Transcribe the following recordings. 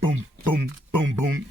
boom, boom, boom, boom,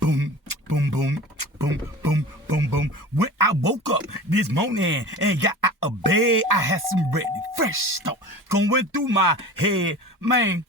boom, boom, boom, boom, boom, boom, boom. When I woke up this morning and got out of bed, I had some ready, fresh thought going through my head. Man,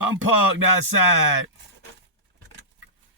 I'm parked outside,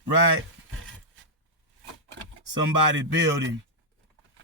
right? Somebody's building,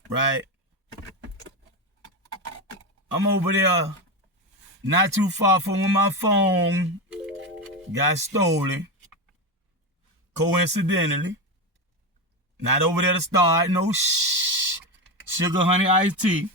right? I'm over there, not too far from where my phone got stolen. Coincidentally, not over there to start no sugar honey iced tea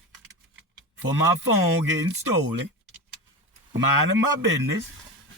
for my phone getting stolen. Minding my business,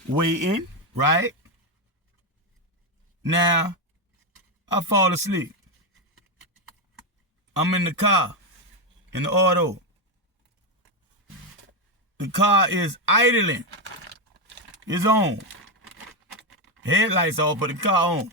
waiting, right? Now, I fall asleep. I'm in the car, in the auto. The car is idling. It's on. Headlights off, but the car on.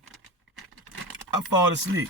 I fall asleep.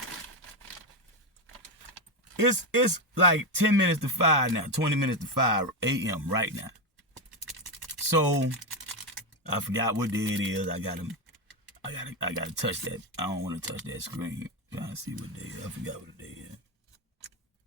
It's like 10 minutes to 5 now, 20 minutes to 5 a.m. right now. So I forgot what day it is. I gotta touch that. I don't want to touch that screen. Trying to see what day it is. I forgot what the day is.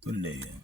What the day is?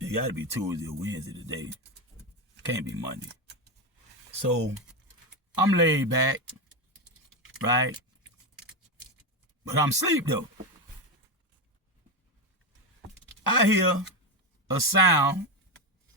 It gotta be Tuesday or Wednesday today. Can't be Monday. So I'm laid back, right? But I'm asleep though. I hear a sound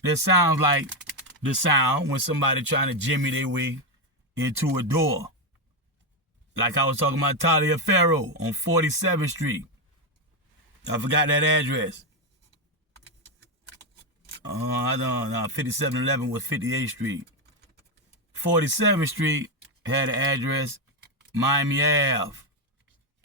that sounds like the sound when somebody trying to jimmy their way into a door. Like I was talking about Taliaferro on 47th Street. I forgot that address. I don't know. 5711 was 58th Street. 47th Street had an address, Miami Ave.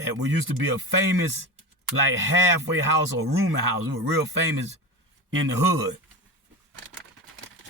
At what used to be a famous, like halfway house or rooming house. We were real famous in the hood.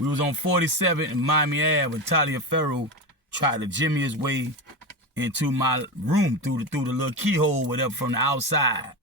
We was on 47th and Miami Ave when Taliaferro tried to jimmy his way into my room through the little keyhole, whatever, from the outside.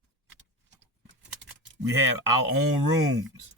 We had our own rooms.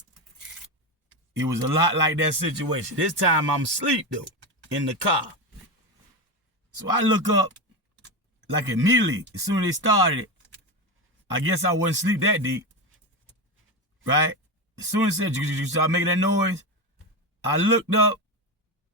It was a lot like that situation. This time I'm asleep though, in the car. So I look up, like immediately, as soon as they started, I guess I wasn't asleep that deep, right? As soon as it said, you start making that noise, I looked up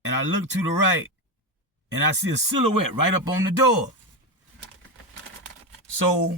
and I looked to the right and I see a silhouette right up on the door. So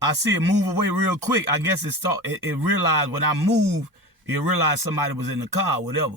I see it move away real quick. I guess it realized when I moved, it realized somebody was in the car, whatever,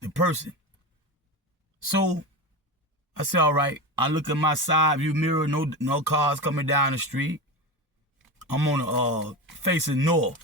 the person. So I said, all right. I look at my side view mirror, no cars coming down the street. I'm on facing north.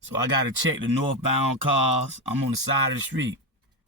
So I gotta check the northbound cars. I'm on the side of the street.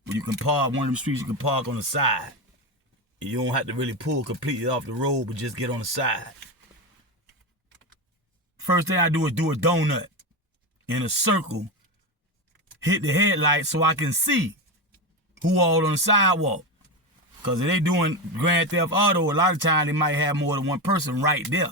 Where you can park, one of them streets you can park on the side. And you don't have to really pull completely off the road, but just get on the side. First thing I do is do a donut in a circle, hit the headlights so I can see who all on the sidewalk. Because if they doing Grand Theft Auto, a lot of times they might have more than one person right there.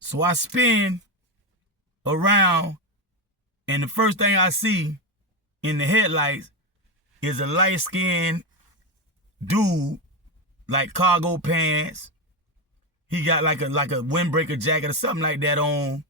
So I spin around, and the first thing I see in the headlights is a light-skinned dude, like cargo pants. He got like a windbreaker jacket or something like that on.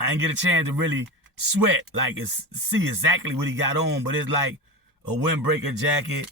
I didn't get a chance to really sweat, like see exactly what he got on, but it's like a windbreaker jacket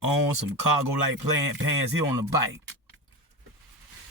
on, some cargo like pants. He on the bike,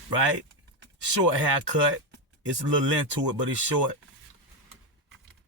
right? Short haircut. It's a little length to it, but it's short,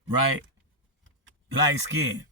right? Light skin.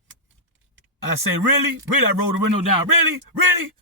I say, really? Really? I roll the window down. Really? Really?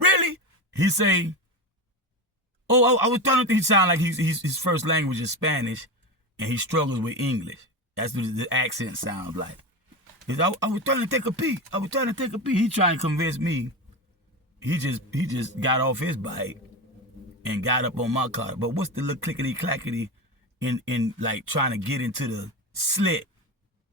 Really? He say, oh, I was trying to think he sound like his first language is Spanish, and he struggles with English. That's what the accent sounds like. I was trying to take a pee. I was trying to take a pee. He trying to convince me. He just got off his bike and got up on my car. But what's the little clickety clackety in like trying to get into the slit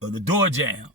of the door jamb?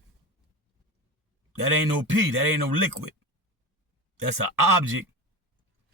That ain't no pee. That ain't no liquid. That's an object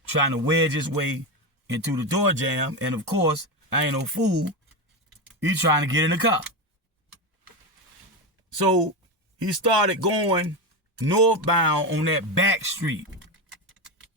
trying to wedge his way into the door jamb. And of course, I ain't no fool. He's trying to get in the car. So he started going northbound on that back street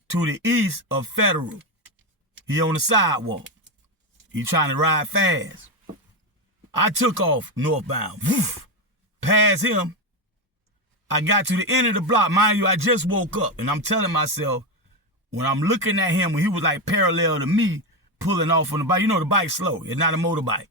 to the east of Federal. He on the sidewalk. He trying to ride fast. I took off northbound. Woof, past him. I got to the end of the block. Mind you, I just woke up, and I'm telling myself, when I'm looking at him, when he was like parallel to me, pulling off on the bike. You know the bike's slow. It's not a motorbike.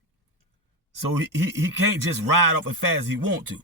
So he can't just ride off as fast as he want to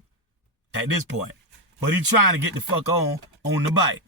at this point. But he trying to get the fuck on the bike.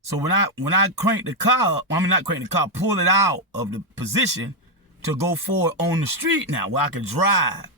So when I crank the car up, I mean not crank the car, pull it out of the position to go forward on the street now where I can drive.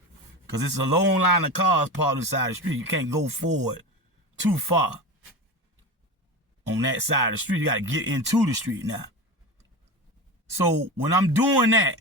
Because it's a long line of cars parked on the side of the street. You can't go forward too far on that side of the street. You got to get into the street now. So when I'm doing that,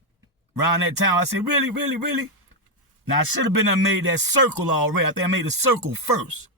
around that time, I said, really, really, really? Now, I should have been made that circle already. I think I made the circle first,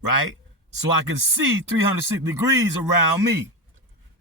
right? So I can see 360 degrees around me.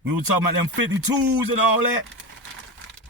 We were talking about them 52s and all that.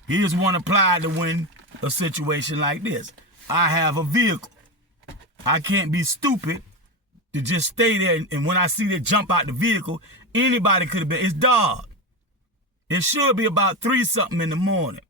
Here's one applied to win a situation like this. I have a vehicle. I can't be stupid to just stay there, and when I see they jump out the vehicle, anybody could have been. It's dark. It should be about 3-something in the morning,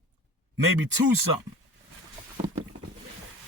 maybe 2-something.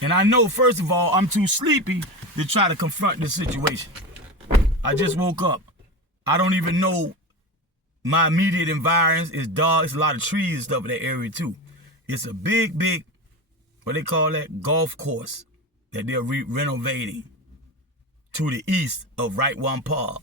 And I know, first of all, I'm too sleepy to try to confront this situation. I just woke up. I don't even know my immediate environs. It's dark. It's a lot of trees and stuff in that area too. It's a big, what they call that, golf course that they're renovating to the east of Right One Park.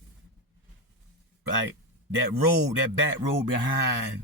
Right? That road, that back road behind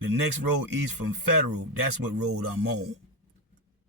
the next road east from Federal, that's what road I'm on.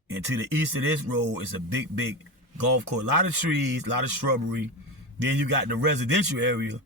And to the east of this road is a big golf course. A lot of trees, a lot of shrubbery. Then you got the residential area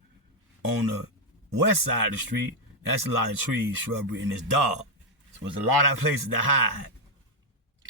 on the west side of the street. That's a lot of trees, shrubbery, and it's dark. So there's a lot of places to hide.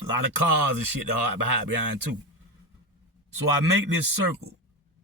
A lot of cars and shit to hide behind too. So I make this circle.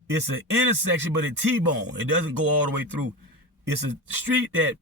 It's an intersection, but a T-bone. It doesn't go all the way through. It's a street that,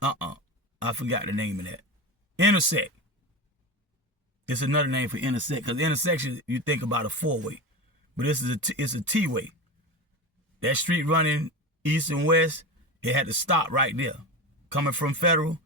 I forgot the name of that. Intersect. It's another name for intersect, because intersection, you think about a 4-way. But this is it's a T-way. That street running east and west, it had to stop right there. Coming from Federal,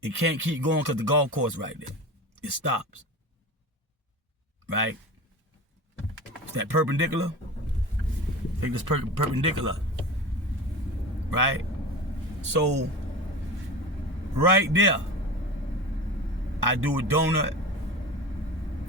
it can't keep going because the golf course right there. It stops. Right? Is that perpendicular? I think it's perpendicular. Right? So, right there, I do a donut,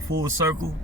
full circle,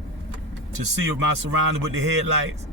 to see my surroundings with the headlights.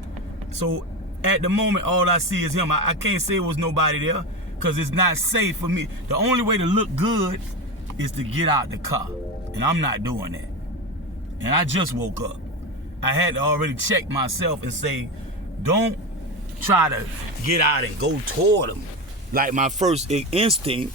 So, at the moment, all I see is him. I can't say it was nobody there because it's not safe for me. The only way to look good is to get out the car. And I'm not doing that. And I just woke up. I had to already check myself and say, don't try to get out and go toward him. Like my first instinct,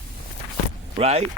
right,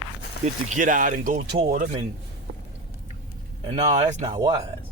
is to get out and go toward him. And no, that's not wise.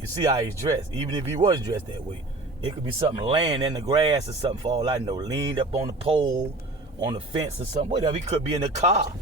You see how he's dressed. Even if he was dressed that way, it could be something laying in the grass or something for all I know, leaned up on the pole, on the fence or something, whatever. He could be in the car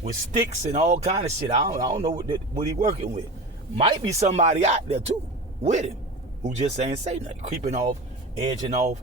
with sticks and all kind of shit. I don't know what he working with. Might be somebody out there too with him who just ain't say nothing, creeping off, edging off,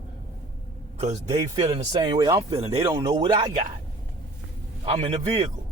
because they feeling the same way I'm feeling. They don't know what I got. I'm in the vehicle.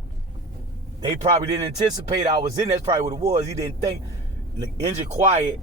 They probably didn't anticipate I was in. That's probably what it was. He didn't think. The engine quiet,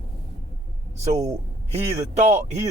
so he either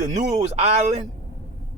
knew it was idling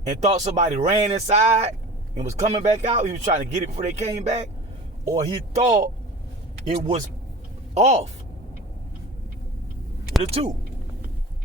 and thought somebody ran inside and was coming back out. He was trying to get it before they came back, or he thought it was off. The two.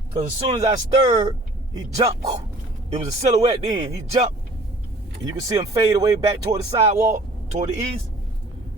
Because as soon as I stirred, he jumped. It was a silhouette then. He jumped. And you can see him fade away back toward the sidewalk, toward the east.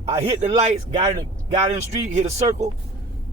I hit the lights, got in the street, hit a circle.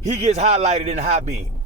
He gets highlighted in the high beam.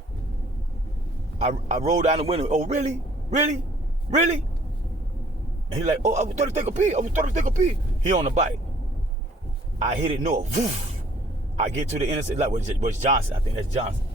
I roll down the window. Oh, really? Really? Really? And he's like, oh, I was trying to take a pee. He on the bike. I hit it north. Woof. I get to the interstate, like, what's Johnson? I think that's Johnson.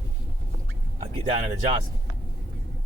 I get down into Johnson.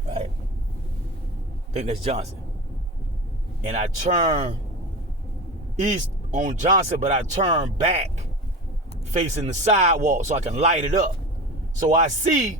Right? I think that's Johnson. And I turn east on Johnson, but I turn back facing the sidewalk so I can light it up. So I see,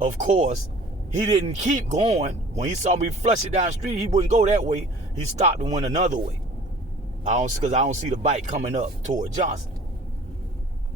of course, he didn't keep going. When he saw me flush it down the street, he wouldn't go that way. He stopped and went another way. Because I don't see the bike coming up toward Johnson.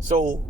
So,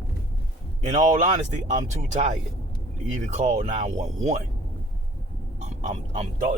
in all honesty, I'm too tired to even call 911.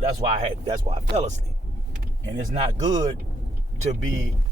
That's why I fell asleep. And it's not good to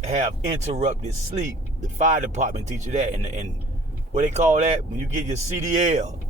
have interrupted sleep. The fire department teach you that. And what they call that, when you get your CDL,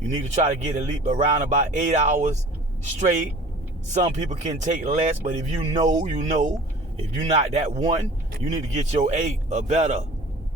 you need to try to get at least around about 8 hours straight. Some people can take less, but if you know, you know. If you're not that one, you need to get your 8 or better.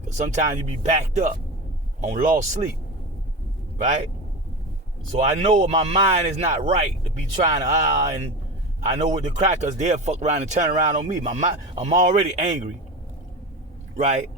Because sometimes you be backed up on lost sleep, right? So I know my mind is not right to be trying to, and I know with the crackers, they'll fuck around and turn around on me. I'm already angry, right?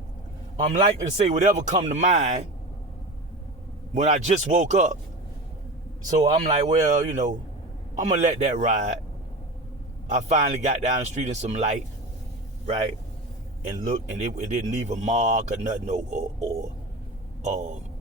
I'm likely to say whatever come to mind when I just woke up. So I'm like, well, you know, I'm gonna let that ride. I finally got down the street in some light, right? And looked, and it didn't leave a mark or nothing, or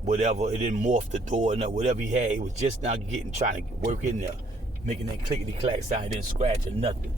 whatever. It didn't morph the door or nothing. Whatever he had, it was just now trying to work in there, making that clickety-clack sound. It didn't scratch or nothing.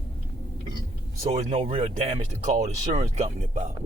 So there's no real damage to call the insurance company about.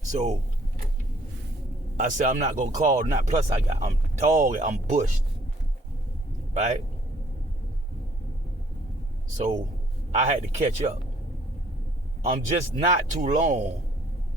So I said, I'm not gonna call. Plus I'm bushed, right? So I had to catch up. I'm just not too long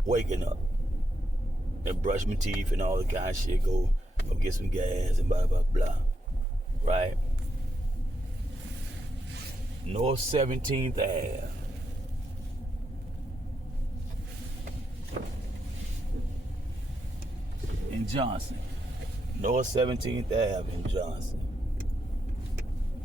waking up and brush my teeth and all the kind of shit, go get some gas and blah, blah, blah, right? North 17th Ave. In Johnson. North 17th Ave in Johnson.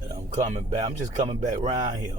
And I'm coming back. I'm just coming back around here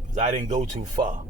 because I didn't go too far.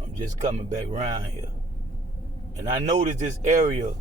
I'm just coming back around here. And I noticed this area,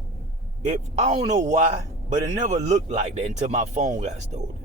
I don't know why, but it never looked like that until my phone got stolen.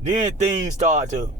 Then things started to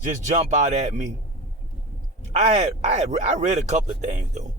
just jump out at me. I read a couple of things though.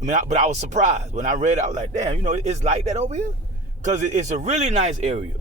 But I was surprised. When I read it, I was like, damn, you know, it's like that over here? Because it's a really nice area.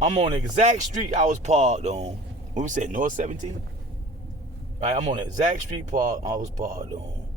I'm on the exact street I was parked on. What we said, North 17th? Right, I'm on the exact street I was parked on,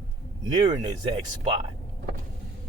nearing the exact spot.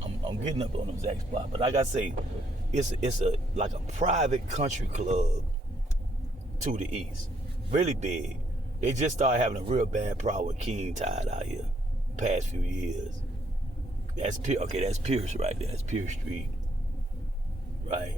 I'm getting up on the exact spot. But like I say, it's like a private country club to the east. Really big. They just started having a real bad problem with king tide out here past few years. That's Pierce right there. That's Pierce Street. Right.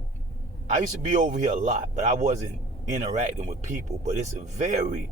I used to be over here a lot, but I wasn't interacting with people. But it's a very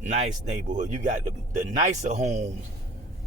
nice neighborhood. You got the nicer homes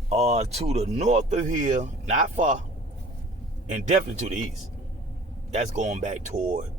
to the north of here, not far, and definitely to the east. That's going back toward,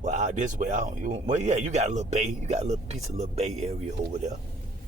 well, out this way. You got a little bay. You got a little piece of little bay area over there,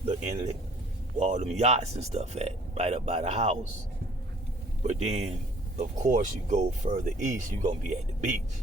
little inlet, where all them yachts and stuff at, right up by the house. But then, of course, you go further east, you're gonna be at the beach.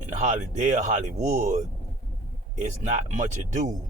In Hollywood, it's not much ado,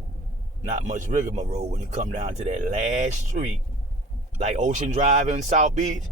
not much rigmarole when you come down to that last street, like Ocean Drive in South Beach,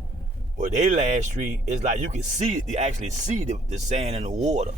where they last street is like you can see it, you actually see the sand in the water,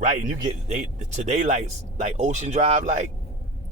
right? And you get today lights like Ocean Drive, like,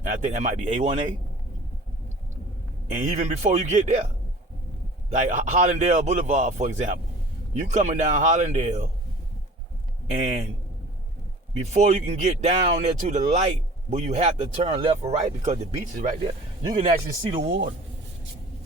and I think that might be A1A. And even before you get there, like Hollandale Boulevard, for example, you coming down Hollandale, and before you can get down there to the light, where you have to turn left or right because the beach is right there, you can actually see the water.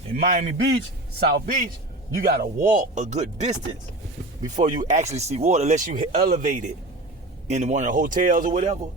In Miami Beach, South Beach, you gotta walk a good distance before you actually see water, unless you elevate it in one of the hotels or whatever,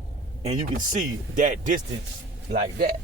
and you can see that distance like that.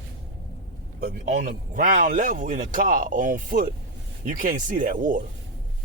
But on the ground level, in a car or on foot, you can't see that water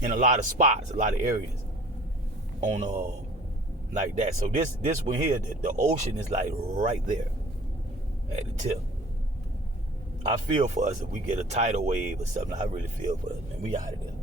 in a lot of spots, a lot of areas on like that. So this one here, the ocean is like right there at the tip. I feel for us if we get a tidal wave or something. I really feel for us, man. We out of there.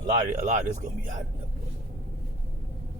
A lot of this gonna be out of there.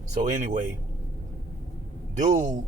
So anyway, dude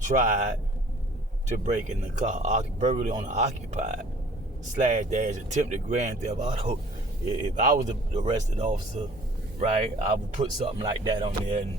tried to break in the car, burglary on an occupied attempted grand theft auto. If I was the arrested officer, right, I would put something like that on there, and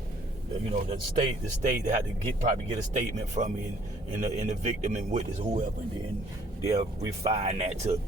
you know, the state had to probably get a statement from me and the victim and witness, whoever, and then they'll refine that to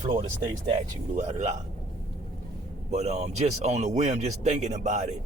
Florida state statute, blah, blah, blah. But just on the whim, just thinking about it,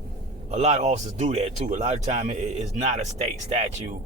a lot of officers do that too. A lot of time it's not a state statute,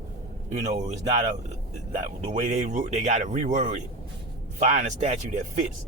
you know, it's not the way they got to reword it, find a statute that fits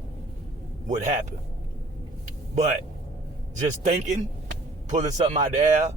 what happened. But just thinking, pulling something out of the air,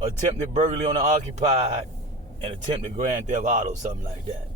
attempted burglary on the occupied, and attempted grand theft auto, something like that.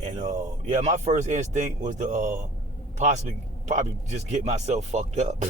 And yeah, my first instinct was to probably just get myself fucked up,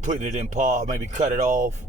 putting it in paw, maybe cut it off,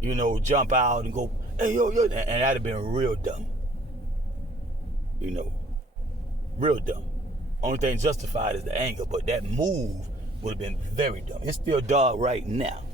you know, jump out and go, hey, yo, and that'd have been real dumb. You know, real dumb. Only thing justified is the anger, but that move would have been very dumb. It's still dark right now,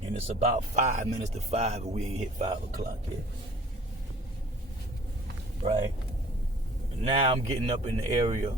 and it's about 5 minutes to 5, and we ain't hit 5 o'clock yet. Right? Now I'm getting up in the area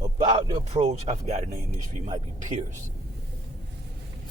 about to approach, I forgot the name of the street, might be Pierce.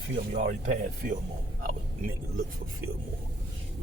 We already passed Fillmore. I was meant to look for Fillmore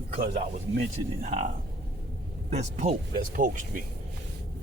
because I was mentioning how that's Polk Street,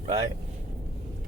right?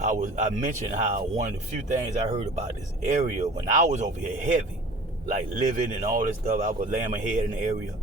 I mentioned how one of the few things I heard about this area when I was over here heavy, like living and all this stuff, I was laying my head in the area,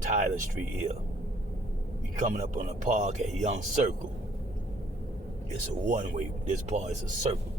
Tyler Street here. You coming up on the park at Young Circle. It's a one-way, this part is a circle.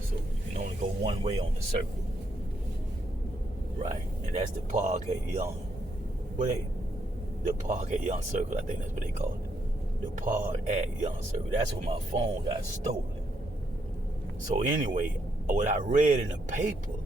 So you can only go one way on the circle. Right? And that's the park at Young. The park at Young Circle, I think that's what they call it. The park at Young Circle. That's where my phone got stolen. So anyway, what I read in the paper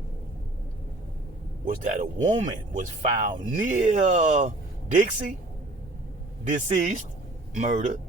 was that a woman was found near Dixie, deceased, murdered,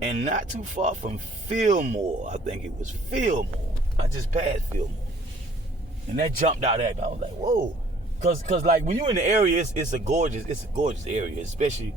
and not too far from Fillmore. I think it was Fillmore. I just passed Fillmore. And that jumped out at me. I was like, whoa. Cause like when you're in the area, it's a gorgeous area, especially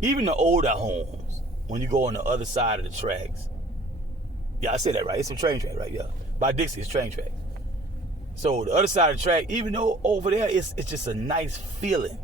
even the older homes. When you go on the other side of the tracks. Yeah, I said that right. It's a train track, right? Yeah. By Dixie, it's train track. So the other side of the track, even though over there, it's just a nice feeling.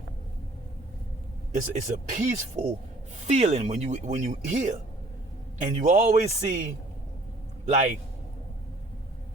It's a peaceful feeling when you hear. And you always see, like,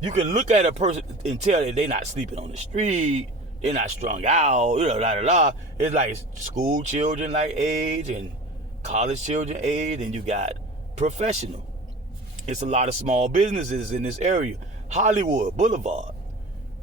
you can look at a person and tell that they're not sleeping on the street, they're not strung out, you know, la la la. It's like school children like age and college children age, and you got professional. It's a lot of small businesses in this area. Hollywood Boulevard.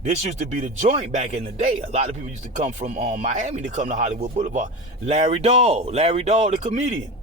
This used to be the joint back in the day. A lot of people used to come from Miami to come to Hollywood Boulevard. Larry Dahl, the comedian.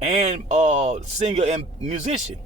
And singer and musician,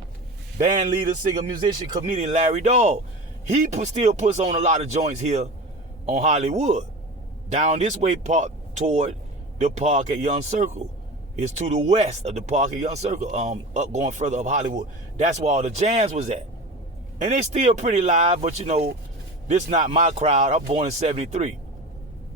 band leader, singer, musician, comedian Larry Dahl. He still puts on a lot of joints here on Hollywood. Down this way toward the park at Young Circle. It's to the west of the park at Young Circle, up going further up Hollywood. That's where all the jams was at. And they still pretty live, but you know, this not my crowd. I'm born in 73.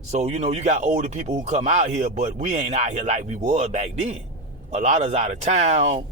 So, you know, you got older people who come out here, but we ain't out here like we was back then. A lot of us out of town,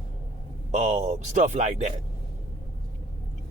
stuff like that.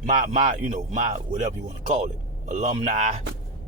My whatever you want to call it, alumni,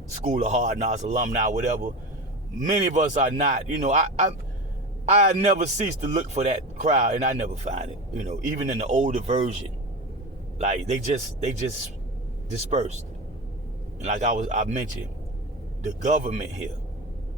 School of Hard Knocks, alumni, whatever. Many of us are not. You know, I never cease to look for that crowd, and I never find it. You know, even in the older version, like they just dispersed. And like I mentioned, the government here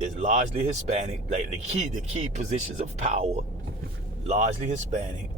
is largely Hispanic. Like the key positions of power, largely Hispanic,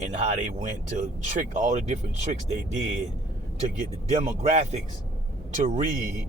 and how they went to trick all the different tricks they did to get the demographics to read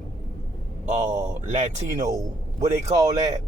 Latino, what they call that?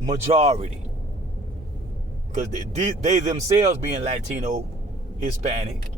Majority. Because they themselves being Latino, Hispanic,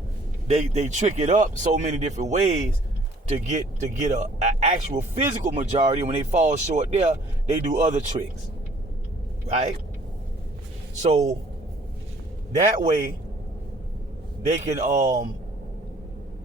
they trick it up so many different ways to get a actual physical majority. When they fall short there, they do other tricks, right? So that way they can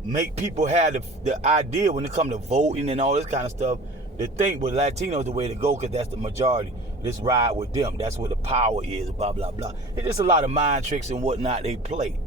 make people have the idea when it comes to voting and all this kind of stuff, to think with Latinos the way to go, because that's the majority. Let's ride with them. That's where the power is, blah, blah, blah. It's just a lot of mind tricks and whatnot they play.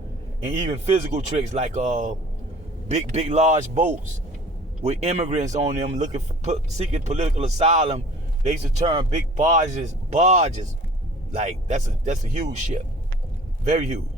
and even physical tricks like big large boats with immigrants on them looking for seeking political asylum. They used to turn big barges. Like that's a huge ship, very huge.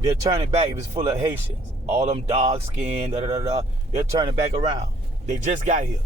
They'll turn it back if it's full of Haitians. All them dark skinned, they'll turn it back around. They just got here.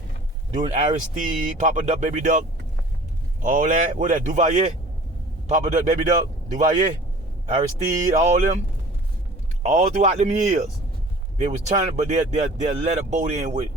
Doing Aristide, Papa Duck, Baby Duck, all that. What that, Duvalier? Papa Duck, Baby Duck, Duvalier, Aristide, all them. All throughout them years. They was turning, but they'll let a boat in with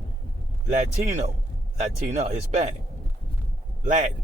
Latino, Hispanic, Latin.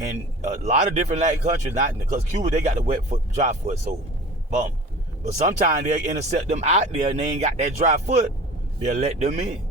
And a lot of different Latin countries, not because Cuba, they got the wet foot, dry foot, so bum. But sometimes they'll intercept them out there and they ain't got that dry foot, they'll let them in.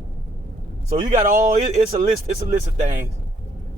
So you got it's a list of things.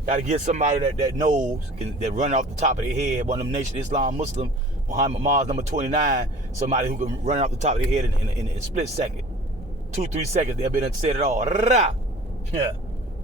Got to get somebody that knows, that run off the top of their head, one of them Nation Islam Muslim, Muhammad Mars number 29, somebody who can run off the top of their head in a split second. 2-3 seconds, they'll be done said it all. Yeah,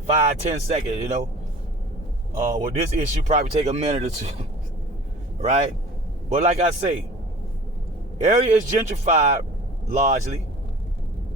5-10 seconds, you know. Well, this issue probably take a minute or two, right? But like I say, area is gentrified largely.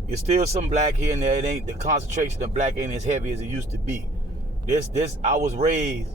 There's still some black here and there. It ain't, the concentration of black ain't as heavy as it used to be. I was raised,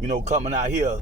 you know, coming out here,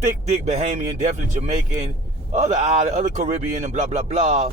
thick Bahamian, definitely Jamaican, other island, other Caribbean and blah, blah, blah,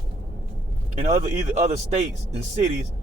and other states and cities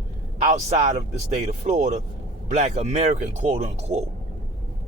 outside of the state of Florida, black American, quote unquote.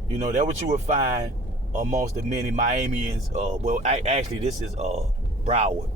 You know, that's what you would find amongst the many Miamians. Well, actually, this is Broward.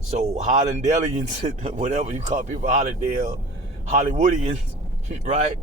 So Hollandalians, whatever you call people, Hollandale, Hollywoodians, right?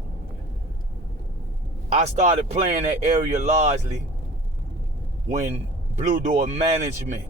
I started playing that area largely when Blue Door Management,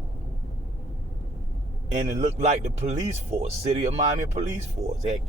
and it looked like the police force, City of Miami Police Force, had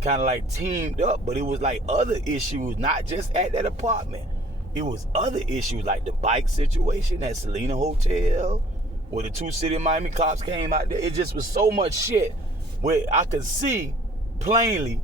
kind of like teamed up, but it was like other issues, not just at that apartment. It was other issues like the bike situation at Selena Hotel, where the 2 City of Miami cops came out there. It just was so much shit where I could see plainly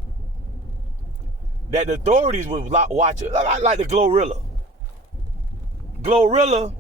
that the authorities would watch it. Like the Glorilla. Glorilla,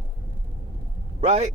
right?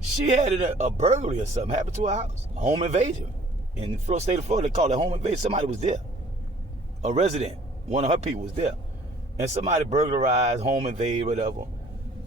She had a burglary or something happen to her house. A home invasion. In the state of Florida, they call it home invasion. Somebody was there. A resident, one of her people was there. And somebody burglarized, home invade, whatever.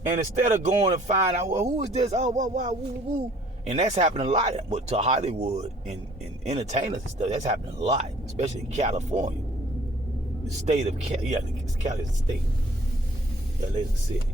And instead of going to find out, well, who is this? Oh, wow, woo. And that's happening a lot to Hollywood and entertainers and stuff. That's happening a lot, especially in California. The state of Cali, Cali's the state. LA's the city.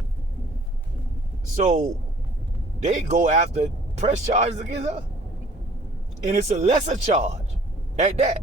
So they go after press charges against her. And it's a lesser charge at that.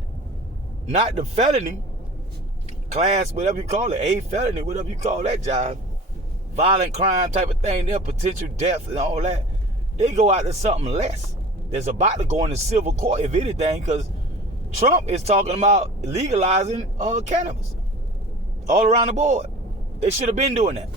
Not the felony, class, whatever you call it, A felony, whatever you call that job, violent crime type of thing, there, potential death and all that. They go out to something less. That's about to go into civil court, if anything, because Trump is talking about legalizing cannabis all around the board. They should have been doing that,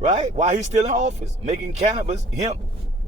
right? While he's still in office, making hemp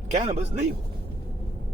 cannabis legal.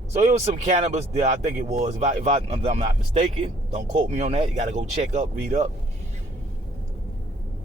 So it was some cannabis there, I think it was. If I'm not mistaken, don't quote me on that. You got to go check up, read up.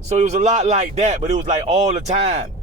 So it was a lot like that, but it was like all the time.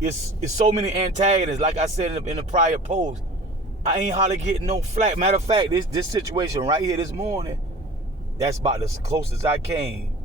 It's so many antagonists. Like I said in the prior post, I ain't hardly getting no flack. Matter of fact, this situation right here this morning, that's about as close as I came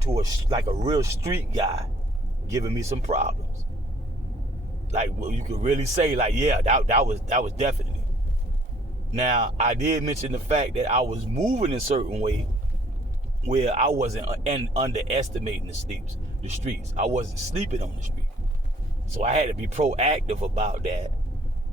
to a real street guy giving me some problems. Like, well, you could really say, like, yeah, that was definitely. Now, I did mention the fact that I was moving a certain way where I wasn't underestimating the streets. I wasn't sleeping on the street. So I had to be proactive about that.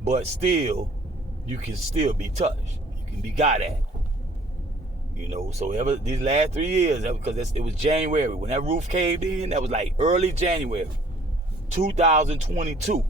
But still, you can still be touched. You can be got at. You know, so these last 3 years, because it was January. When that roof caved in, that was like early January 2022.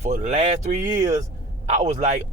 For the last 3 years, I was like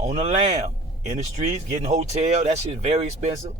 on the lam, in the streets, getting hotel. That shit is very expensive.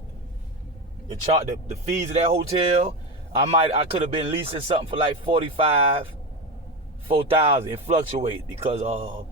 The fees of that hotel, I could have been leasing something for like $4,000. It fluctuates because of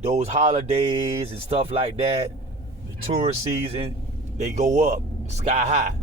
those holidays and stuff like that. The tourist season, they go up sky high.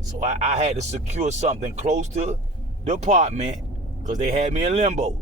So I had to secure something close to the apartment because they had me in limbo.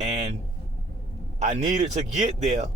And I needed to get there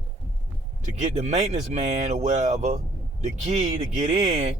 to get the maintenance man or whatever the key to get in,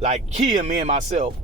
like keying me and myself,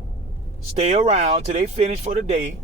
stay around till they finish for the day,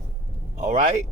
all right?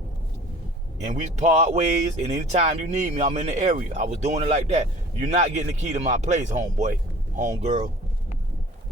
And we part ways, and anytime you need me, I'm in the area. I was doing it like that. You're not getting the key to my place, homeboy, homegirl,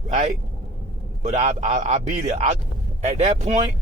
right? But I be there. At that point,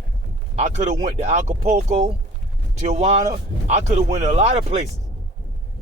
I could have went to Acapulco, Tijuana. I could have went to a lot of places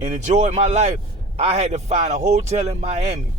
and enjoyed my life. I had to find a hotel in Miami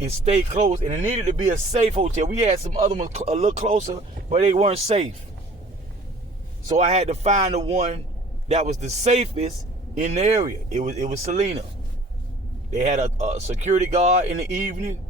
and stay close, and it needed to be a safe hotel. We had some other ones a little closer, but they weren't safe. So I had to find the one that was the safest in the area. It was Selena. They had a security guard in the evening.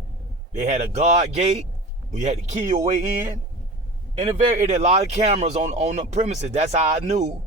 They had a guard gate where you had to key your way in. And there a lot of cameras on the premises. That's how I knew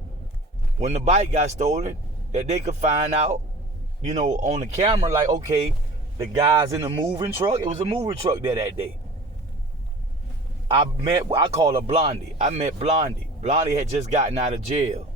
when the bike got stolen that they could find out, you know, on the camera, like, okay, the guy's in the moving truck. It was a moving truck there that day. I call her Blondie. I met Blondie. Blondie had just gotten out of jail.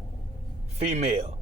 Female.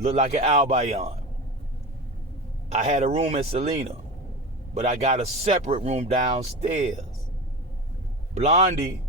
Looked like an Albayan. I had a room at Selena, but I got a separate room downstairs. Blondie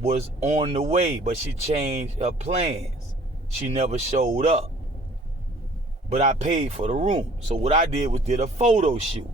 was on the way, but she changed her plans. She never showed up. But I paid for the room. So what I did was did a photo shoot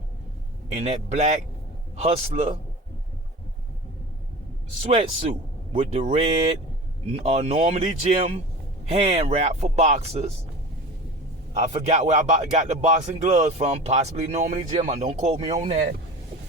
in that black Hustler sweatsuit with the red Normandy Gym hand wrap for boxers. I forgot where I got the boxing gloves from, possibly Normandy Gym. Don't quote me on that.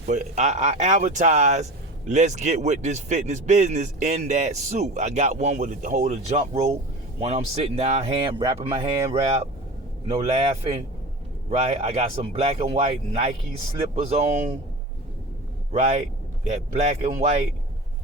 But I advertised, let's get with this fitness business in that suit. I got one with a hold a jump rope, one I'm sitting down, wrapping my hand wrap, no laughing, right? I got some black and white Nike slippers on, right? That black and white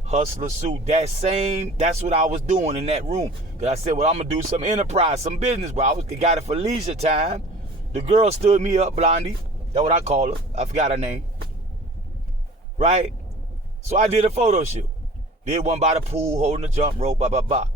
Hustler suit, that's what I was doing in that room. Because I said, well, I'm going to do some enterprise, some business, bro. I got it for leisure time. The girl stood me up, Blondie. That's what I call her. I forgot her name. Right? So I did a photo shoot. Did one by the pool, holding the jump rope, blah, blah, blah.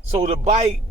So the bike,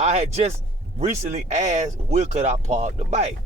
I had just recently asked, where could I park the bike?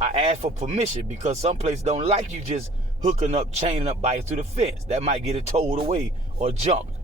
I asked for permission because some places don't like you just hooking up, chaining up bikes to the fence. That might get it towed away or junked,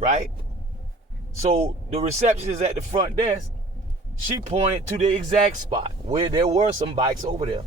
right? So the receptionist at the front desk, she pointed to the exact spot where there were some bikes over there.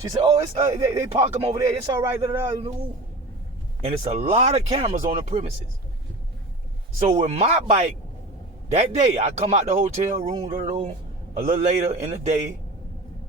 She said, oh, it's they park them over there. It's all right. And it's a lot of cameras on the premises. So with my bike, that day, I come out the hotel room a little later in the day,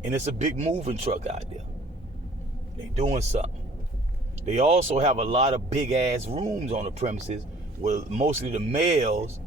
and it's a big moving truck out there. They doing something. They also have a lot of big ass rooms on the premises where mostly the males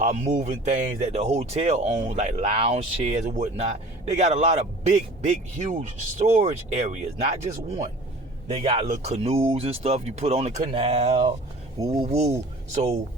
are moving things that the hotel owns, like lounge chairs and whatnot. They got a lot of big, huge storage areas, not just one. They got little canoes and stuff you put on the canal, woo. So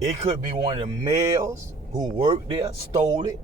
it could be one of the males who worked there, stole it,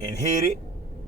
and hid it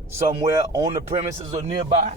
somewhere on the premises or nearby.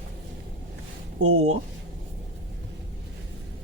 Or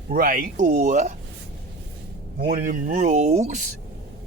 one of them rogues,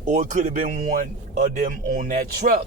or it could have been one of them on that truck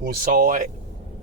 who saw it,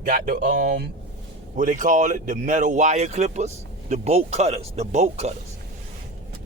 got the what they call it, the metal wire clippers, the bolt cutters,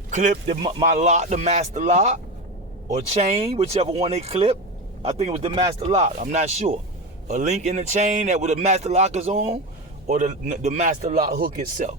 clipped my lock, the master lock, or chain, whichever one they clipped. I think it was the master lock, I'm not sure. A link in the chain that with the master lock is on, or the master lock hook itself.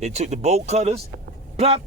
They took the bolt cutters, plop.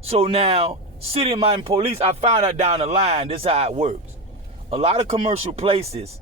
So now, City of Miami Police, I found out down the line, this is how it works. A lot of commercial places,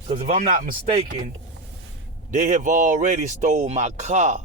because if I'm not mistaken, they have already stole my car.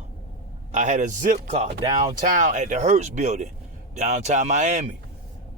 I had a zip car downtown at the Hertz building, downtown Miami.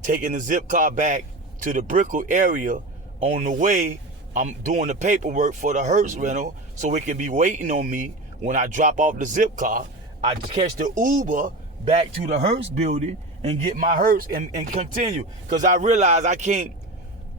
Taking the zip car back to the Brickell area. On the way, I'm doing the paperwork for the Hertz rental so it can be waiting on me when I drop off the zip car. I catch the Uber back to the Hertz building and get my Hertz and continue. Because I realize I can't,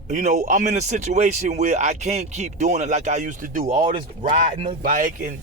I'm in a situation where I can't keep doing it like I used to do. All this riding the bike and,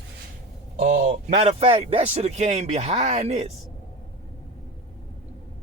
matter of fact, that should have came behind this.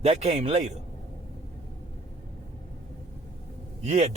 That came later. Yeah,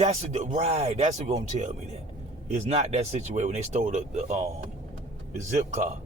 right. That's who gonna tell me that. It's not that situation when they stole the zip car.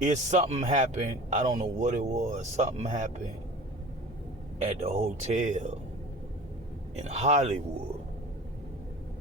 It's something happened. I don't know what it was. Something happened at the hotel in Hollywood,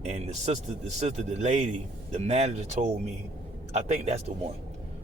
and the lady, the manager told me, I think that's the one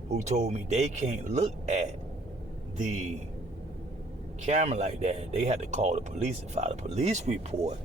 who told me they can't look at the camera like that. They had to call the police and file a police report,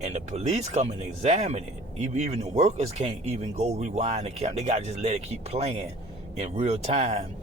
and the police come and examine it. Even the workers can't even go rewind the camera. They gotta just let it keep playing in real time.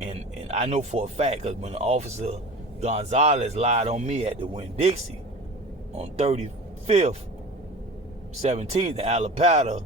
And I know for a fact, because when Officer Gonzalez lied on me at the Winn-Dixie on 35th, 17th in Alapata,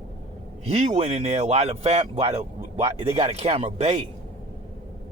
he went in there while they got a camera bay.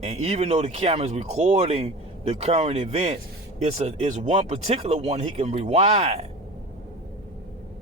And even though the camera's recording the current events, it's one particular one he can rewind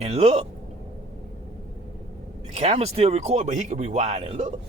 and look. The camera still record, but he can rewind and look.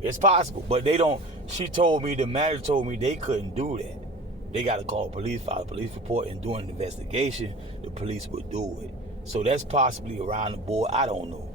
It's possible, but they don't. The manager told me they couldn't do that. They got to call police, file a police report, and during an investigation, the police would do it. So that's possibly around the board. I don't know.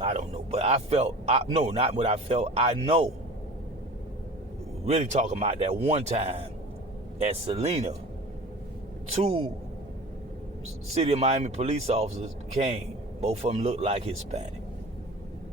I don't know. But not what I felt. I know. Really talking about that one time at Selena, 2 City of Miami police officers came. Both of them looked like Hispanic.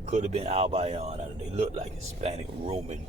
Could have been Albayan. They looked like Hispanic, Roman,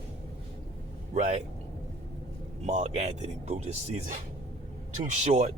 right? Mark Anthony, Brutus Caesar. Too short,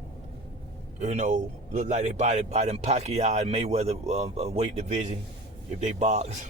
looked like they by them Pacquiao and Mayweather weight division, if they box,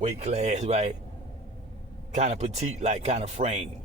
weight class, right? Kind of petite, like kind of frame.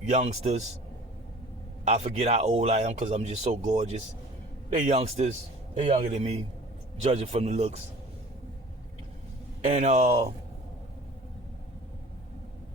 Youngsters. I forget how old I am because I'm just so gorgeous. They're youngsters. They're younger than me, judging from the looks. And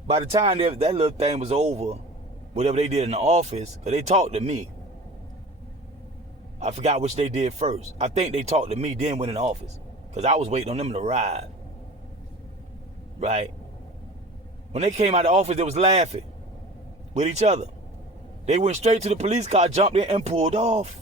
by the time that little thing was over, whatever they did in the office, they talked to me. I forgot which they did first. I think they talked to me, then went in the office, because I was waiting on them to ride. Right? When they came out of the office, they was laughing with each other. They went straight to the police car, jumped in, and pulled off.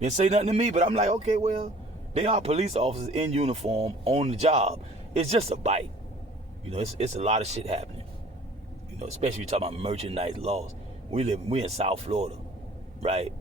Didn't say nothing to me, but I'm like, okay, well, they are police officers in uniform on the job. It's just a bite. It's a lot of shit happening. Especially you talking about merchandise laws. We in South Florida, right?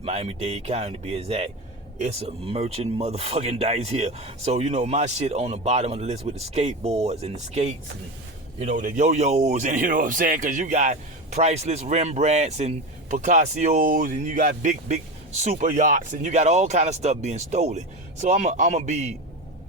Miami-Dade County to be exact. It's a merchant motherfucking dice here. So, my shit on the bottom of the list with the skateboards and the skates and, the yo-yos and, you know what I'm saying? Because you got priceless Rembrandts and Picassos and you got big super yachts and you got all kind of stuff being stolen. So I'm going to be,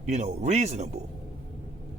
reasonable.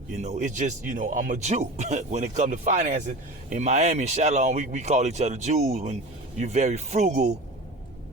It's just, I'm a Jew. When it comes to finances in Miami and Chalon, we call each other Jews when you're very frugal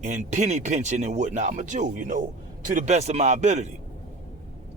and penny pinching and whatnot. I'm a Jew, to the best of my ability.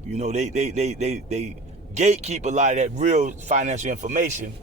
They gatekeep a lot of that real financial information,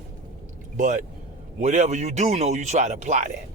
but whatever you do know, you try to apply that.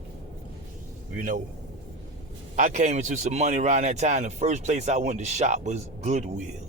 I came into some money around that time. The first place I went to shop was Goodwill.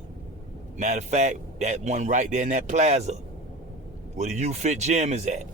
Matter of fact, that one right there in that plaza where the U-Fit gym is at.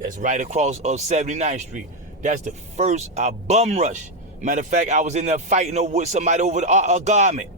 That's right across 79th Street. That's the first I bum rush. Matter of fact, I was in there fighting with somebody over a garment.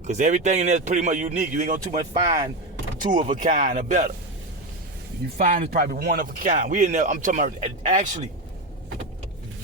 Because everything in there is pretty much unique. You ain't gonna too much find 2 of a kind or better. You find it's probably 1 of a kind. We in there, I'm talking about actually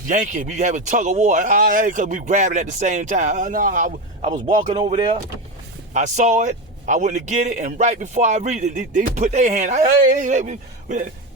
yanking. We have a tug of war. Because we grabbed it at the same time. I was walking over there. I saw it. I went to get it, and right before I reached it, they put their hand. Hey,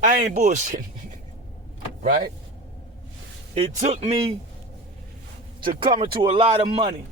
I ain't bullshitting, right? It took me to come into a lot of money,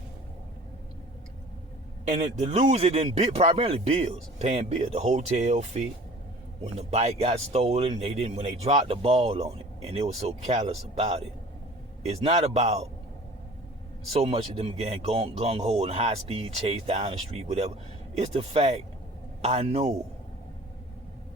and to lose it in primarily bills, paying bills, the hotel fee. When the bike got stolen, when they dropped the ball on it, and they were so callous about it. It's not about so much of them getting gung-ho and high-speed chase down the street, whatever. It's the fact I know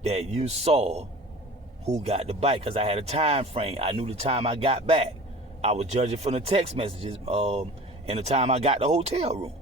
that you saw who got the bike, because I had a time frame. I knew the time I got back. I was judging from the text messages and the time I got the hotel room.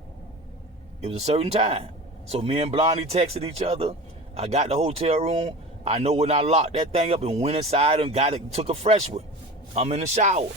It was a certain time. So me and Blondie texted each other. I got the hotel room. I know when I locked that thing up and went inside and took a fresh one. I'm in the shower.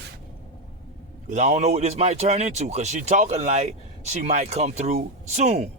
Because I don't know what this might turn into, because she talking like she might come through soon.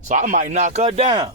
So I might knock her down,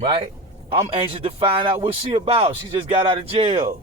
right? I'm anxious to find out what she about. She just got out of jail.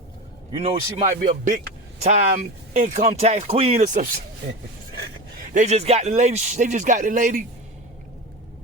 You know, she might be a big time income tax queen or some shit. They just got the lady,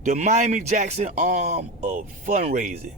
the Miami Jackson arm of fundraising.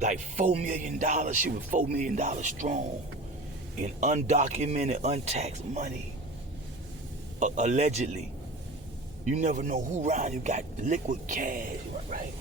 Like $4 million. She was $4 million strong in undocumented, untaxed money. Allegedly. You never know who around you got liquid cash, right?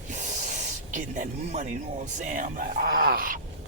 Getting that money, you know what I'm saying? I'm like,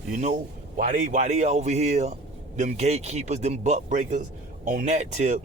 you know, why they over here, them gatekeepers, them butt breakers, on that tip,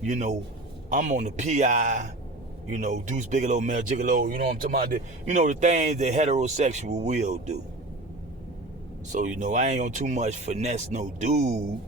you know, I'm on the PI, you know, Deuce Bigelow, Mel Gigolo, you know what I'm talking about? You know, the things that heterosexual will do. So, you know, I ain't gonna too much finesse no dude,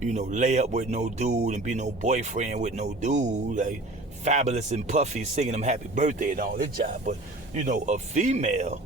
you know, lay up with no dude and be no boyfriend with no dude, like Fabulous and Puffy singing them happy birthday and all that job. But, you know, a female,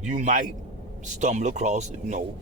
you might stumble across, you know,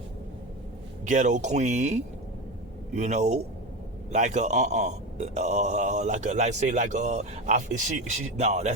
ghetto queen, you know, like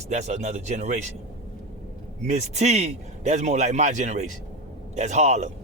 that's another generation. Miss T, that's more like my generation. That's Harlem.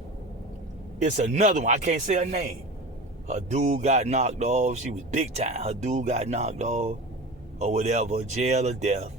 It's another one, I can't say her name. Her dude got knocked off, she was big time. Her dude got knocked off, or whatever, jail or death.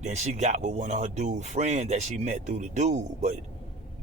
Then she got with one of her dude friends that she met through the dude, but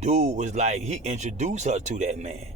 dude was like, he introduced her to that man.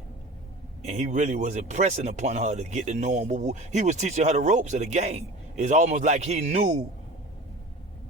And he really was impressing upon her to get to know him. He was teaching her the ropes of the game. It's almost like he knew,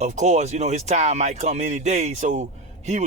of course, you know, his time might come any day, so he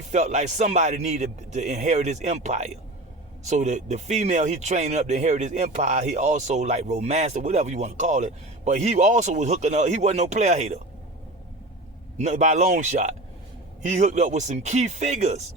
felt like somebody needed to inherit his empire. So the female he trained up to inherit his empire, he also like romanced or whatever you want to call it, but he also was hooking up, he wasn't no player hater. Not by a long shot. He hooked up with some key figures.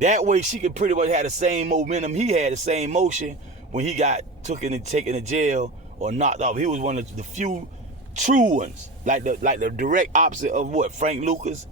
That way she could pretty much have the same momentum he had, the same motion when he got taken to jail or knocked off. He was one of the few true ones, like the direct opposite of what Frank Lucas.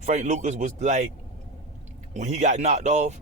Frank Lucas was like, when he got knocked off,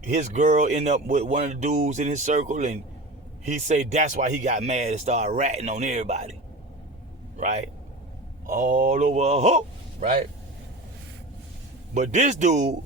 his girl ended up with one of the dudes in his circle, and he said that's why he got mad and started ratting on everybody, right? All over a hook, right? But this dude,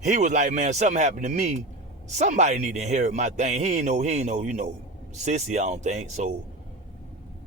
he was like, man, something happened to me. Somebody need to inherit my thing. He ain't no, you know, sissy, I don't think. So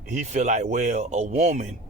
he feel like, well, a woman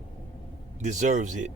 deserves it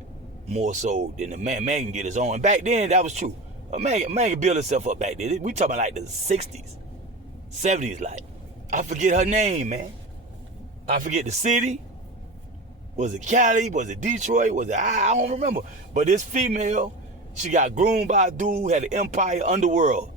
more so than a man. Man can get his own. And back then, that was true. A man can build himself up back then. We talking like the 60s, 70s, like. I forget her name, man. I forget the city. Was it Cali? Was it Detroit? Was it, I don't remember. But this female, she got groomed by a dude, had an empire, underworld.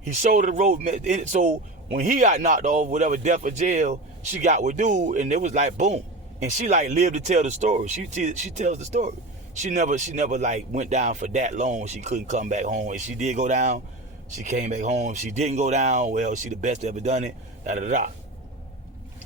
He showed her the road. So when he got knocked off, whatever, death or jail, she got with dude, and it was like, boom. And she like lived to tell the story. She tells the story. She never like went down for that long. She couldn't come back home. And she did go down, she came back home. She didn't go down, well, she the best to ever done it, da-da-da.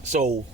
So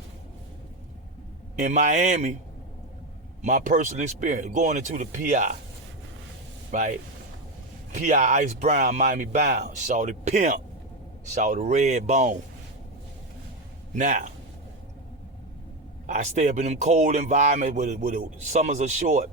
in Miami, my personal experience, going into the PI, right? PI Ice Brown, Miami Bound, saw the pimp, saw the red bone. Now, I stay up in them cold environments where the summers are short,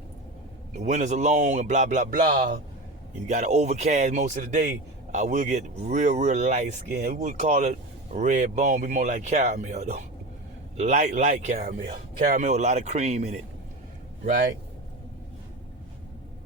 the winters are long, and blah, blah, blah. You got an overcast most of the day. I will get real light skin. We would call it red bone, be more like caramel though. Light caramel. Caramel with a lot of cream in it, right?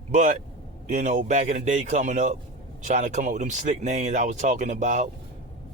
But, you know, back in the day coming up, trying to come up with them slick names I was talking about,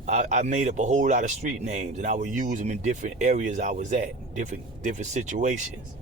I made up a whole lot of street names, and I would use them in different areas I was at, different situations,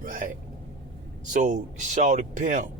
right? So, Shawty Pimp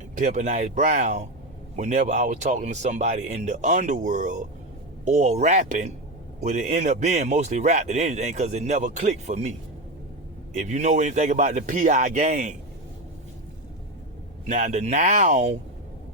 and Pimp and Ice Brown, whenever I was talking to somebody in the underworld or rapping, well, it ended up being mostly rap than anything because it never clicked for me. If you know anything about the PI gang, now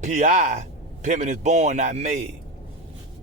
PI, pimping is born, not made.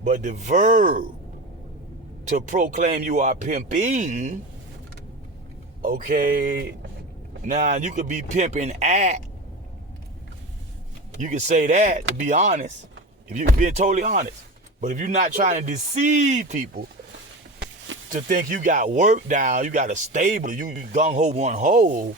But the verb to proclaim you are pimping, okay, Now, you could be pimping at. You could say that, to be honest, if you're being totally honest. But if you're not trying to deceive people to think you got work down, you got a stable, you gung-ho one hole,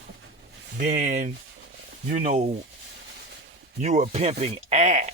then, you know, you are pimping at.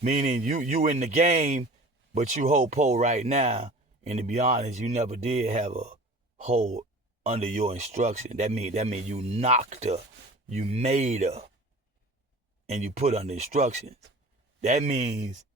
Meaning you in the game, but you hold pole right now. And to be honest, you never did have a hole under your instruction. That mean you knocked her, you made her, and you put under instructions. That means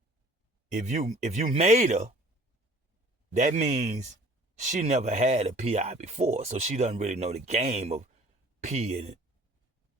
if you made her, that means she never had a PI before, so she doesn't really know the game of P and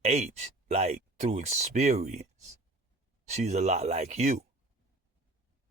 H, like through experience. She's a lot like you.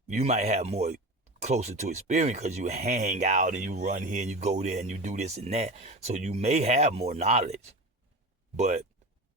You might have more closer to experience because you hang out and you run here and you go there and you do this and that. So you may have more knowledge, but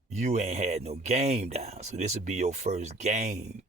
you ain't had no game down. So this would be your first game.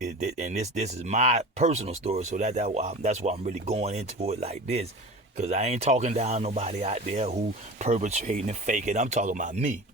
And this is my personal story, so that's why I'm really going into it like this, because I ain't talking down nobody out there who perpetrating and faking. I'm talking about me.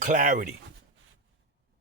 Clarity.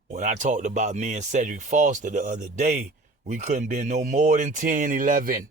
When I talked about me and Cedric Foster the other day, we couldn't be no more than 10, 11.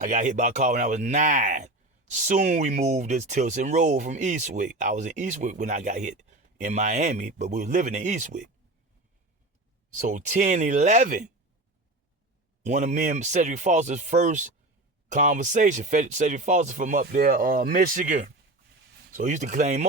I got hit by a car when I was 9. Soon we moved this Tilson Road from Eastwick. I was in Eastwick when I got hit in Miami, but we were living in Eastwick. So 10, 11, one of me and Cedric Foster's first conversation. Cedric Foster from up there, Michigan. So he used to claim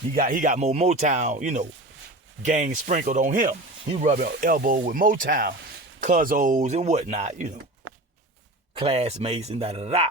he got more Motown, you know, gang sprinkled on him. He rubbing elbow with Motown, cuzzos and whatnot, you know, classmates and da-da-da.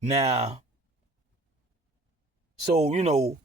Now, so, you know,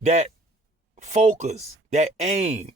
that focus, that aim,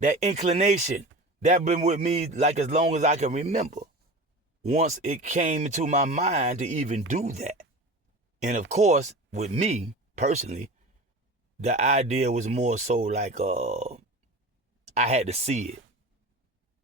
that inclination, that been with me like as long as I can remember. Once it came into my mind to even do that. And of course, with me, personally, the idea was more so like I had to see it.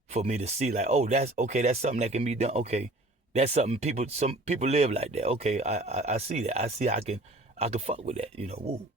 For me to see like, oh, that's something that can be done. Okay. That's something some people live like that. Okay, I see that. I see I can fuck with that, you know, woo.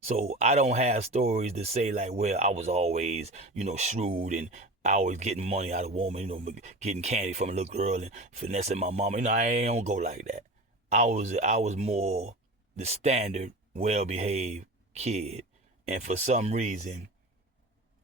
So I don't have stories to say like, well, I was always, you know, shrewd and I always getting money out of a woman, you know, getting candy from a little girl and finessing my mama. You know, I don't go like that. I was more the standard, well-behaved kid. And for some reason,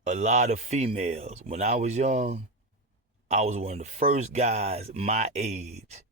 a lot of females, when I was young, I was one of the first guys my age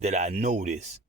that I noticed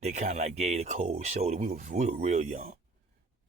they kind of like gave the cold shoulder. We were real young.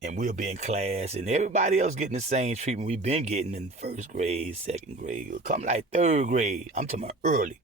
And we'll be in class, and everybody else getting the same treatment we've been getting in first grade, second grade. It'll come like third grade. I'm talking about early.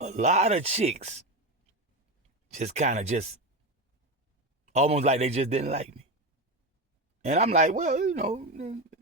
A lot of chicks just kind of almost like they just didn't like me. And I'm like, well, you know,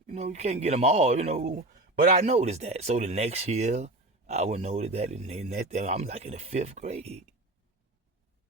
you can't get them all, you know. But I noticed that. So the next year, I would notice that, and then I'm like in the 5th grade.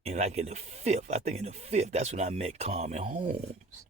And like in the 5th, that's when I met Carmen Holmes.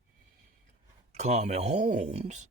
Carmen Holmes,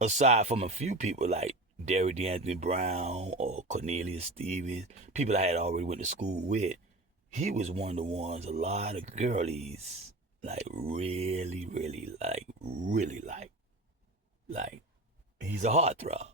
aside from a few people like Derek DeAnthony Brown or Cornelius Stevens, people I had already went to school with, he was one of the ones a lot of girlies like really like. Like, he's a heartthrob.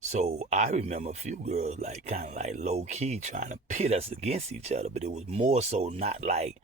So I remember a few girls like kind of like low key trying to pit us against each other, but it was more so not like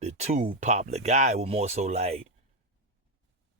the two popular guys. It was more so like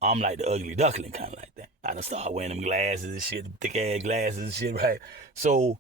I'm like the ugly duckling kind of like that. I done started wearing them glasses and shit, thick ass glasses and shit, right? So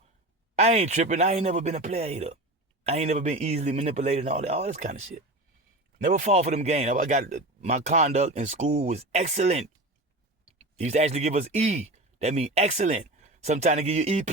I ain't tripping. I ain't never been a player either. I ain't never been easily manipulated and all this kind of shit. Never fall for them games. I got my conduct in school was excellent. He used to actually give us E. That means excellent. Sometimes they give you E+.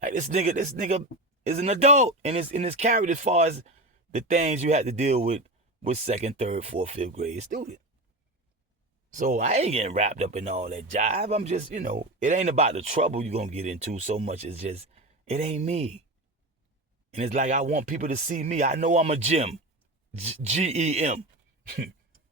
Like this nigga is an adult in his character as far as the things you had to deal with 2nd, 3rd, 4th, 5th grade student. So I ain't getting wrapped up in all that jive. I'm just, you know, it ain't about the trouble you're gonna get into so much as just, it ain't me. And it's like I want people to see me. I know I'm a gem. G-E-M.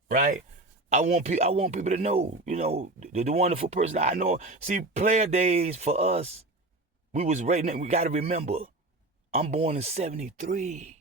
Right? I want people to know, you know, the wonderful person I know. See, player days for us, we got to remember, I'm born in 73.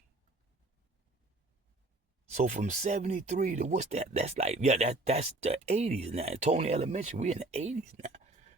So from 73 to what's that? That's like, yeah, that's the 80s now. Tony Elementary, we in the 80s now.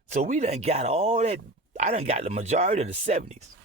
So we done got all that. I done got the majority of the 70s.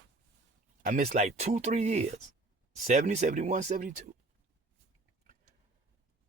I missed like 2-3 years. 70, 71, 72.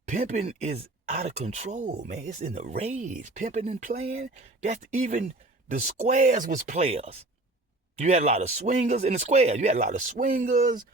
Pimping is out of control, man. It's in the rage. Pimping and playing. That's even the squares was players. You had a lot of swingers in the squares. You had a lot of swingers.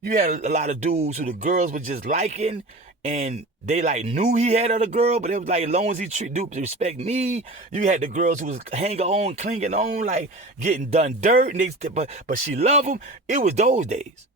You had a lot of dudes who the girls were just liking, and they like knew he had other girl, but it was like as long as he respect me. You had the girls who was hanging on, clinging on, like getting done dirt, and but she loved him. It was those days.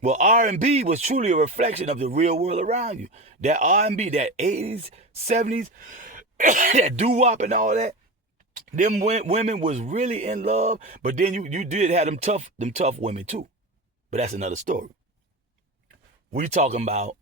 Well, R&B was truly a reflection of the real world around you. That R&B, that 80s, 70s, that doo-wop and all that. Them women was really in love, but then you did have them tough women too. But that's another story. We talking about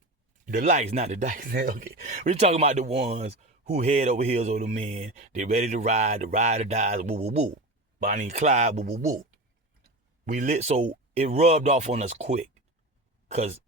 the likes, not the dice. Okay. We talking about the ones who head over heels over the men. They ready to ride, the ride or dies, woo woo woo. Bonnie and Clyde, woo woo woo. So it rubbed off on us quick. Cause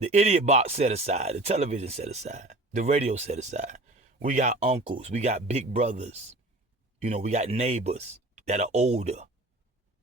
the idiot box set aside, the television set aside, the radio set aside. We got uncles, we got big brothers, we got neighbors that are older.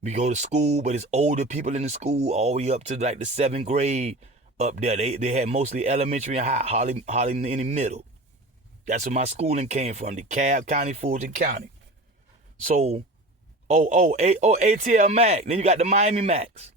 We go to school, but it's older people in the school all the way up to like the 7th grade up there. They had mostly elementary and high, hardly in the middle. That's where my schooling came from, the DeKalb County, Fulton County. So, ATL Mac. Then you got the Miami Macs.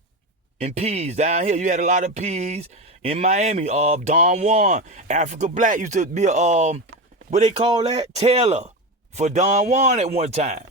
And P's down here. You had a lot of P's in Miami. Don Juan, Africa Black used to be a, what they call that? Taylor for Don Juan at one time.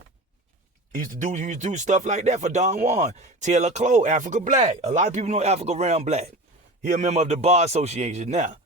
He used to do stuff like that for Don Juan. Taylor Clough, Africa Black. A lot of people know Africa Round Black. He a member of the Bar Association now.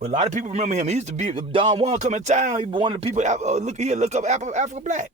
But a lot of people remember him. He used to be, Don Juan come in town, he was one of the people, look up Africa Black.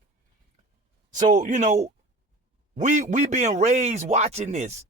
So, we being raised watching this.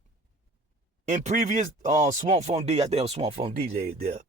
In previous Swamp Phone DJ, I think it was Swamp Phone DJs there.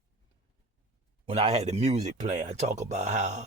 When I had the music playing, I talk about how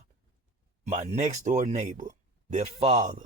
my next door neighbor, their father,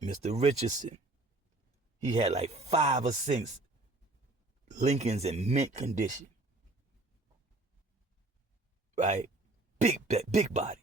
Mr. Richardson, he had like 5 or 6 Lincolns in mint condition. Right? Big body,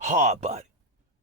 hard body.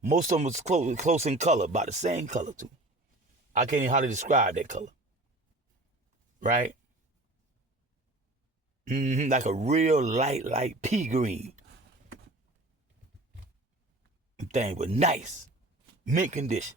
Most of them was close in color, about the same color too. I can't even hardly describe that color. Right? Like a real light pea green. The thing was nice. Mint condition.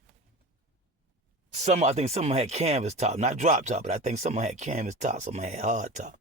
I think some of them had canvas top, not drop top, but I think some of them had canvas top, some of them had hard top.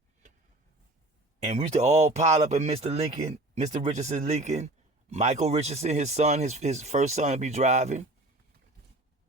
And we used to all pile up at Mr. Richardson Lincoln, Michael Richardson, his son, his first son would be driving.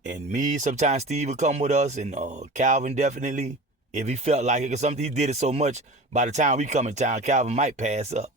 And me, sometimes Steve would come with us, and Calvin definitely. If he felt like it, because something he did it so much, by the time we come in town, Calvin might pass up.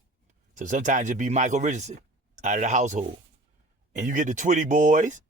So sometimes it'd be Michael Richardson out of the household. And you get the Twitty boys,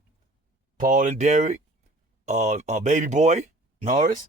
Paul and Derek, Baby Boy, Norris,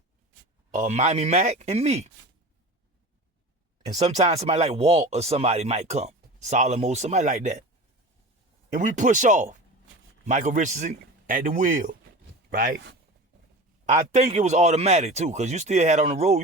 Miami Mac, and me. And sometimes somebody like Walt or somebody might come. Solomon, somebody like that. And we push off. Michael Richardson at the wheel, right? I think it was automatic too, because you still had it on the road.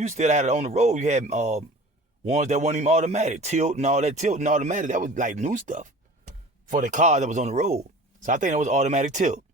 You had ones that weren't even automatic. Tilt and automatic. That was like new stuff for the car that was on the road. So I think it was automatic tilt.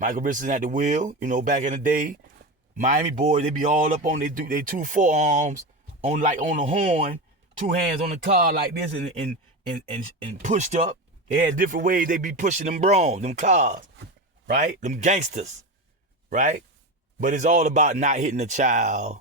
Michael Richardson at the wheel, back in the day. Miami boys, they be all up on they 2 forearms on the horn, 2 hands on the car like this and pushed up. They had different ways they be pushing them them cars, right? Them gangsters. Right? But it's all about not hitting a child,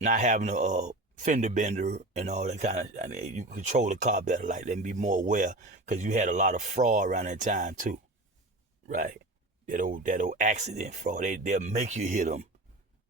not having a fender bender and all that kind of, you control the car better like that and be more aware, because you had a lot of fraud around that time too. Right? That old accident fraud. They'll make you hit them.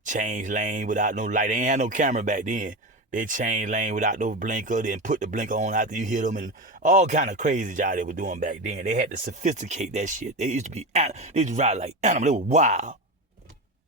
Change lane without no light. They ain't had no camera back then. They changed lane without no blinker, then put the blinker on after you hit them, and all kind of crazy job they were doing back then. They had to sophisticate that shit. They used to ride like animals. They were wild.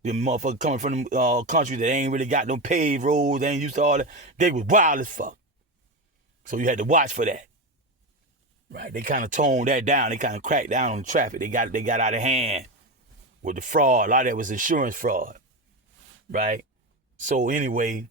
Them motherfuckers coming from them countries that ain't really got no paved roads, they ain't used to all that. They was wild as fuck. So you had to watch for that. Right? They kind of toned that down. They kind of cracked down on the traffic. They got out of hand. with the fraud. A lot of that was insurance fraud, right? So anyway,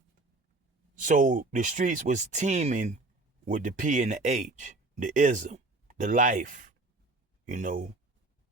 so the streets was teeming with the P and the H, the ism, the life, you know,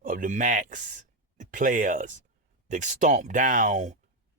of the Max, the players, the stomp down,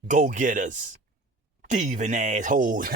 go-getters, thieving assholes.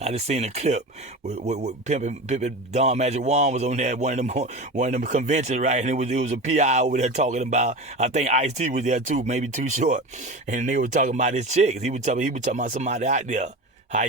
I just seen a clip with Pimpin' Don Magic Wand was on there at one of them conventions, right? And it was a PI over there talking about, I think Ice-T was there too, maybe Too Short. And they were talking about his chicks. He was talking about somebody out there, how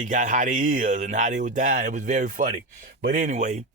they is and how they was dying. It was very funny. But anyway,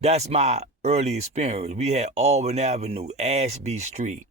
that's my early experience. We had Auburn Avenue, Ashby Street,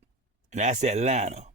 and that's Atlanta.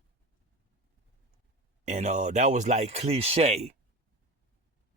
And that was like cliche,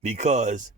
because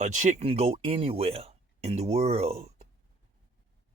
a chick can go anywhere in the world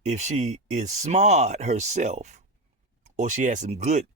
if she is smart herself, or she has some good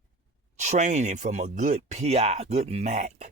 training from a good PI, good Mac.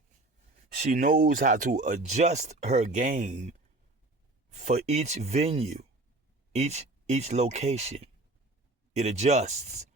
She knows how to adjust her game for each venue, each location. It adjusts.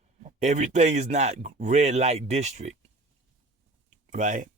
Everything is not red light district, right?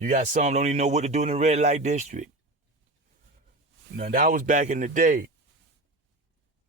You got some don't even know what to do in the red light district. Now that was back in the day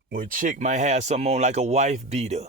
when a chick might have something on like a wife beater,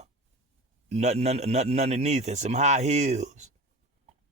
nothing underneath and some high heels.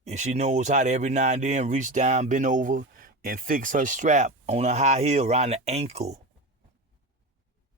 And she knows how to every now and then reach down, bend over, and fix her strap on a high heel around the ankle.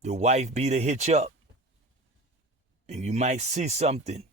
The wife beater hitch up, and you might see something.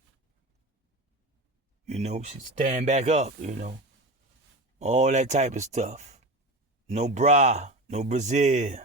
You know, she stand back up, you know. All that type of stuff. No bra, no brassiere.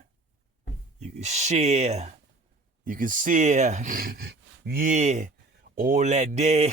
You can share. You can share. Yeah. All that there.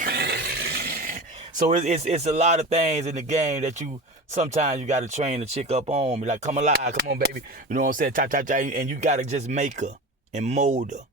So it's a lot of things in the game that sometimes you got to train the chick up on. Be like, come alive, come on, baby. You know what I'm saying? Cha, cha, cha. And you got to just make her and mold her.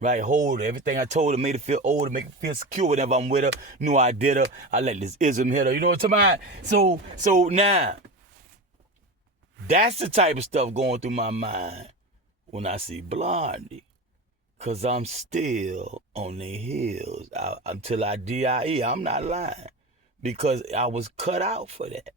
Right, hold her. Everything I told her made her feel older, make her feel secure whenever I'm with her. Knew I did her. I let this ism hit her. You know what I'm talking about? So now, that's the type of stuff going through my mind when I see Blondie. Because I'm still on their heels until I DIE. I'm not lying. Because I was cut out for that.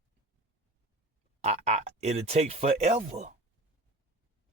It'll take forever.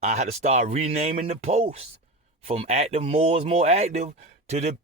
I had to start renaming the posts. From active, MOORS, more active, to the,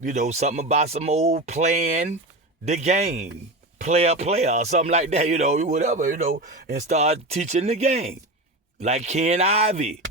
you know, something about some old playing the game, player, or something like that, you know, whatever, you know, and start teaching the game. Like Ken Ivy,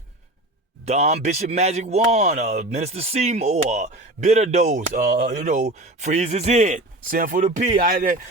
Don Bishop Magic Wand, Minister Seymour, Bitter Dose, you know, Freezes It, Send for the P,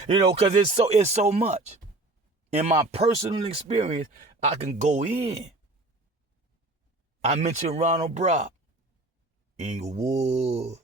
you know, because it's so much. In my personal experience, I can go in. I mentioned Ronald Brock, Inglewood.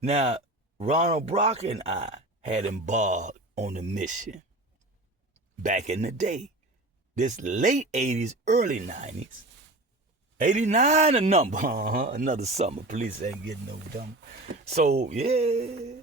Now, Ronald Brock and I had embarked on a mission back in the day. This late 80s, early 90s. 89 a number. Another summer. Police ain't getting no dumb. So, yeah.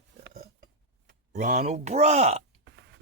Ronald Brock.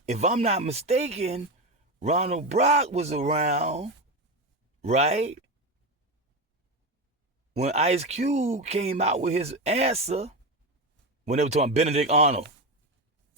If I'm not mistaken, Ronald Brock was around, right? When Ice Cube came out with his answer, when they were talking Benedict Arnold,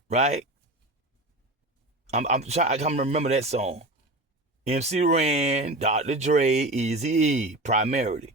right? I can't remember that song. MC Ren, Dr. Dre, Eazy-E, primarily.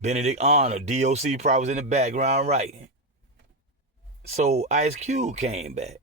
Benedict Arnold, DOC probably was in the background writing. So Ice Cube came back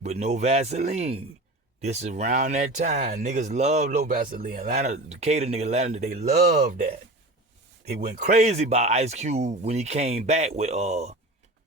with No Vaseline. This is around that time. Niggas love No Vaseline. Atlanta, Decatur niggas, Atlanta, they love that. He went crazy about Ice Cube when he came back with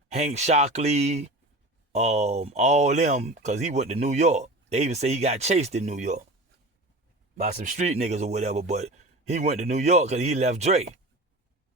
Hank Shockley, all them, because he went to New York. They even say he got chased in New York by some street niggas or whatever, but he went to New York because he left Dre.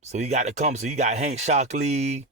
So he got to come. So he got Hank Shockley.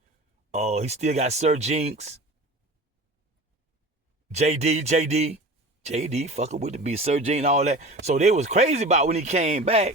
He still got Sir Jinx. JD, fucking with the beat, Sir Jinx and all that. So they was crazy about when he came back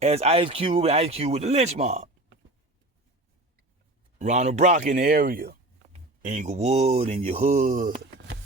as Ice Cube and Ice Cube with the lynch mob. Ronald Brock in the area. Inglewood in your hood.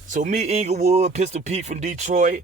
So me, Inglewood, Pistol Pete from Detroit.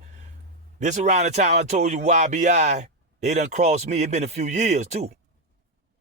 This around the time I told you YBI, they done crossed me. It been a few years too.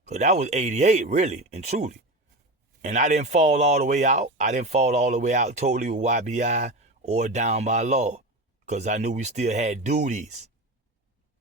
Because that was 88, really and truly. And I didn't fall all the way out. I didn't fall all the way out totally with YBI or down by law. Because I knew we still had duties.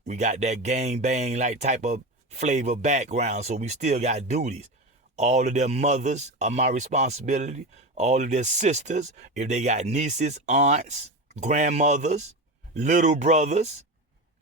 We got that gang bang like type of flavor background, so we still got duties. All of their mothers are my responsibility. All of their sisters, if they got nieces, aunts, grandmothers, little brothers,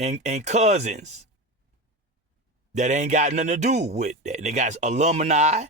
and cousins that ain't got nothing to do with that. They got alumni.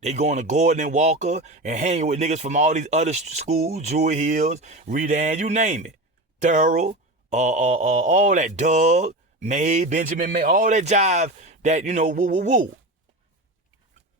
They going to Gordon and Walker and hanging with niggas from all these other schools, Druid Hills, Redan, you name it. Thurl, all that, Doug, May, Benjamin May, all that jive that, you know, woo.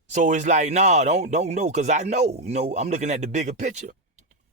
So it's like, nah, don't know, because I know, you know, I'm looking at the bigger picture.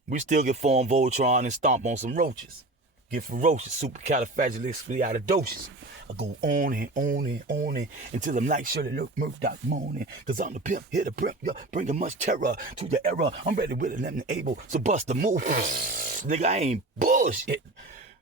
We still get form Voltron and stomp on some roaches. Get ferocious, supercalifragilisticexpialidocious. I go on and on and on and until I'm like Shirley Murphy Doc moaning. Cause I'm the pimp, here to pimp, yeah, bringing much terror to the era. I'm ready, willing, and able, so bust the move. Nigga, I ain't bullshit.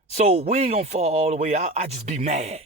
So we ain't gonna fall all the way out. I just be mad.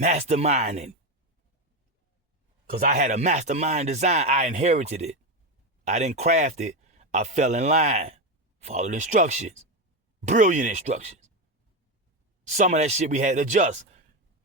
Masterminding. Cause I had a mastermind design. I inherited it. I didn't craft it. I fell in line. Followed instructions. Brilliant instructions. Some of that shit we had to adjust.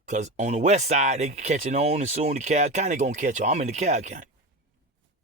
Because on the west side, they catching on, and soon the Cal County gonna catch on. I'm in the Cal County.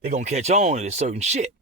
They gonna catch on to certain shit.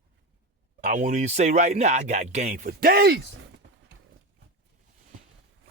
I won't even say right now, I got game for days.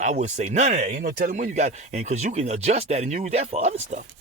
I wouldn't say none of that. Ain't no telling when you got, and because you can adjust that and use that for other stuff.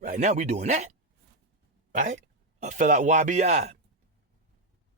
Right now, we doing that. Right? I fell out YBI.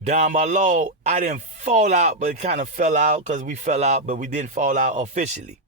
Down by law, I didn't fall out, but it kind of fell out because we fell out, but we didn't fall out officially.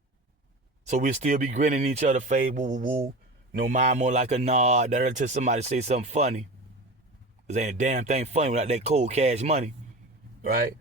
So we'll still be grinning each other face, woo. No mind more like a nod until somebody say something funny. Because ain't a damn thing funny without that cold cash money. Right?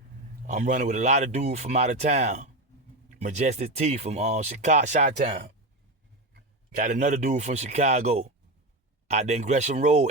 I'm running with a lot of dudes from out of town. Majestic T from Chicago, Chi-Town. Got another dude from Chicago. Out there in Gresham Road,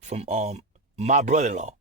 from my brother-in-law,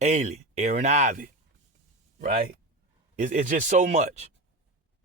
Ailey, Aaron Ivy, right? It's just so much.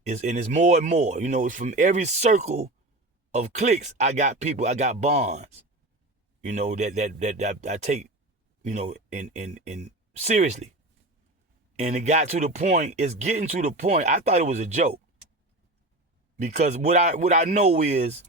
And it's more and more. You know, from every circle of cliques, I got people, I got bonds, you know, that I take, you know, in seriously. And it got to the point, it's getting to the point, I thought it was a joke. Because what I know is,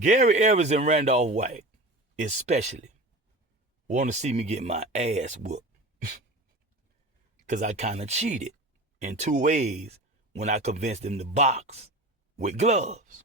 Gary Evans and Randolph White, especially, want to see me get my ass whooped. Because I kind of cheated in two ways when I convinced them to box with gloves.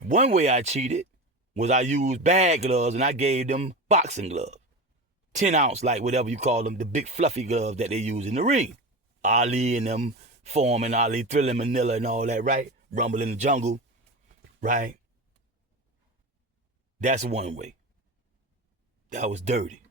One way I cheated was I used bad gloves and I gave them boxing gloves. 10 ounce, like whatever you call them, the big fluffy gloves that they use in the ring. Ali and them, Foreman, Ali, Thriller Manila and all that, right? Rumble in the Jungle, right? That's one way. That was dirty.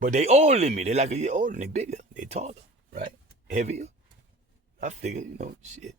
But they older than me. They like a year older. They bigger. They taller, right? Heavier. I figured, you know, shit.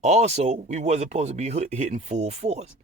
Also, we wasn't supposed to be hitting full force.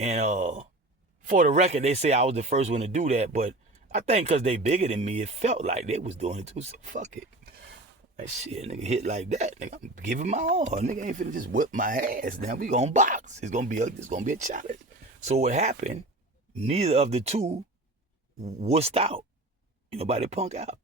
And for the record, they say I was the first one to do that, but I think because they bigger than me, it felt like they was doing it too, so fuck it. That shit, nigga, hit like that. Nigga, I'm giving my all. Nigga ain't finna just whip my ass. Now we gonna box. It's gonna be a challenge. So what happened, neither of the two wussed out. Nobody punk out.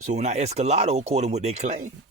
So when I escalado, according to what they claim,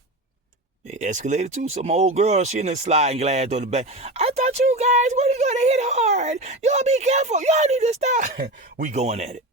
they escalated too. Some old girl, she in the sliding glass on the back. I thought you guys were gonna hit hard. Y'all be careful. Y'all need to stop. We going at it.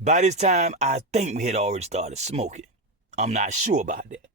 By this time, I think we had already started smoking. I'm not sure about that.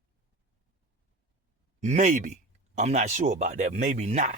Maybe. I'm not sure about that. Maybe not.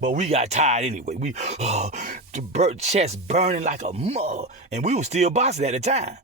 But we got tired anyway. We, the chest burning like a mug. And we were still boxing at the time.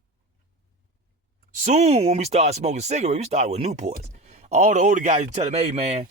Soon, when we started smoking cigarettes, we started with Newports. All the older guys tell them, hey man,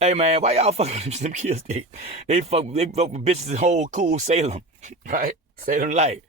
why y'all fucking with them kids? They fuck with bitches in whole cool Salem, right? Salem Light.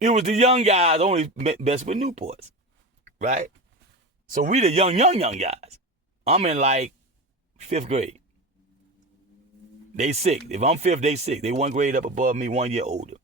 It was the young guys only best with Newports. Right? So we the young guys. I'm in like 5th grade. They 6th. If I'm 5th, they 6th. They 1 grade up above me, 1 year older.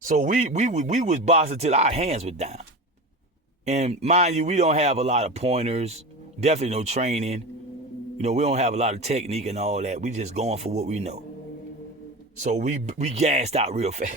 So we was boxing till our hands were down. And mind you, we don't have a lot of pointers, definitely no training. You know, we don't have a lot of technique and all that. We just going for what we know. So we gassed out real fast.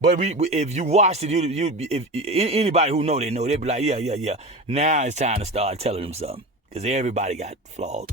But if you watched it, if anybody who know, they be like, yeah. Now it's time to start telling them something. Because everybody got flaws,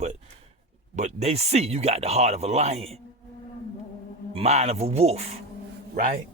but they see you got the heart of a lion, mind of a wolf, right?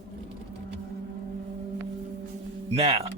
Now,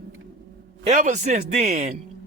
ever since then,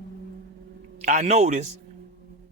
I noticed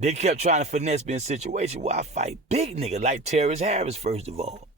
they kept trying to finesse me in a situation where I fight big niggas like Terrence Harris, first of all.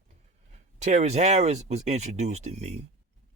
Terrence Harris was introduced to me.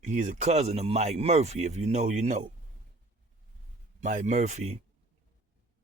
He's a cousin of Mike Murphy. If you know, you know. Mike Murphy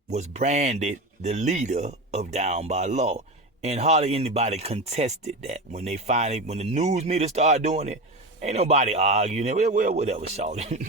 was branded the leader of Down by Law. And hardly anybody contested that. When the news media started doing it, ain't nobody arguing it. Well, whatever, shouting.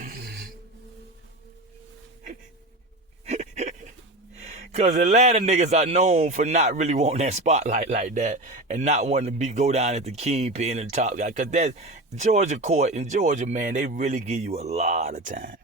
Because Atlanta niggas are known for not really wanting that spotlight like that and not wanting to go down at the kingpin and the top guy. Because that Georgia court, in Georgia, man, they really give you a lot of time.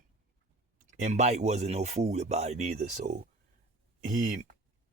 And Mike wasn't no fool about it either, so he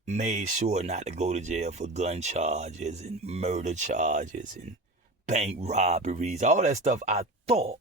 made sure not to go to jail for gun charges and murder charges and bank robberies, all that stuff I thought.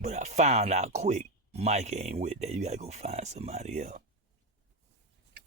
But I found out quick, Mike ain't with that. You gotta go find somebody else.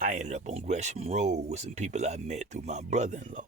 I ended up on Gresham Road with some people I met through my brother-in-law.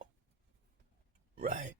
Right?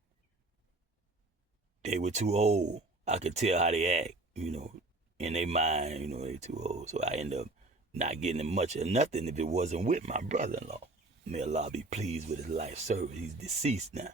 They were too old. I could tell how they act, you know, in their mind, you know, they too old. So I ended up not getting much of nothing if it wasn't with my brother-in-law. May Allah be pleased with his life service. He's deceased now.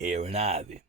Aaron Ivy.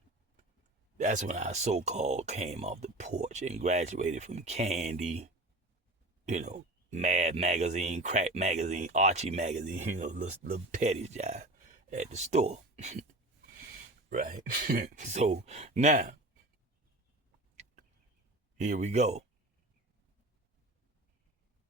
That's when I so-called came off the porch and graduated from Candy, you know, Mad Magazine, Crack Magazine, Archie Magazine, you know, little petty job at the store. Right? So now, here we go.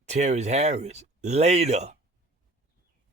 Terrence Harris, later.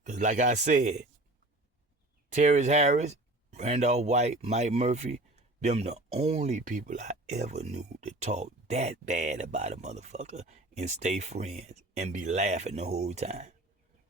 Because like I said, Terrence Harris, Randolph White, Mike Murphy, them the only people I ever knew to talk that bad about a motherfucker and stay friends and be laughing the whole time.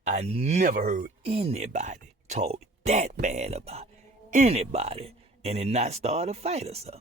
I never heard anybody talk that bad about anybody and then not start a fight or something.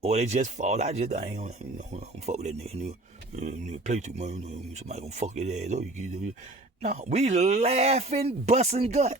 Or they just fought. I ain't gonna fuck with that nigga. Nigga play too much. Somebody gonna fuck his ass. No, we laughing, busting gut.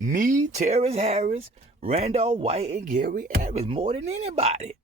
Me, Terrence Harris, Randolph White, and Gary Evans more than anybody.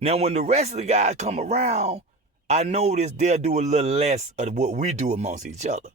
Now, when the rest of the guys come around, I notice they'll do a little less of what we do amongst each other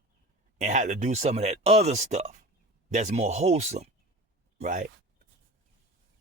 and have to do some of that other stuff that's more wholesome, right?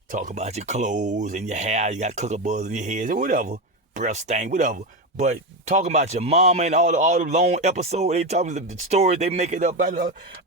Talk about your clothes and your hair, you got kookaburras in your head, or whatever, breath stank, whatever. But talking about your mama and all the long episodes, they talking about the stories they make it up.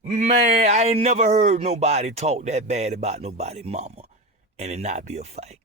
Man, I ain't never heard nobody talk that bad about nobody's mama and it not be a fight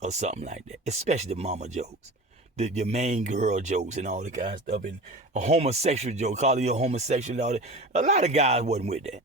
or something like that, especially the mama jokes. Your main girl jokes and all that kind of stuff, and a homosexual joke, calling you a homosexual and all that. A lot of guys wasn't with that.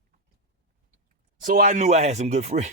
So I knew I had some good friends.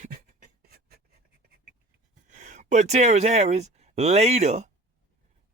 But Terrence Harris, later,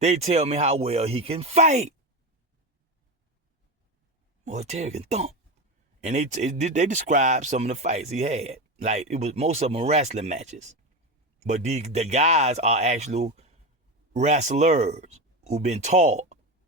they tell me how well he can fight. Well, Terry can thump. And they described some of the fights he had. Like, it was most of them were wrestling matches. But the guys are actual wrestlers who've been taught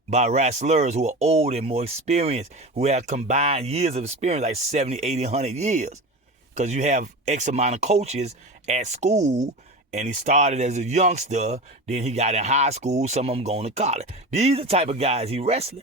by wrestlers who are old and more experienced, who have combined years of experience, like 70, 80, 100 years. Because you have X amount of coaches at school, and he started as a youngster, then he got in high school, some of them going to college. These are the type of guys he wrestling.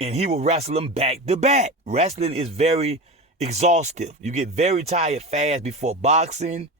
And he will wrestle them back to back. Wrestling is very exhaustive. You get very tired fast before boxing,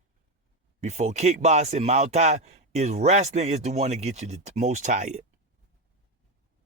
before kickboxing, Muay Thai. Wrestling is the one that gets you the most tired.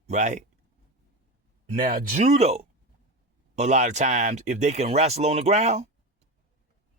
Right? Now, judo, a lot of times, if they can wrestle on the ground,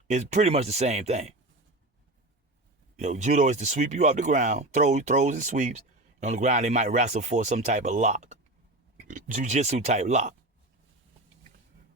it's pretty much the same thing. You know, judo is to sweep you off the ground, throws and sweeps. And on the ground, they might wrestle for some type of lock. Jiu-jitsu type lock.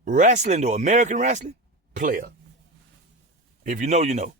Wrestling, though, American wrestling, player. If you know, you know.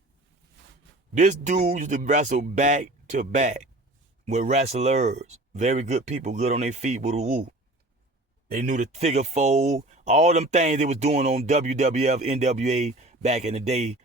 This dude used to wrestle back to back. with wrestlers, very good people, good on their feet with a woo. They knew the figure four, all them things they was doing on WWF, NWA back in the day.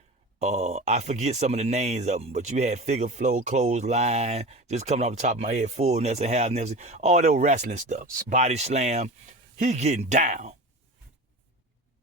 I forget some of the names of them, but you had figure flow, clothesline, just coming off the top of my head, full Nelson, half Nelson, all that wrestling stuff, body slam. He getting down.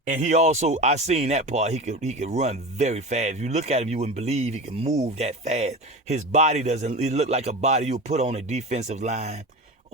And he also, I seen that part, he could run very fast. If you look at him, you wouldn't believe he can move that fast. His body doesn't, it look like a body you would put on a defensive line,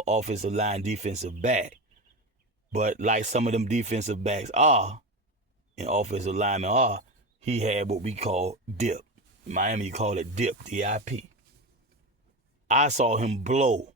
offensive line, defensive back. But like some of them defensive backs are, and offensive linemen are, he had what we call dip. In Miami, you call it dip, D-I-P. I saw him blow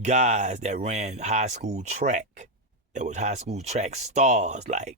guys that ran high school track. That was high school track stars, like.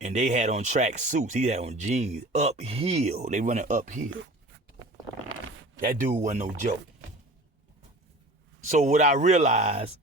And they had on track suits. He had on jeans, uphill. They running uphill. That dude wasn't no joke. So what I realized,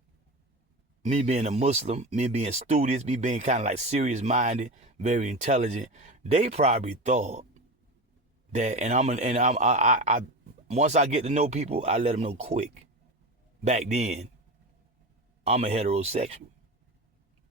me being a Muslim, me being studious, me being kind of like serious-minded, very intelligent, they probably thought that, I once I get to know people, I let them know quick. Back then, I'm a heterosexual.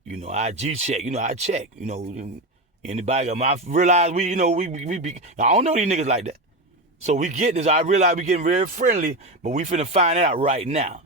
You know, I G-check, I check, anybody, I realize we be, I don't know these niggas like that. So we get this, I realize we getting very friendly, but we finna find out right now.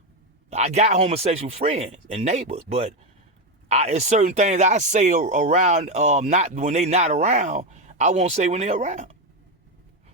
I got homosexual friends and neighbors, but it's certain things I say around, not when they not around, I won't say when they around.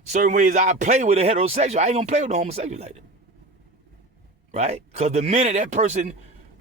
Certain ways I play with a heterosexual, I ain't gonna play with a homosexual like that. Right? Because the minute that person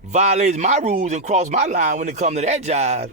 violates my rules and cross my line when it comes to that jive,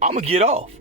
I'm gonna get off.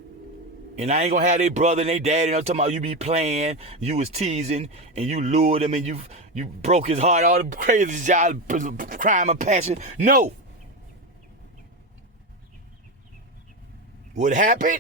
And I ain't gonna have their brother and their daddy talking about you be playing, you was teasing, and you lured him and you broke his heart, all the crazy job, crime and passion. No. What happened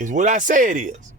is what I say it is.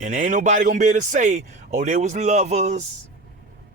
And ain't nobody gonna be able to say, oh, they was lovers,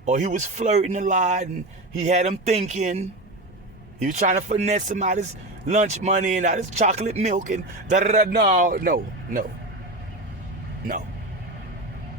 or he was flirting a lot and he had him thinking. He was trying to finesse him out his lunch money and out his chocolate milk and da-da-da. No.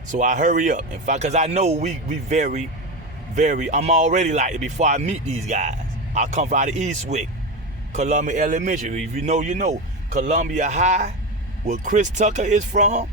So I hurry up. In fact, because I know we very, very, I'm already like it before I meet these guys. I come from out of Eastwick, Columbia Elementary. If you know, you know. Columbia High, where Chris Tucker is from.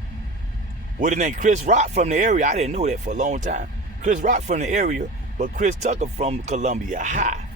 What his name? Chris Rock from the area. I didn't know that for a long time. Chris Rock from the area, but Chris Tucker from Columbia High.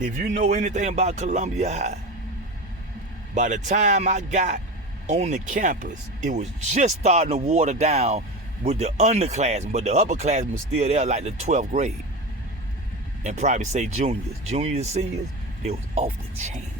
If you know anything about Columbia High, by the time I got on the campus, it was just starting to water down with the underclassmen, but the upperclassmen was still there like the 12th grade. And probably say juniors. Juniors and seniors, they was off the chain.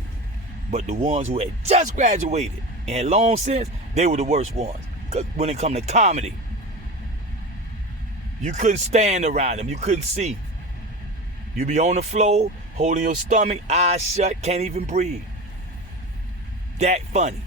But the ones who had just graduated and had long since, they were the worst ones. When it come to comedy, you couldn't stand around them. You couldn't see. You be on the floor, holding your stomach, eyes shut, can't even breathe. That funny.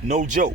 No joke.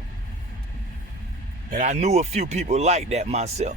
And I knew a few people like that myself.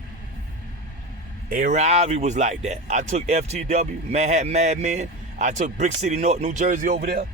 Aaron Ivy was like that. I took FTW, Manhattan Mad Men. I took Brick City, North New Jersey over there.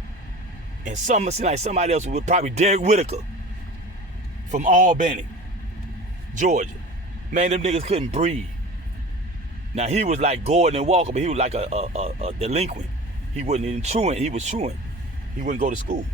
And seemed like somebody else was probably Derek Whitaker from Albany, Georgia. Man, them niggas couldn't breathe. Now, he was like Gordon and Walker, but he was like a delinquent. He wasn't even truant. He was truant. He wouldn't go to school.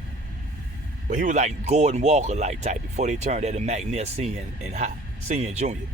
But he was like Gordon Walker-like type before they turned that to McNair Senior and Senior and Junior.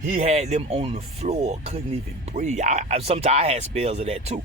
He had them on the floor, couldn't even breathe. Sometimes I had spells of that too.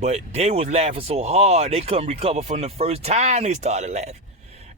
But they was laughing so hard, they couldn't recover from the first time they started laughing.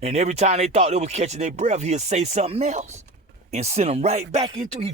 And every time they thought they was catching their breath, he'd say something else and send them right back into, he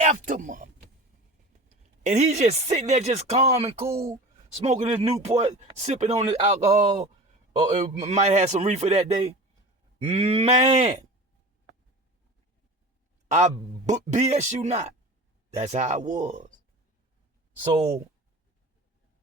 effed them up. And he's just sitting there just calm and cool, smoking his Newport, sipping on his alcohol, or might have some reefer that day. Man, I BS you not. That's how it was. So,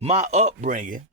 my upbringing,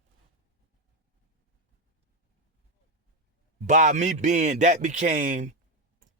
by me being, that became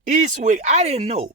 Eastwick. I didn't know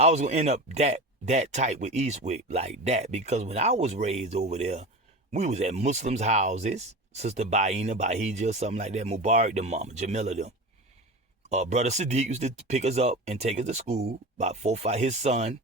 I was gonna end up that tight with Eastwick like that, because when I was raised over there, we was at Muslims' houses. Sister Baina, Bahija, or something like that. Mubarak, the mama, Jamila, them. Brother Sadiq used to pick us up and take us to school. About 4 or 5, his son,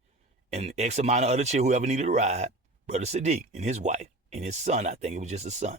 and X amount of other chicks, whoever needed a ride, Brother Sadiq and his wife and his son, I think it was just a son.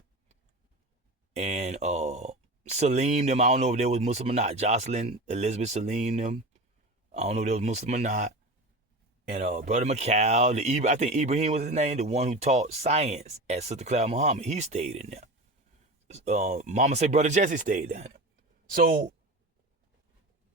And Salim them, I don't know if they was Muslim or not. Jocelyn, Elizabeth, Salim them, I don't know if they was Muslim or not. And Brother McCall, I think Ibrahim was his name, the one who taught science at Sister Clara Muhammad. He stayed in there. Mama say Brother Jesse stayed down there. So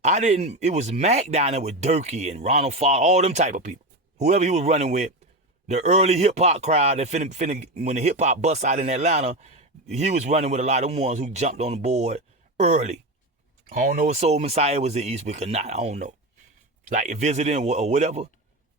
it was Mac down there with Durkee and Ronald Fox, all them type of people. Whoever he was running with, the early hip hop crowd that when the hip hop bust out in Atlanta, he was running with a lot of them ones who jumped on the board early. I don't know if Soul Messiah was in Eastwick or not. I don't know. Like visiting or whatever.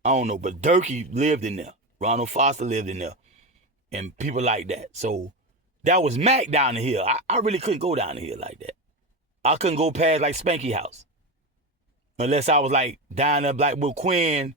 I don't know. But Durkee lived in there. Ronald Foster lived in there. And people like that. So that was Mac down the hill. I really couldn't go down the hill like that. I couldn't go past like Spanky House. Unless I was like down there like with Quinn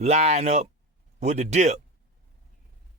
lying up with the dip.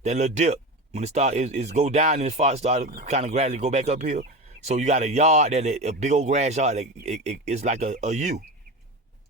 That little dip. When it started, it's go down and it started kind of gradually go back uphill. So you got a yard, a big old grass yard. It's like a U.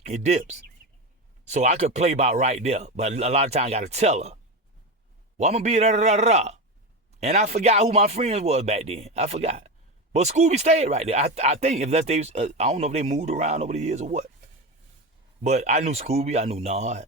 It dips. So I could play about right there. But a lot of times I got to tell her, well, I'm going to be da-da-da-da-da. And I forgot who my friends was back then. I forgot. But Scooby stayed right there. I think unless they, I don't know if they moved around over the years or what. But I knew Scooby. I knew Nod.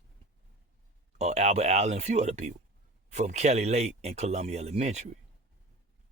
Albert Allen, and a few other people from Kelly Lake and Columbia Elementary.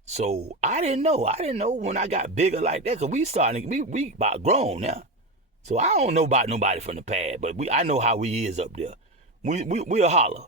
So I didn't know. I didn't know when I got bigger like that, because we about grown now. So I don't know about nobody from the past, but I know how we is up there. We'll holler.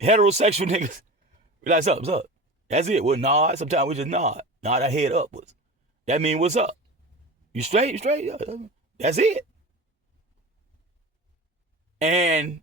Heterosexual niggas, we like, what's up? That's it. We'll nod. Sometimes we just nod our head upwards. That mean, what's up? You straight? You straight? That's it. And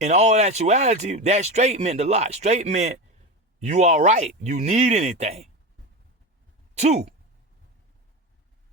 in all actuality, that straight meant a lot. Straight meant you all right. You need anything. 2.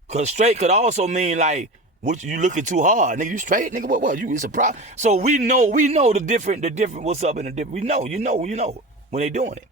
Because straight could also mean like, what, you looking too hard. Nigga, you straight? Nigga, what? You, it's a problem. So we know the different what's up and the different. We know, you know when they doing it.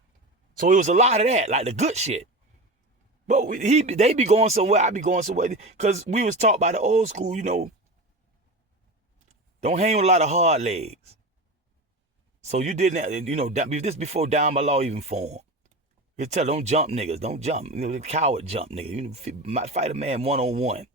So it was a lot of that, like the good shit. But they be going somewhere, I be going somewhere. Because we was taught by the old school, don't hang with a lot of hard legs. So you didn't, this before Down by Law even formed. You tell, don't jump niggas, don't jump. The coward jump nigga. You fight a man one-on-one.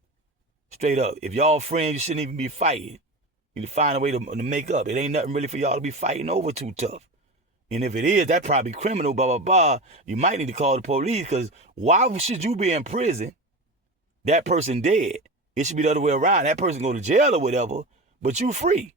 Straight up. If y'all friends, you shouldn't even be fighting. You need to find a way to make up. It ain't nothing really for y'all to be fighting over too tough. And if it is, that's probably criminal, blah, blah, blah. You might need to call the police, because why should you be in prison, that person dead? It should be the other way around. That person go to jail or whatever, but you free.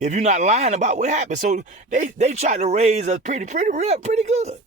If you're not lying about what happened. So they try to raise us pretty good.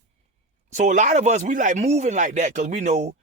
So a lot of us, we like moving like that because we know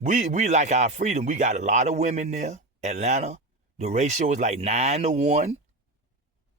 we like our freedom. We got a lot of women there. Atlanta, the ratio is like 9-1.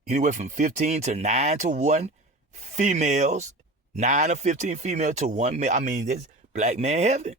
Anywhere from 15 to 9-1. Females, 9 or 15 females to 1 male. I mean, there's black man heaven.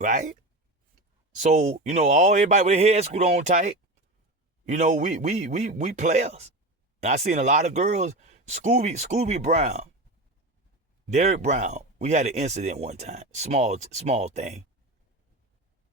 Right? So, everybody with their head screwed on tight. We players. And I seen a lot of girls, Scooby Brown, Derek Brown. We had an incident one time, small thing.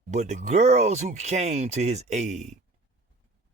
But the girls who came to his aid,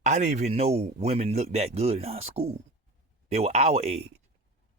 I didn't even know women looked that good in our school. They were our age.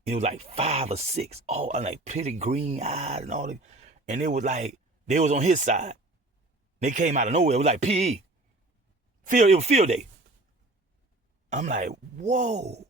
It was like 5 or 6, all like pretty green eyes and all that. And it was like, they was on his side. They came out of nowhere. It was like PE. It was field day. I'm like, whoa.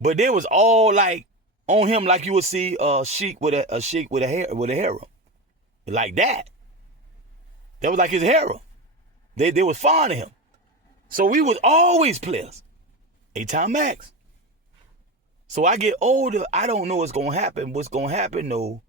But they was all like on him, like you would see a sheik with a harem. Like that. That was like his harem. They was fond of him. So we was always players. 8-time max. So I get older, I don't know what's gonna happen. What's gonna happen though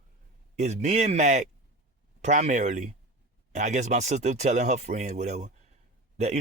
is me and Mac primarily, and I guess my sister telling her friends, whatever, that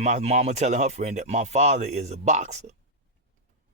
my mama telling her friend that my father is a boxer.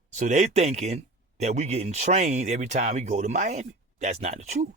So they thinking that we getting trained every time we go to Miami. That's not the truth.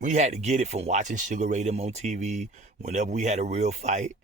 We had to get it from watching Sugar Ray them on TV whenever we had a real fight.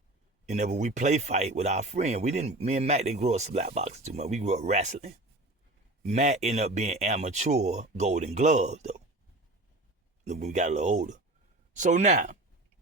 Whenever we play fight with our friend. Me and Mac didn't grow up slap boxing too much. We grew up wrestling. Matt ended up being amateur Golden Gloves, though. When we got a little older. So now,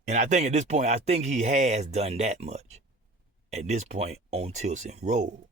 and I think at this point, he has done that much. At this point, on Tilson Road.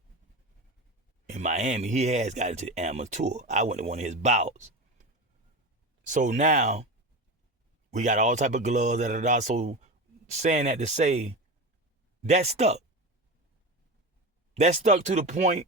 in Miami. He has got into the amateur. I went to one of his bouts. So now we got all type of gloves. So saying that to say that stuck. That stuck to the point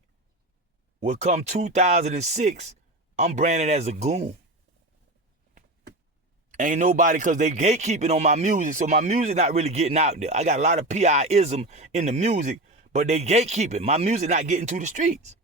where come 2006, I'm branded as a goon. Ain't nobody, because they gatekeeping on my music, so my music not really getting out there. I got a lot of PI-ism in the music, but they gatekeeping. My music not getting to the streets.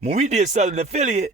When we did Southern Affiliate,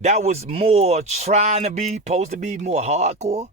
that was more supposed to be more hardcore,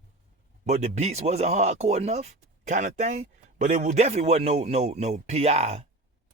but the beats wasn't hardcore enough, kind of thing. But it definitely wasn't no PI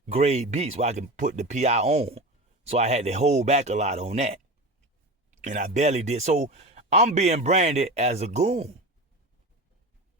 grade beats where I can put the PI on. So I had to hold back a lot on that. And I barely did. So I'm being branded as a goon.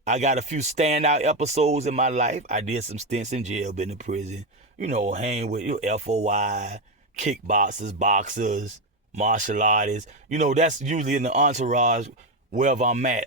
I got a few standout episodes in my life. I did some stints in jail, been in prison, hang with FOI, kickboxers, boxers, martial artists. That's usually in the entourage wherever I'm at.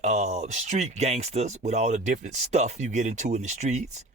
Street gangsters with all the different stuff you get into in the streets,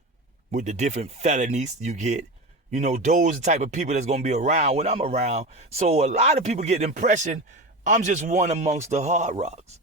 with the different felonies you get. Those are the type of people that's going to be around when I'm around. So a lot of people get the impression I'm just one amongst the hard rocks,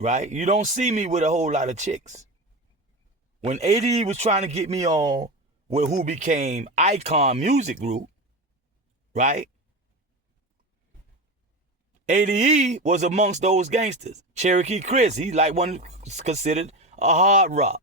right? You don't see me with a whole lot of chicks. When ADE was trying to get me on with who became Icon Music Group, right? ADE was amongst those gangsters. Cherokee Chris, he's like one considered a hard rock.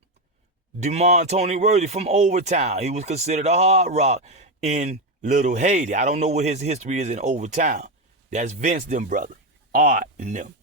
Dumont Tony Worthy from Overtown, he was considered a hard rock in Little Haiti. I don't know what his history is in Overtown. That's Vince, them brother, Art, and them.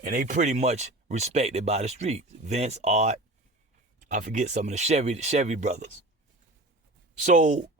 And they pretty much respected by the streets. Vince, Art, I forget some of the Chevy brothers. So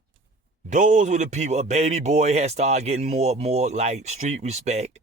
those were the people. A Baby Boy had started getting more like street respect.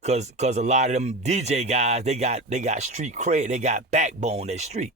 Cause a lot of them DJ guys, they got street cred, they got backbone, that street.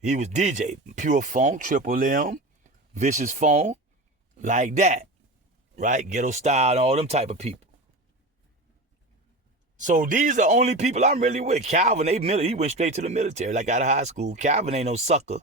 He was DJ, Pure Funk, Triple M, Vicious Funk, like that. Right? Ghetto Style and all them type of people. So these are only people I'm really with. Calvin, he went straight to the military, like out of high school. Calvin ain't no sucker.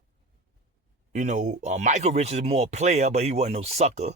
Michael Rich is more player, but he wasn't no sucker.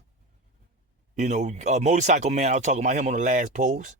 Motorcycle Man, I was talking about him on the last post.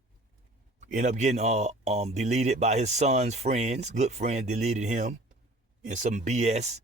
Ended up getting deleted by his son's friends. Good friend deleted him in some BS.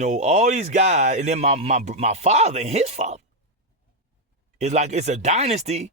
All these guys, and then my father and his father. It's like it's a dynasty.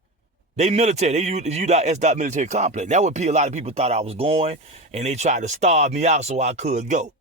They military. They U.S. military complex. That would be a lot of people thought I was going, and they tried to starve me out so I could go.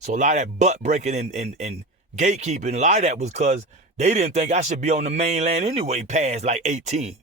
So a lot of that butt breaking and gatekeeping, a lot of that was because they didn't think I should be on the mainland anyway past like 18.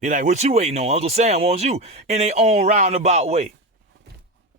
They're like, what you waiting on? Uncle Sam wants you in their own roundabout way.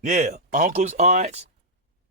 Yeah, uncles, aunts,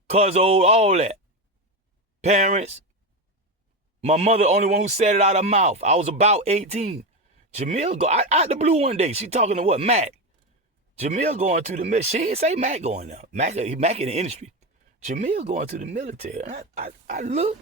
cousins, all that. Parents. My mother, only one who said it out of her mouth. I was about 18. Jamil out the blue one day. She talking to what? Mac. Jamil going to the military. She didn't say Mac going there. Mac in the industry. Jamil going to the military. I looked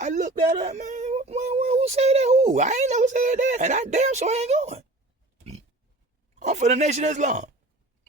at her, man. Who said that? Who? I ain't never said that. And I damn sure ain't going. I'm for the Nation of Islam.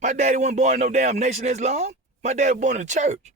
My daddy wasn't born in no damn Nation of Islam. My daddy was born in the church.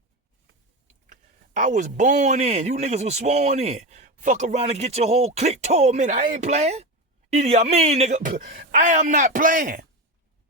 I was born in. You niggas was sworn in. Fuck around and get your whole clique tormented. I ain't playing. Idi Amin, nigga. I am not playing.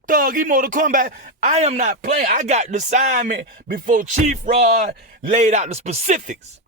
Thug Emo to come back. I am not playing. I got the assignment before Chief Rod laid out the specifics.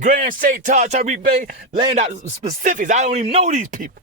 Grand State Taj Tariq Bey laying out the specifics. I don't even know these people.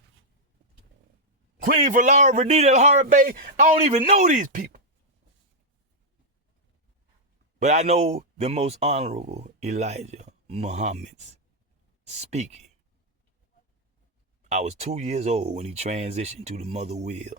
Queen Valara Radita Harabe, I don't even know these people. But I know the most honorable Elijah Muhammad's speaking. I was 2 years old when he transitioned to the mother wheel.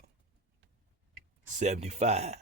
75.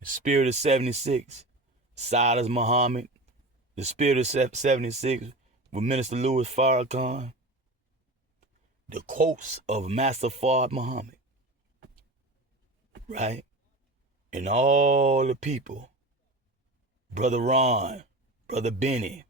The spirit of 76, Silas Muhammad. The spirit of 76 with Minister Louis Farrakhan. The quotes of Master Fard Muhammad. Right? And all the people. Brother Ron, Brother Benny,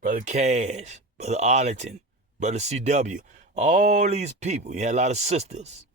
Brother Cash, Brother Arlington, Brother CW. All these people. You had a lot of sisters.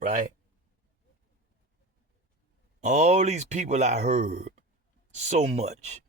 Right? All these people I heard so much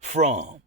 from,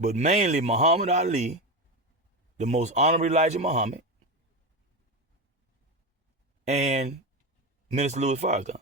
but mainly Muhammad Ali, the most honorable Elijah Muhammad, and Minister Louis Farrakhan.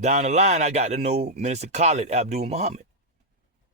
Down the line, I got to know Minister Khalid Abdul Muhammad,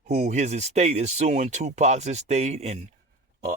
who his estate is suing Tupac's estate and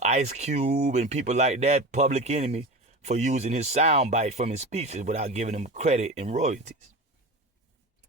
Ice Cube and people like that, Public Enemy, for using his soundbite from his speeches without giving him credit and royalties.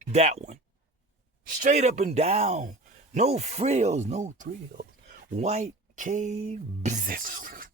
That one. Straight up and down. No frills, no thrills. White cave business.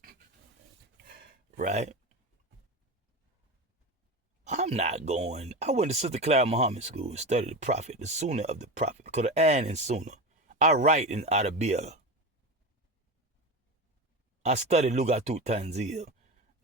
Right? I'm not going. I went to Sister Clara Muhammad School and studied the Prophet, the Sunnah of the Prophet, Quran and Sunnah. I write in Arabiya. I studied Lugatut Tanzil.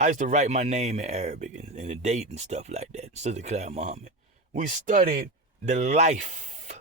I used to write my name in Arabic and the date and stuff like that. Sister Clara Muhammad. We studied the life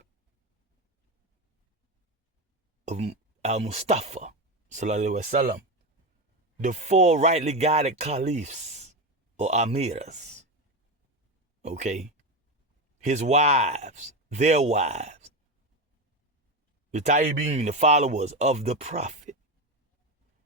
of Al-Mustafa, sallallahu alaihi wasallam, the 4 rightly guided caliphs or amiras. Okay, his wives, their wives, the Tayyibin, the followers of the Prophet.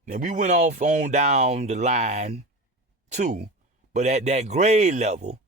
Now we went off on down the line too, but at that grade level,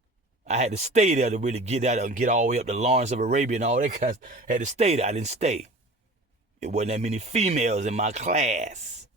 I had to stay there to really get out and get all the way up to Lawrence of Arabia and all that kind of stuff. I had to stay there. I didn't stay. It wasn't that many females in my class,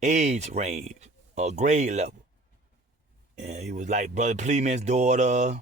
age range or grade level. And it was like Brother Pleeman's daughter,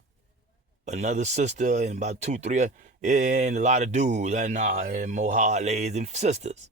another sister, and about 2, 3, and a lot of dudes, and more hard ladies and sisters.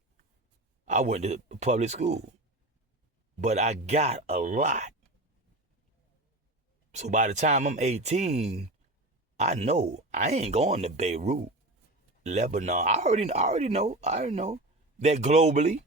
I went to public school, but I got a lot. So by the time I'm 18, I know I ain't going to Beirut, Lebanon. I already know that globally,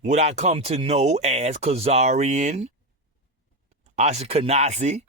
what I come to know as Khazarian, Ashkenazi,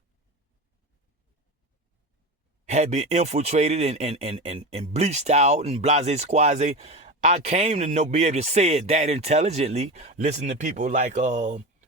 had been infiltrated and bleached out and blase squaze. I came to know, be able to say it that intelligently. Listen to people like,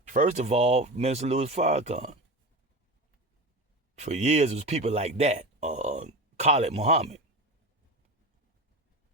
first of all, Minister Louis Farrakhan. For years, it was people like that. Khalid Muhammad.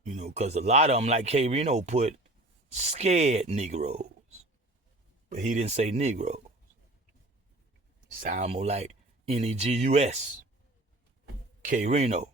You know, because a lot of them, like K. Reno, put scared Negroes. But he didn't say Negroes. Sound more like Negus. K. Reno.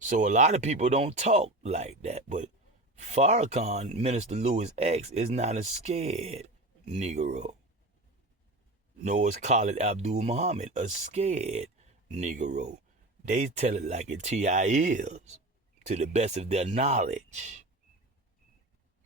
So a lot of people don't talk like that. But Farrakhan, Minister Louis X, is not a scared Negro. Nor is Khalid Abdul Muhammad a scared Negro. They tell it like it T.I. is, to the best of their knowledge.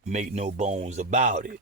Make no bones about it.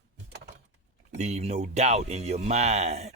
Leave no doubt in your mind.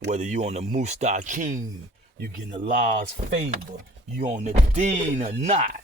Whether you on the Mustaqim, you getting Allah's favor, you on the deen or not.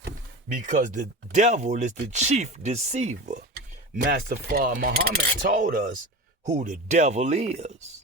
Because the devil is the chief deceiver. Master Fard Muhammad told us who the devil is.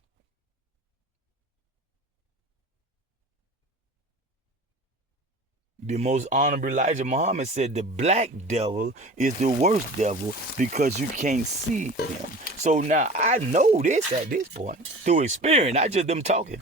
The most honorable Elijah Muhammad said the black devil is the worst devil because you can't see him. So now I know this at this point through experience, not just them talking.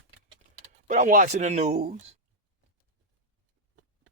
But I'm watching the news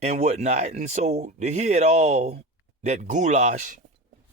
and whatnot. And so to hear it all, that goulash,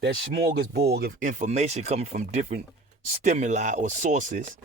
that smorgasbord of information coming from different stimuli or sources,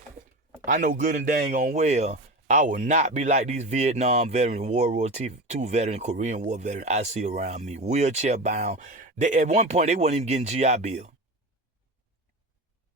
I know good and dang on well I will not be like these Vietnam veterans, World War II veterans, Korean War veterans I see around me, wheelchair bound. At one point, they weren't even getting GI Bill.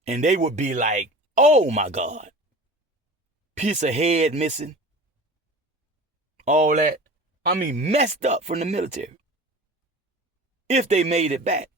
And they would be like, oh my God, piece of head missing, all that. I mean, messed up from the military. If they made it back.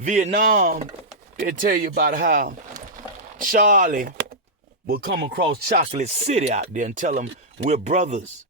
Vietnam, they tell you about how Charlie will come across Chocolate City out there and tell them, we're brothers.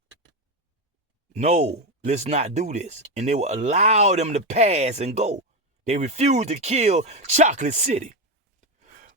No, let's not do this. And they will allow them to pass and go. They refuse to kill Chocolate City.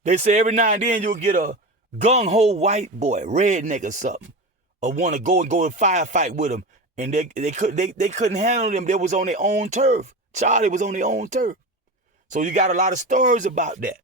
They say every now and then you'll get a gung-ho white boy, redneck or something, or want to go and firefight with them. And they couldn't handle them. They was on their own turf. Charlie was on their own turf. So you got a lot of stories about that.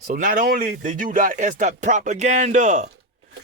So not only the U.S. propaganda,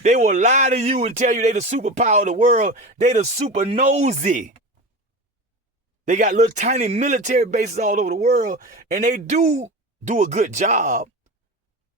They will lie to you and tell you they the superpower of the world. They the super nosy. They got little tiny military bases all over the world, and they do a good job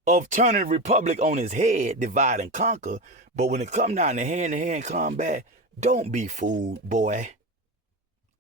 of turning the republic on its head, divide and conquer. But when it come down to hand-to-hand combat, don't be fooled, boy,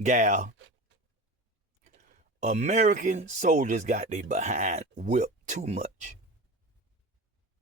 gal. American soldiers got their behind whipped too much.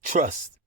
Trust.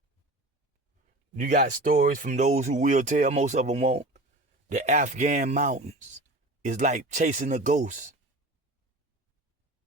You got stories from those who will tell, most of them won't. The Afghan mountains is like chasing a ghost.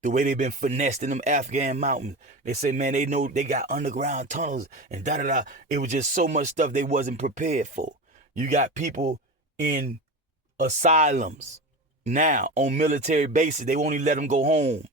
The way they've been finessed in them Afghan mountains. They say, man, they know they got underground tunnels and da-da-da. It was just so much stuff they wasn't prepared for. You got people in asylums now on military bases. They won't even let them go home.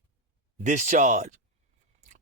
Discharged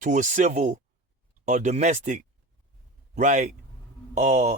to a civil or domestic, right,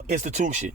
institution.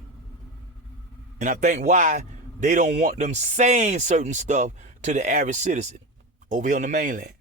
And I think why they don't want them saying certain stuff to the average citizen over here on the mainland.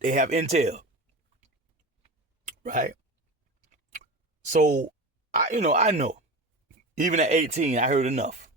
They have intel, right? So, I know. Even at 18, I heard enough.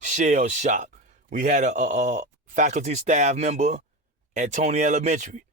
Shell shock. We had a faculty staff member at Tony Elementary.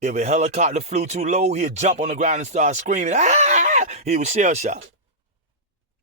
If a helicopter flew too low, he'd jump on the ground and start screaming, ah! He was shell shocked.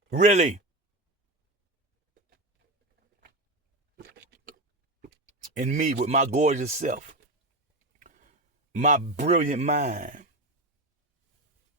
Really? And me with my gorgeous self, my brilliant mind,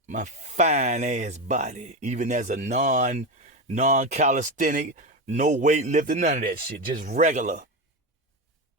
my fine ass body, even as a non-calisthenic, no weightlifting, none of that shit, just regular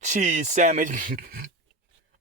cheese sandwich,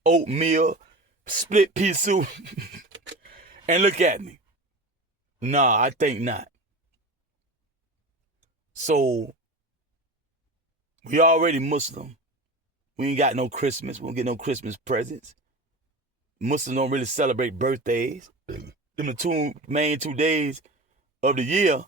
oatmeal, split pea soup, and look at me. Nah, I think not. So, we already Muslim. We ain't got no Christmas. We don't get no Christmas presents. Muslims don't really celebrate birthdays. Them the main two days of the year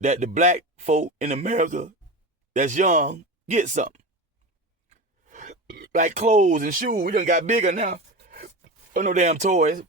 that the black folk in America that's young get something. Like clothes and shoes. We done got bigger now. No damn toys.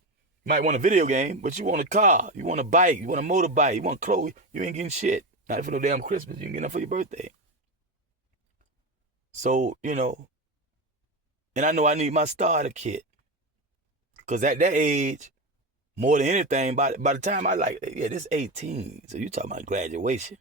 Might want a video game, but you want a car. You want a bike. You want a motorbike. You want clothes. You ain't getting shit. Not for no damn Christmas. You ain't getting nothing for your birthday. So, and I know I need my starter kit. Because at that age, more than anything, by the time this 18. So you talking about graduation.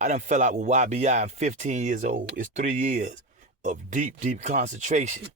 I done fell out with YBI. I'm 15 years old. It's 3 years of deep, deep concentration.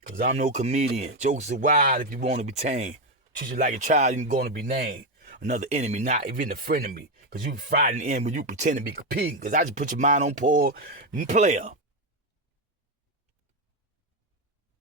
Because I'm no comedian. Jokes are wild if you want to be tame. Treat you like a child, you're going to be named. Another enemy, not even a friend of me. Because you fried in when you pretend to be competing. Because I just put your mind on pause and player.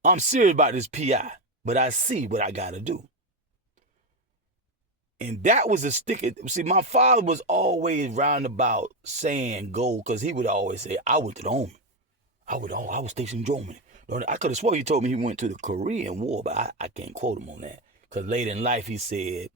I'm serious about this PI, but I see what I got to do. And that was a sticker. See, my father was always roundabout saying go, because he would always say, I went to the Army. I was stationed in Germany. I could have swore he told me he went to the Korean War, but I can't quote him on that. Because later in life he said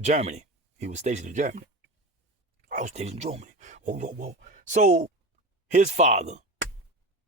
Germany. He was stationed in Germany. I was stationed in Germany. Whoa. So his father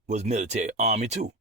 was military, Army too.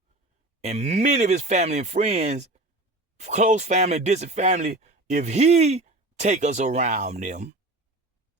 And many of his family and friends, close family, distant family, if he take us around them,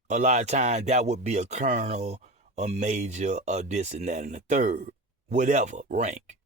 a lot of times that would be a colonel, a major, a this and that and the third, whatever rank.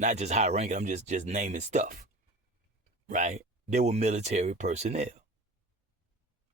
Not just high ranking, I'm just naming stuff, right? They were military personnel,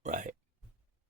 right?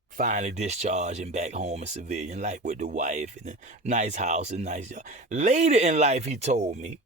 Finally discharged and back home in civilian life with the wife and a nice house and nice job. Later in life, he told me,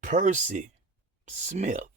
Percy Smith,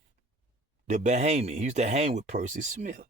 the Bahamian, he used to hang with Percy Smith.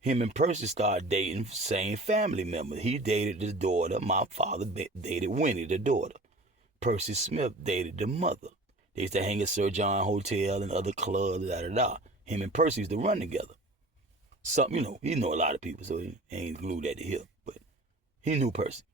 Him and Percy started dating same family member. He dated the daughter. My father dated Winnie, the daughter. Percy Smith dated the mother. They used to hang at Sir John Hotel and other clubs, da-da-da. Him and Percy used to run together. Something, he know a lot of people, so he ain't glued at the hip, but he knew Percy.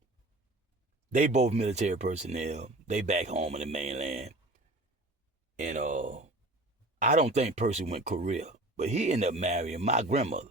They both military personnel. They back home in the mainland. And I don't think Percy went Korea, but he ended up marrying my grandmother.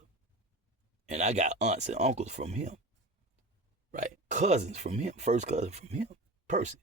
And I got aunts and uncles from him, right? Cousins from him, first cousin from him, Percy.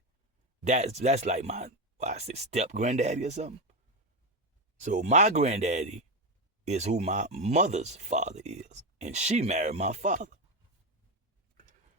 That's like my, step granddaddy or something. So my granddaddy is who my mother's father is, and she married my father.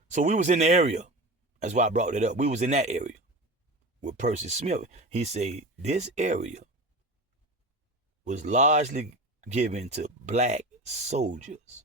So we was in the area. That's why I brought it up. We was in that area with Percy Smith. He said this area was largely given to black soldiers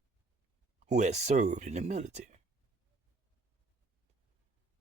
who had served in the military.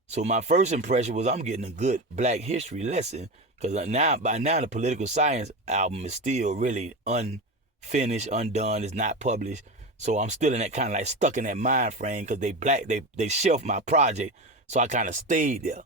So my first impression was I'm getting a good black history lesson, because by now the political science album is still really unfinished, undone, it's not published. So I'm still in that kind of like stuck in that mind frame, because they shelved my project, so I kind of stayed there.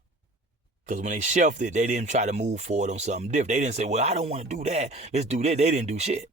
Because when they shelved it, they didn't try to move forward on something different. They didn't say, well, I don't want to do that, let's do that. They didn't do shit.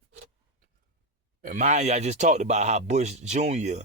And mind you, I just talked about how Bush Jr.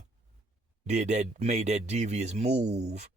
made that devious move,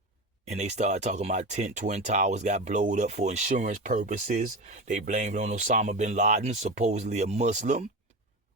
and they started talking about Twin Towers got blowed up for insurance purposes. They blamed it on Osama bin Laden, supposedly a Muslim,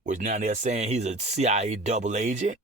which now they're saying he's a CIA double agent,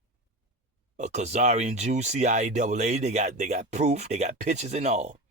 a Khazarian Jew CIA double agent. They got proof, they got pictures and all.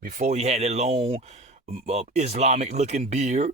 Before he had that long Islamic-looking beard,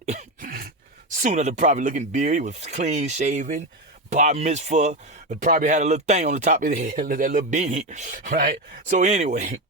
sooner the prophet-looking beard, he was clean shaven, bar mitzvah, and probably had a little thing on the top of his head, that little beanie, right? So anyway,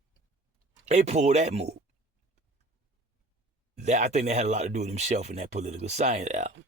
they pulled that move. I think that had a lot to do with him shelving that political science album.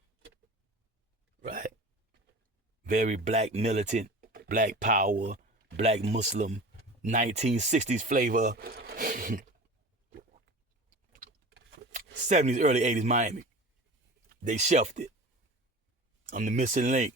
Right? Very black militant, black power, black Muslim, 1960s flavor, 70s, early 80s Miami. They shelved it. I'm the missing link.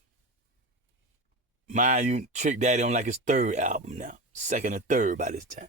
Mind you, Trick Daddy on like his third album now. Second or third by this time.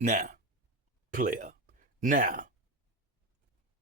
Now, player. Now,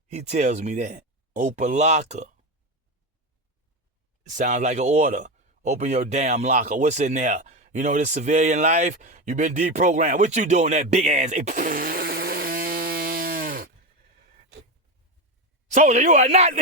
he tells me that. Open locker. It sounds like an order. Open your damn locker. What's in there? You know, this civilian life, you've been deprogrammed. What you doing, that big ass? Soldier, you are not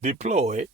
deployed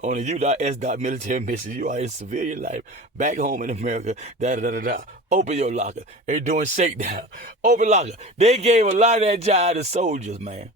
on a U.S. military mission. You are in civilian life, back home in America, da-da-da-da-da. Open your locker. They're doing shakedown. Open locker. They gave a lot of that job to soldiers, man.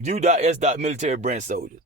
U.S. military branch soldiers.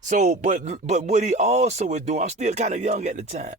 So, but what he also was doing, I'm still kind of young at the time.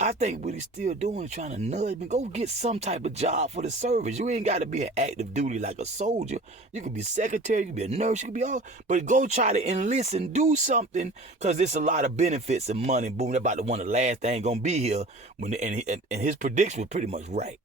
I think what he's still doing is trying to nudge me. Go get some type of job for the service. You ain't got to be an active duty like a soldier. You could be secretary, you could be a nurse, you could be all. But go try to enlist and do something, because there's a lot of benefits and money. Boom, they're about to one of the last thing gonna be here. And his prediction was pretty much right.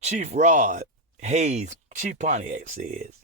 Chief Rod Hayes, Chief Pontiac says,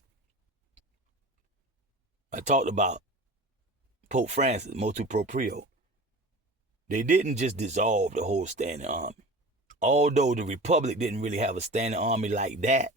I talked about Pope Francis, motu proprio. They didn't just dissolve the whole standing army. Although the Republic didn't really have a standing army like that,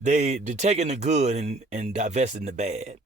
they're taking the good and divesting the bad.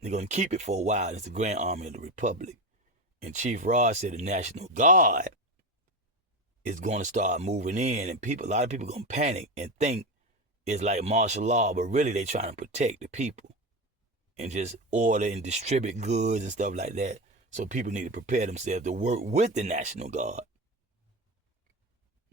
They're going to keep it for a while. It's the Grand Army of the Republic. And Chief Rod said the National Guard is going to start moving in, and a lot of people are going to panic and think it's like martial law, but really they're trying to protect the people and just order and distribute goods and stuff like that. So people need to prepare themselves to work with the National Guard.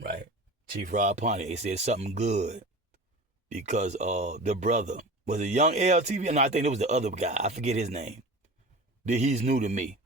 Right? Chief Rod Pontiac, he said something good, because the brother, was it Young LTV? No, I think it was the other guy. I forget his name. He's new to me.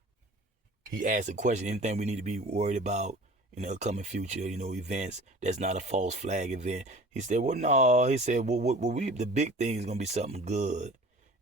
He asked a question, anything we need to be worried about in the upcoming future, events that's not a false flag event. He said, well, no. He said, well, the big thing is going to be something good.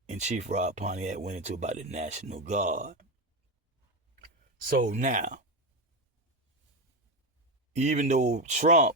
And Chief Rod Pontiac went into about the National Guard. So now, even though Trump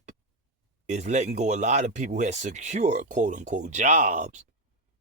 is letting go a lot of people who had secure, quote unquote, jobs,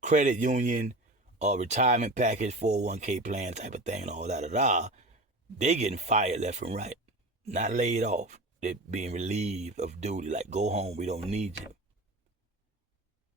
credit union, retirement package, 401k plan type of thing, and all that, they getting fired left and right. Not laid off. They're being relieved of duty, like, go home, we don't need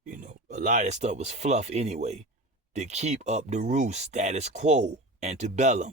you. A lot of that stuff was fluff anyway, to keep up the roost, status quo, antebellum.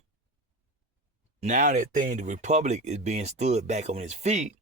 Now that thing, the Republic is being stood back on its feet,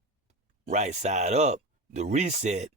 right side up, the reset,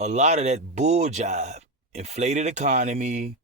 a lot of that bull jive, inflated economy,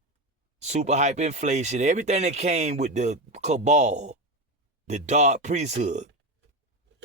super hyperinflation, everything that came with the cabal, the dark priesthood,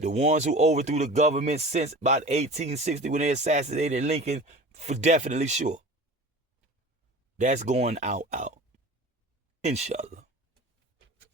The ones who overthrew the government since about 1860 when they assassinated Lincoln, for definitely sure. That's going out. Inshallah.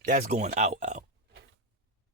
That's going out.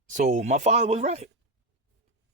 So my father was right.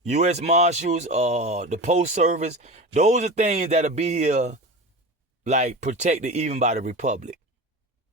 U.S. Marshals, the Post Service, those are things that'll be here, like, protected even by the Republic.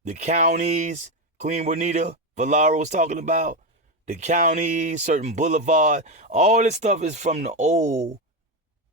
The counties, Queen Juanita Valaro was talking about, the counties, certain boulevard, all this stuff is from the old,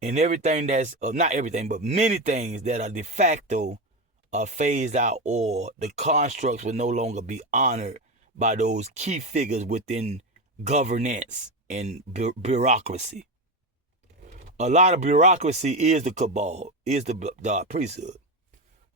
and everything that's, not everything, but many things that are de facto are phased out, or the constructs will no longer be honored by those key figures within governance and bureaucracy. A lot of bureaucracy is the cabal, is the priesthood.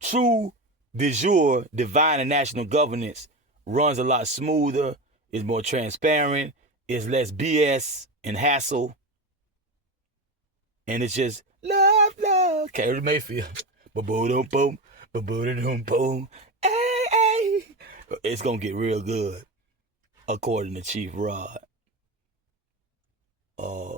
True de jure divine and national governance runs a lot smoother, is more transparent, is less BS and hassle, and it's just love. Carrie Mayfield. Ba-boom, ba-boom, hey. It's gonna get real good, according to Chief Rod.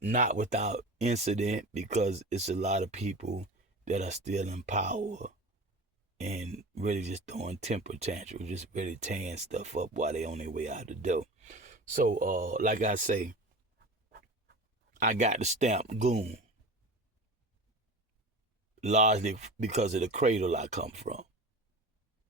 Not without incident, because it's a lot of people that are still in power and really just throwing temper tantrums, just really tearing stuff up while they on their way out the door. So, like I say, I got the stamp goon, largely because of the cradle I come from,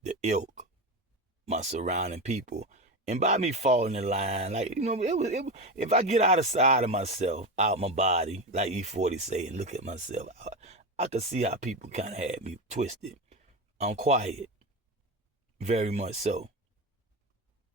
the ilk, my surrounding people. And by me falling in line, like, if I get outside of myself, out my body, like E40 say, and look at myself, I could see how people kind of had me twisted. I'm quiet, very much so.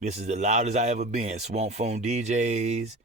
This is the loudest I ever been. Swamp Phone DJs,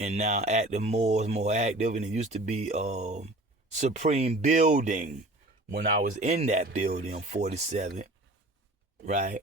and now Active MOORS, more active, and it used to be Supreme Building when I was in that building on 47, right?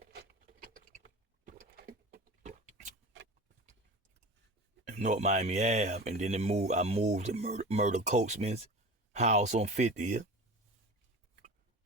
North Miami Ave, and then I moved to Murder Coachman's house on 50th.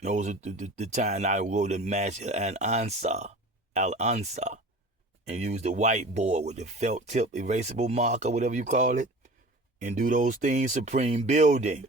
Those are the time I would go to Master and Al Ansar, and use the whiteboard with the felt tip erasable marker, whatever you call it, and do those things. Supreme Building,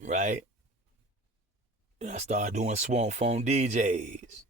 right? And I started doing Swamp Phone DJs.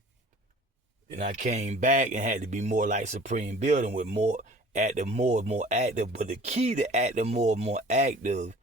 And I came back and had to be more like Supreme Building with more active, more active. But the key to active, more active,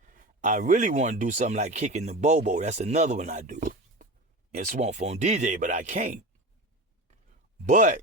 I really want to do something like Kicking the Bobo. That's another one I do. And Swamp Phone DJ, but I can't. But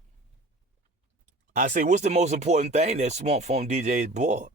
I say, what's the most important thing that Swamp Phone DJs brought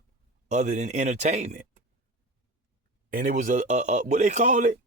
other than entertainment? And it was a what they call it?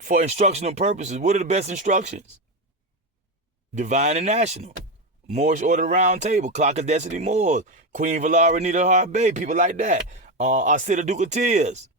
For instructional purposes. What are the best instructions? Divine and National. Moorish Order Round Table. Clock of Destiny Moors. Queen Valara, Nita Hart Bay. People like that. Arcida Duke of Tears.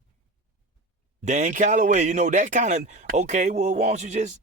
Dan Calloway. That kind of, okay, well, why don't you just,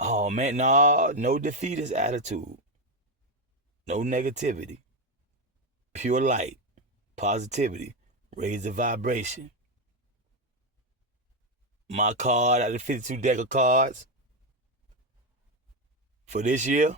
oh, man, nah, no defeatist attitude. No negativity. Pure light. Positivity. Raise the vibration. My card out of the 52 deck of cards for this year,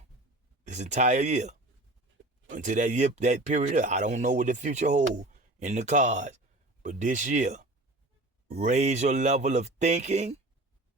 this entire year, until that period, I don't know what the future holds in the cards. But this year, raise your level of thinking,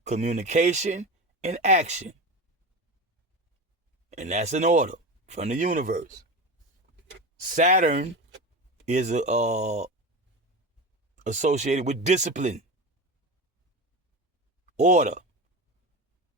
communication, and action. And that's an order from the universe. Saturn is associated with discipline, order.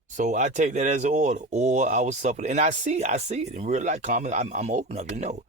So I take that as an order, or I was suffering, and I see it in real life. I'm old enough to know,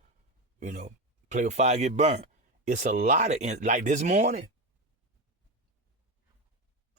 play with fire, get burned. It's a lot of, like this morning,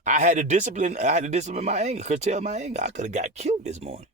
I had to discipline my anger, curtail my anger. I could have got killed this morning.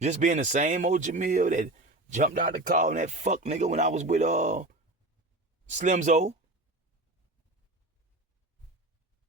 Just being the same old Jamil that jumped out the car and that fuck nigga when I was with Slim Zo.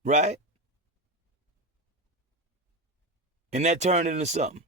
Right? And that turned into something.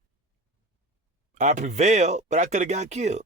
I prevailed, but I could have got killed.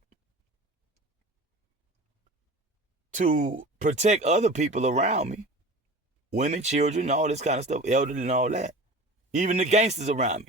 To protect other people around me, women, children, all this kind of stuff, elderly and all that, even the gangsters around me.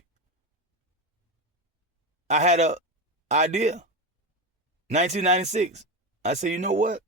I had a idea. 1996, I said, you know what?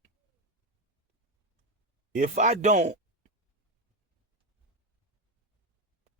If I don't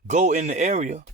go in the area,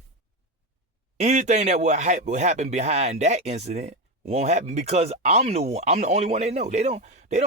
anything that will happen behind that incident won't happen because I'm the only one they know. They don't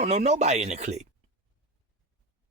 know nobody in the clique.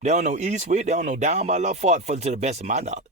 They don't know Eastwood. They don't know Down by Law Fort, to the best of my knowledge.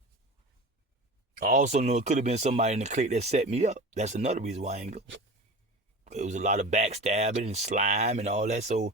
I also know it could have been somebody in the clique that set me up. That's another reason why I ain't go. It was a lot of backstabbing and slime and all that. So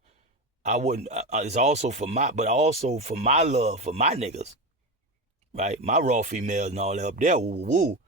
I wouldn't. It's also for my love for my niggas, right? My raw females and all that up there. Woo woo.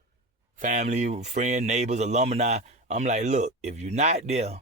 Family, friend, neighbors, alumni. I'm like, look, if you're not there,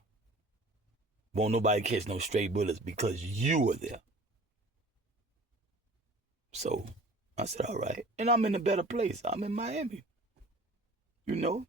won't nobody catch no stray bullets because you were there. So I said, all right. And I'm in a better place. I'm in Miami. You know.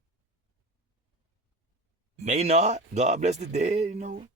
Maynard, God bless the dead, you know.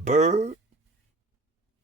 Bird,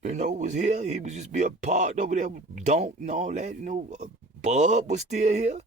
you know, was here. He was just be parked over there with Donk and all that, you know. Bub was still here.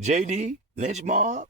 JD, Lynch Mob.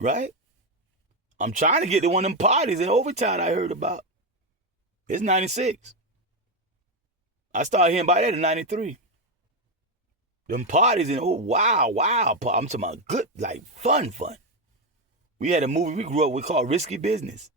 Right? I'm trying to get to one of them parties in Overtown I heard about. It's 96. I started hearing about that in 93. Them parties in, wow. I'm talking about good, like fun. We had a movie we grew up with called Risky Business.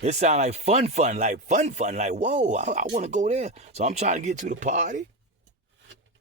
It sounded like fun, like whoa, I want to go there. So I'm trying to get to the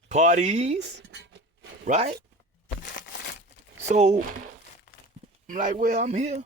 parties, right? So I'm like, well, I'm here.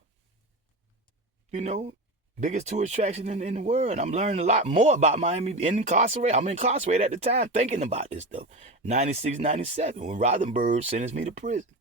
You know, biggest tourist attraction in the world. I'm learning a lot more about Miami. I'm incarcerated at the time thinking about this stuff. 96, 97, when Rothenberg sentenced me to prison.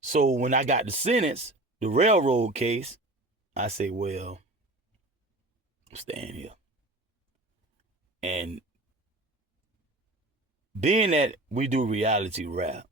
So when I got the sentence, the railroad case, I say, well, I'm staying here. And being that we do reality rap,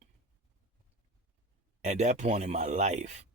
at that point in my life,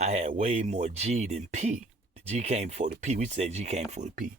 I had way more G than P. The G came before the P. We said G came before the P.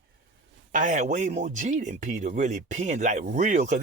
I had way more G than P to really pin, like real, because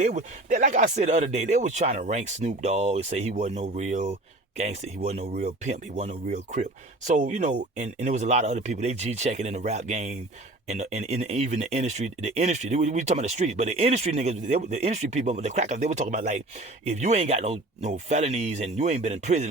like I said the other day, they was trying to rank Snoop Dogg and say he wasn't no real gangster, he wasn't no real pimp, he wasn't no real crip. So, you know, and there was a lot of other people, they G-checking in the rap game, and even the industry, we talking about the streets, but the industry niggas, the industry people, the crackers, they were talking about, like, if you ain't got no felonies and you ain't been in prison,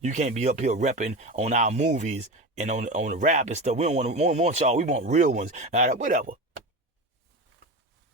you can't be up here repping on our movies and on the rap and stuff. We don't want y'all, we want real ones, whatever.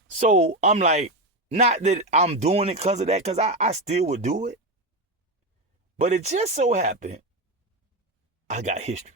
So I'm like, not that I'm doing it because of that, because I still would do it. But it just so happened, I got history.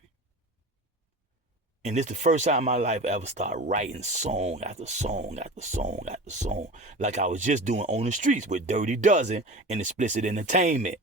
And this is the first time in my life I ever started writing song after song after song after song. Like I was just doing on the streets with Dirty Dozen and Explicit Entertainment.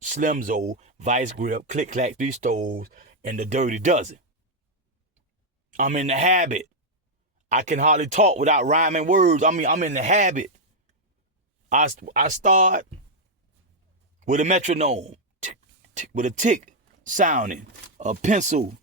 Slimzo, Vice Grip, Click Clack, Three Stoves, and the Dirty Dozen. I'm in the habit. I can hardly talk without rhyming words. I mean, I'm in the habit. I start with a metronome, tick, tick, with a tick sounding, a pencil,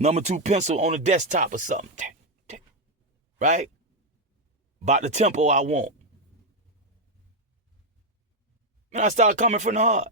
number 2 pencil on the desktop or something, tick, tick, right? About the tempo I want. And I start coming from the heart.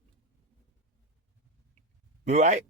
Right?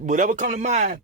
Whatever come to mind,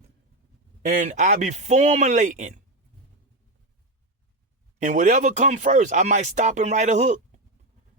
and I be formulating. And whatever come first, I might stop and write a hook.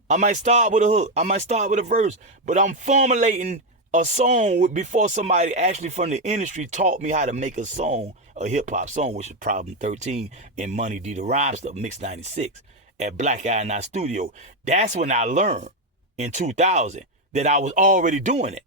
I might start with a hook. I might start with a verse. But I'm formulating a song before somebody actually from the industry taught me how to make a song, a hip-hop song, which was Problem 13 and Money D the Rhyme Stuff, Mix 96 at Black Eye Night Studio. That's when I learned in 2000 that I was already doing it.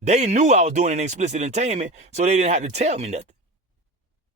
They knew I was doing it in Explicit Entertainment, so they didn't have to tell me nothing.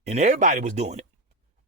And everybody was doing it.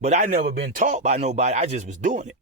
But I never been taught by nobody. I just was doing it.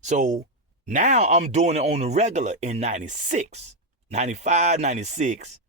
So now I'm doing it on the regular in 96, 95, 96,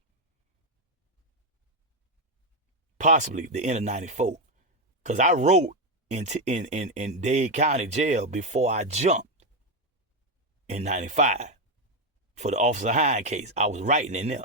possibly the end of 94. Because I wrote in Dade County Jail before I jumped in 95 for the Officer Hine case. I was writing in there.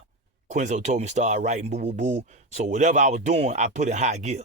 Quinzo told me to start writing, boo, boo, boo. So whatever I was doing, I put in high gear.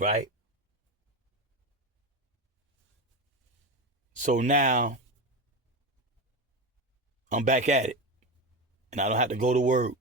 Right? So now I'm back at it. And I don't have to go to work.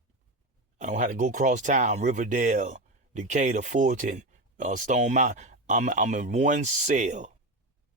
I don't have to go across town, Riverdale, Decatur, Fulton, Stone Mountain. I'm in one cell,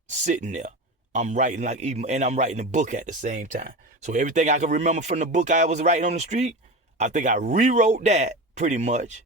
sitting there. I'm writing and I'm writing a book at the same time. So everything I can remember from the book I was writing on the street, I think I rewrote that pretty much,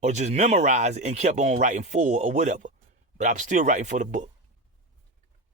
or just memorized it and kept on writing forward or whatever. But I'm still writing for the book,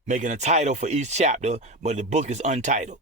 making a title for each chapter, but the book is untitled.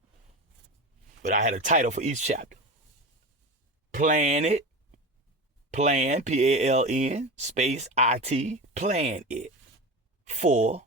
But I had a title for each chapter. Plan, P-A-L-N, space I-T, plan it for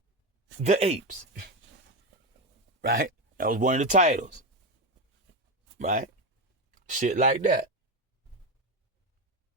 the apes. Right? That was one of the titles. Right? Shit like that.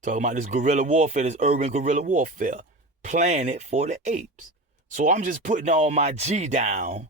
Talking about this guerrilla warfare, this urban guerrilla warfare. Plan it for the apes. So I'm just putting all my G down,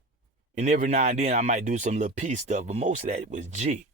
and every now and then I might do some little P stuff, but most of that was G.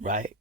Right?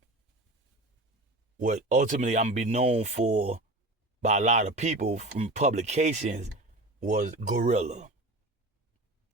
What ultimately I'm going to be known for by a lot of people from publications was guerrilla,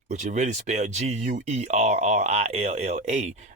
which is really spelled G-U-E-R-R-I-L-L-A,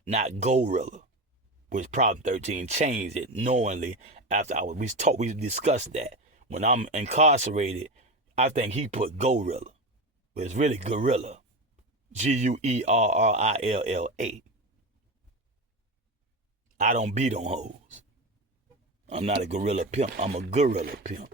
not gorilla, which Problem 13 changed it knowingly after we discussed that. When I'm incarcerated, I think he put gorilla, but it's really gorilla, G-U-E-R-R-I-L-L-A. I don't beat on hoes. I'm not a gorilla pimp. I'm a gorilla pimp.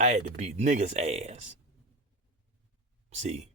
I had to beat niggas' ass. See,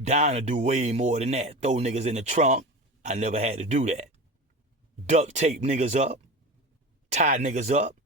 down to do way more than that. Throw niggas in the trunk. I never had to do that. Duct tape niggas up. Tie niggas up.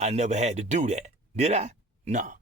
I never had to do that. Did I? Nah.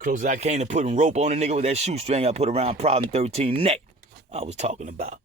Close as I came to putting rope on a nigga with that shoestring I put around Problem 13 neck I was talking about.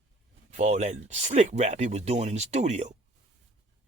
For all that slick rap he was doing in the studio.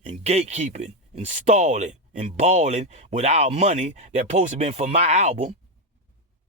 And gatekeeping. And stalling and balling with our money that supposed to been for my album,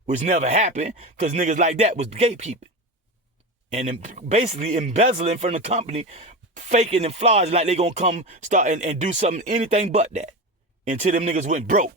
which never happened because niggas like that was gatekeeping. And basically embezzling from the company, faking and flaws like they gonna come start and do something, anything but that, until them niggas went broke.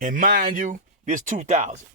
And mind you, it's 2000.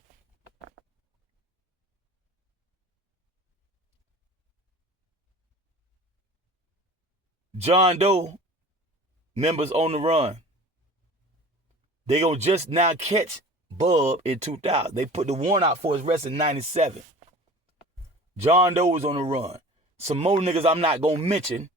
John Doe members on the run. They gonna just now catch Bub in 2000. They put the warrant out for his arrest in 97. John Doe was on the run. Some more niggas I'm not gonna mention,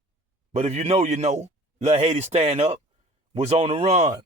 but if you know, you know. Lil Haiti Stand Up was on the run.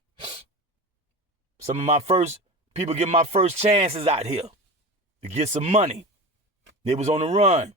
Some of my first people get my first chances out here to get some money. They was on the run.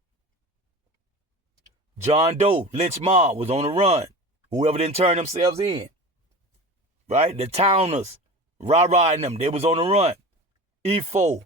John Doe, Lynch Mob was on the run. Whoever didn't turn themselves in. Right? The Towners, Rah-Rah and them, they was on the run. E4,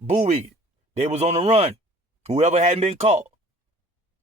Bowie, they was on the run. Whoever hadn't been caught.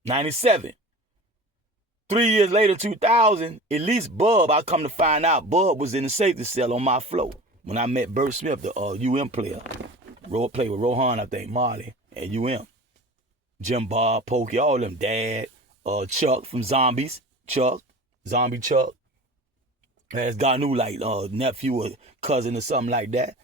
97. 3 years later, 2000, at least Bub, I come to find out, Bub was in the safety cell on my floor when I met Bert Smith, the UM player. Role play with Rohan, I think, Marley, at UM. Jim Bob, Pokey, all them, Dad, Chuck from Zombies, Zombie Chuck. Has got new like nephew or cousin or something like that,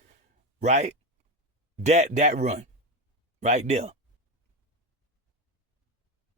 right? That run, right there.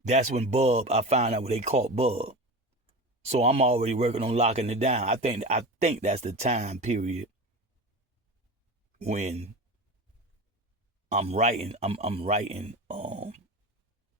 That's when Bub, I found out when they caught Bub. So I'm already working on locking it down. I think that's the time period when I'm writing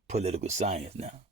political science now.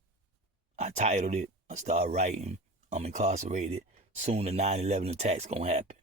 I titled it, I started writing, I'm incarcerated. Soon the 9/11 attack's gonna happen.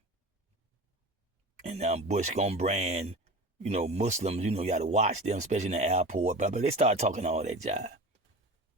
And Bush gonna brand, Muslims, you gotta watch them, especially in the airport. But they start talking all that jive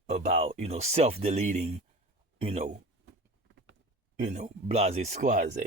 about, self-deleting, blase squaze,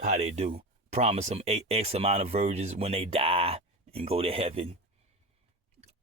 how they do. Promise them X amount of virgins when they die and go to heaven.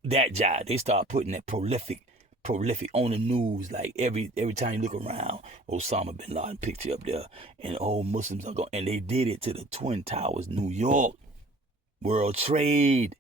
That jive, they start putting that prolific on the news, like every time you look around, Osama bin Laden picture up there, and all Muslims are going, and they did it to the Twin Towers, New York, World Trade.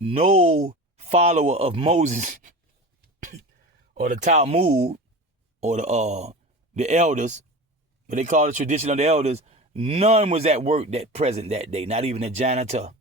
No follower of Moses or the Talmud or the elders, what they call the tradition of the elders, none was at work present that day, not even the janitor.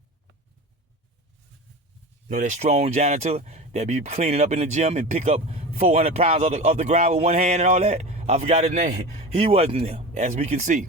That strong janitor that be cleaning up in the gym and pick up 400 pounds off the ground with one hand and all that. I forgot his name. He wasn't there, as we can see.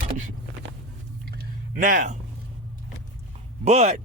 Now, but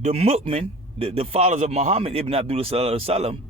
the Mu'min, the followers of Muhammad ibn Abdullah sallallahu alaihi wasallam,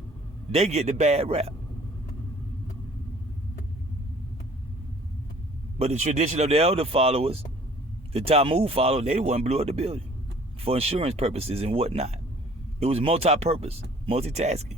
they get the bad rap. But the tradition of the elder followers, the Talmud followers, they the one blew up the building for insurance purposes and whatnot. It was multi-purpose, multitasking.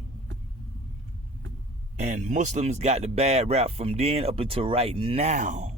And Muslims got the bad rap from then up until right now.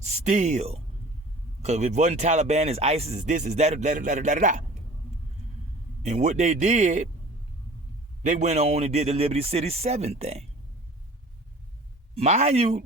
Still. Because if it wasn't Taliban, it's ISIS, it's this, it's that, da. And what they did, they went on and did the Liberty City 7 thing. Mind you,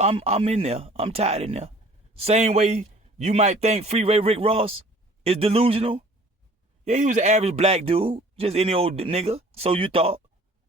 I'm in there. I'm tired in there. Same way you might think Free Ray Rick Ross is delusional. Yeah, he was an average black dude, just any old nigga, so you thought.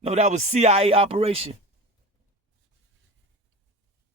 No, that was CIA operation.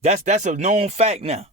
That's a known fact now.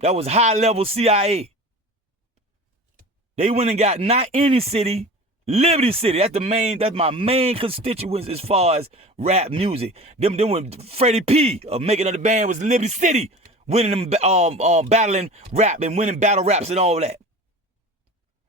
That was high-level CIA. They went and got not any city, Liberty City. That's my main constituents as far as rap music. Them when Freddie P of making of the band was Liberty City, winning them battling rap and winning battle raps and all that.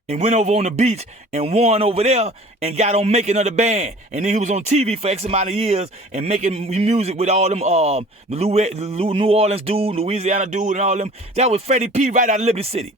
And went over on the beach and won over there and got on making of the band. And then he was on TV for X amount of years and making music with all them the New Orleans dude, Louisiana dude, and all them. That was Freddie P right out of Liberty City.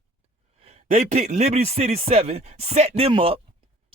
They picked Liberty City 7, set them up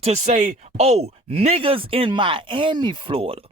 to say, oh, niggas in Miami, Florida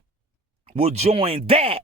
will join that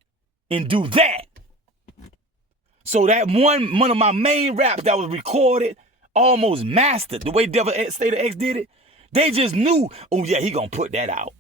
and do that. So that one of my main raps that was recorded, almost mastered, the way Devil State of X did it, they just knew, oh yeah, he gonna put that out.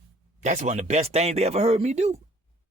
That's one of the best things they ever heard me do.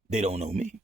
They don't know me.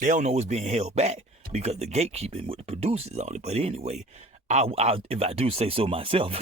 They don't know what's being held back because the gatekeeping with the producers on it. But anyway, I if I do say so myself,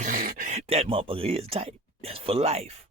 that motherfucker is tight. That's for life.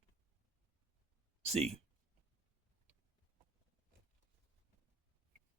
See?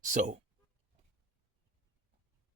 So,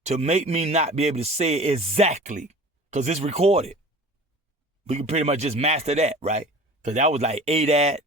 to make me not be able to say it exactly, because it's recorded, we can pretty much just master that, right? Because that was like ADAT,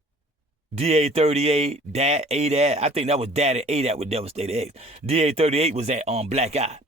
DA38, DAT, ADAT. I think that was DAT and ADAT with Devastated X. DA38 was at Black Eye.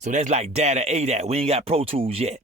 So that's like DAT and ADAT. We ain't got Pro Tools yet.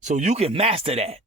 So you can master that.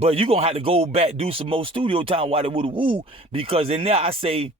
But you're going to have to go back, do some more studio time while they would woo, because in there I say,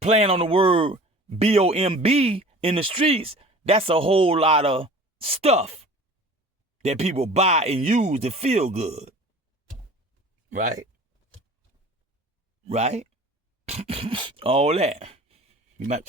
playing on the word B-O-M-B in the streets, that's a whole lot of stuff that people buy and use to feel good. Right? Right? All that. You might,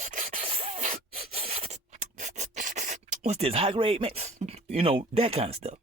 what's this, high grade, man? You know, that kind of stuff.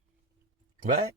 Right?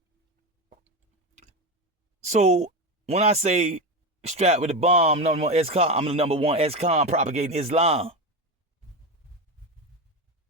So when I say strapped with a bomb, number one ex-con, I'm the number one ex-con propagating Islam.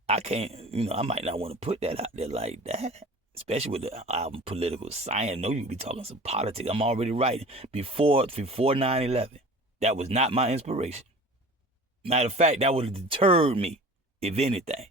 I can't, I might not want to put that out there like that, especially with the album Political Science. I know you be talking some politics. I'm already writing before 9/11. That was not my inspiration. Matter of fact, that would have deterred me, if anything.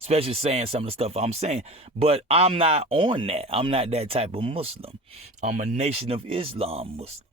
Especially saying some of the stuff I'm saying. But I'm not on that. I'm not that type of Muslim. I'm a Nation of Islam Muslim.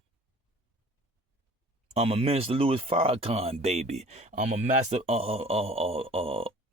I'm a Minister Louis Farrakhan baby. I'm a Master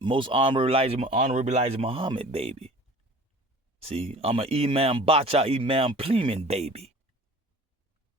Most Honorable Elijah Muhammad baby. See, I'm an Imam Bacha Imam Pleeman baby.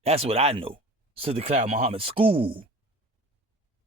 That's what I know. Sister Clara Muhammad School.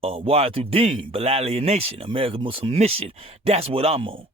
Wire through Deen, Balali Nation, American Muslim Mission. That's what I'm on.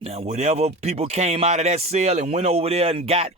Now, whatever people came out of that cell and went over there and got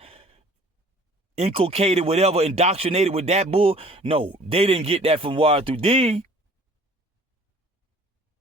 inculcated, whatever, indoctrinated with that bull, no, they didn't get that from Wire through Deen.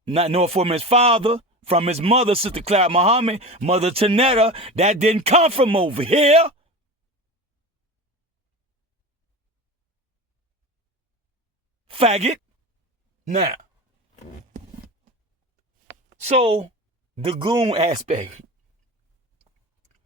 Not nor from his father, from his mother, Sister Clara Muhammad, Mother Tanetta. That didn't come from over here. Faggot. Now, so the goon aspect,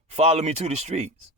follow me to the streets.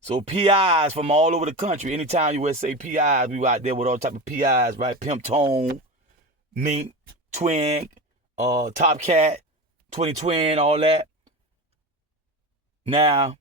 So PIs from all over the country, anytime you would say PIs, we were out there with all type of PIs, right? Pimp Tone, Mink, Twin, Top Cat, 20 Twin, all that. Now,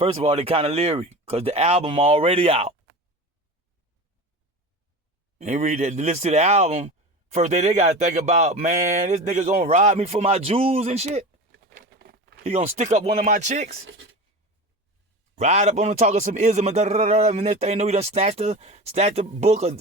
First of all, they kind of leery because the album already out. And they listen to the album. First day they got to think about, man, this nigga gonna rob me for my jewels and shit. He gonna stick up one of my chicks. Ride up on the talk of some ism and da-da-da-da, and next thing you know, he done snatched the book or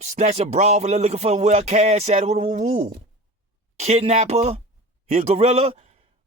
snatched a bra for looking for where cash at. Woo. Kidnapper. He a gorilla.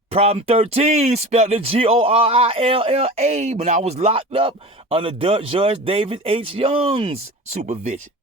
Problem 13 spelled the Gorilla when I was locked up under Judge David H. Young's supervision.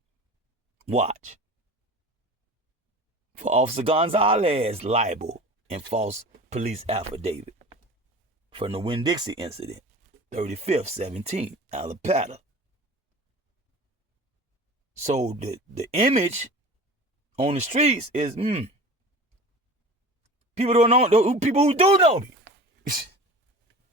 Watch. For Officer Gonzalez libel and false police affidavit from the Winn-Dixie incident, 35th, 17th, Alabama. So the image on the streets is, people don't know, people who do know me.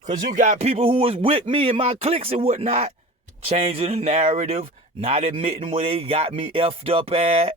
Because you got people who was with me and my cliques and whatnot, changing the narrative, not admitting where they got me effed up at,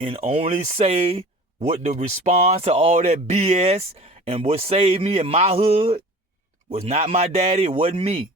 and only say what the response to all that BS and what saved me in my hood was not my daddy, it wasn't me.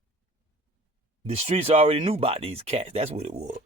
The streets already knew about these cats. That's what it was.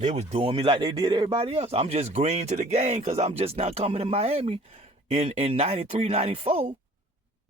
They was doing me like they did everybody else. I'm just green to the game because I'm just now coming to Miami in 93, 94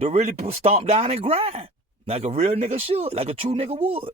to really stomp down and grind like a real nigga should, like a true nigga would.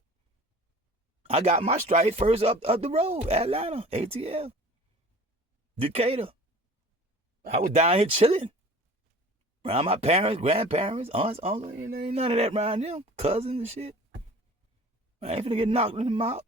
I got my strike first up the road, Atlanta, ATL, Decatur. I was down here chilling around my parents, grandparents, aunts, uncles. Ain't none of that around them, cousins and shit. I ain't finna get knocked in the mouth.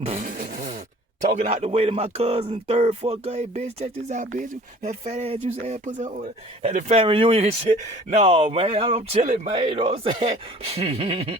Talking out the way to my cousin, third, fourth grade, bitch, check this out, bitch. That fat ass you said, pussy over at the family reunion and shit. No, man, I'm chilling, man, you know what I'm saying?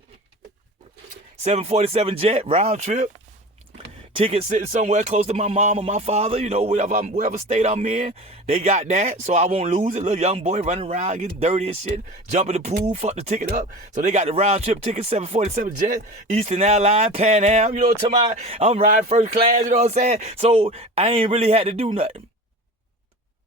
747 jet, round trip. Ticket sitting somewhere close to my mom or my father, you know, whatever state I'm in. They got that, so I won't lose it. Little young boy running around, getting dirty and shit, jump in the pool, fuck the ticket up. So they got the round trip ticket, 747 jet, Eastern Airlines, Pan Am, you know what I'm talking about? I'm riding first class, you know what I'm saying? So I ain't really had to do nothing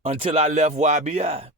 until I left YBI.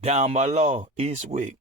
Down by law, Eastwick,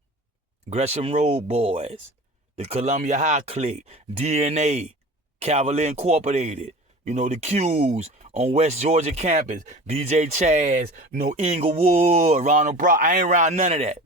Gresham Road Boys, the Columbia High Clique, DNA, Cavalier Incorporated, you know, the Q's on West Georgia campus, DJ Chaz, you know, Inglewood, Ronald Brock. I ain't around none of that.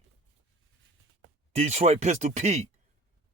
Detroit Pistol Pete,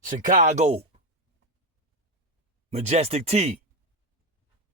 Chicago, Majestic T.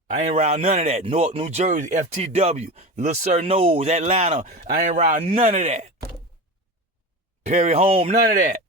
I ain't around none of that. Newark, New Jersey, FTW, Lil Sir Knows, Atlanta. I ain't around none of that. Perry Home, none of that.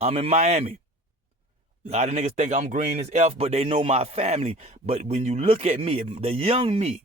I'm in Miami. A lot of niggas think I'm green as F, but they know my family. But when you look at me, the young me,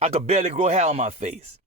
I could barely grow hair on my face.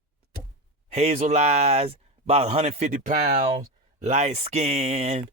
Hazel eyes, about 150 pounds, light skin,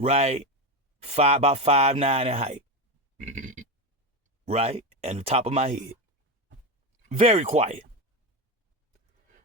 right? About 5'9" in height. Right? And the top of my head. Very quiet.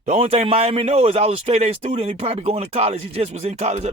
The only thing Miami knows is I was a straight A student. He probably going to college. He just was in college.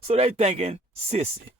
So they thinking, sissy.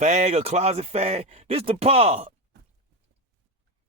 Fag or closet fag. This the pub.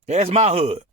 Yeah, that's my hood.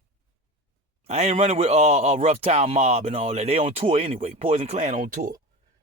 I ain't running with a Rough Town Mob and all that. They on tour anyway. Poison Clan on tour.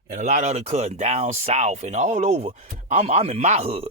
And a lot of other cousins down south and all over. I'm in my hood.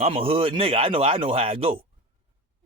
I'm a hood nigga. I know how I go.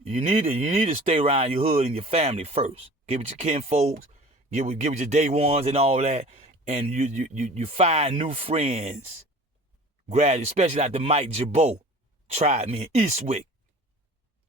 You need to stay around your hood and your family first. Get with your kinfolks, get with your day ones and all that. And you find new friends. Gradually, especially like the Mike Jabot tried me in Eastwick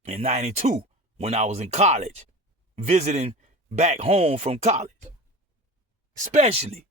in 92 when I was in college, visiting back home from college. Especially,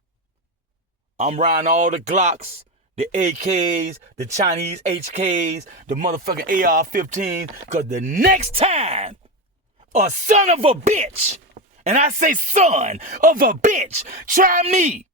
I'm riding all the Glocks, the AKs, the Chinese HKs, the motherfucking AR-15s, because the next time a son of a bitch, and I say son of a bitch, try me,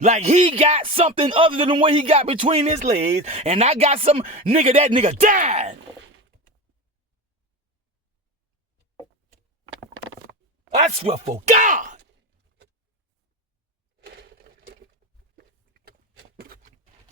like he got something other than what he got between his legs, and I got some nigga, that nigga died. I swear for God.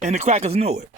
And the crackers know it.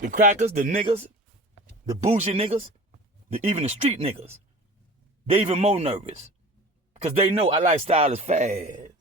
The crackers, the niggas, the bougie niggas, even the street niggas, they even more nervous. Because they know our lifestyle is fast.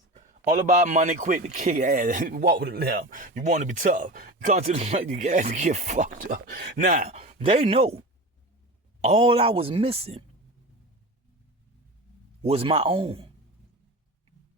All about money, quick to kick ass, walk with a limp. You want to be tough. Come to the point, you got to get fucked up. Now, they know all I was missing was my own.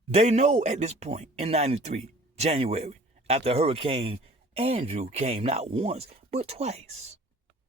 They know at this point in 93, January, after Hurricane Andrew came not once, but twice.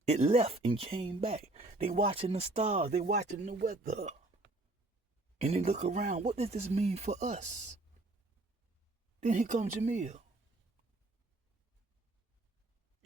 It left and came back. They watching the stars. They watching the weather. And they look around. What does this mean for us? Then here comes Jamil.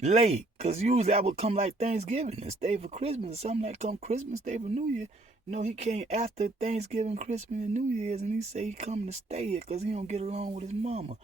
Late, because usually I would come like Thanksgiving and stay for Christmas or something like come Christmas, stay for New Year. You know, he came after Thanksgiving, Christmas, and New Year's, and he said he coming to stay here because he don't get along with his mama.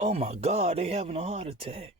Oh my God, they having a heart attack.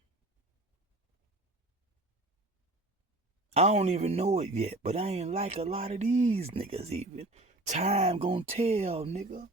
I don't even know it yet, but I ain't like a lot of these niggas even. Time gonna tell, nigga.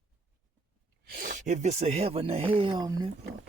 If it's a heaven or hell, nigga.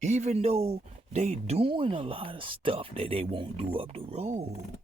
Even though they doing a lot of stuff that they won't do up the road,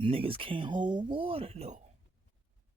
niggas can't hold water though.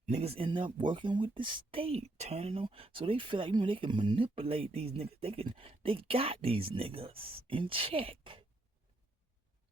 Niggas end up working with the state, turning on. So they feel like, you know, they can manipulate these niggas. They got these niggas in check.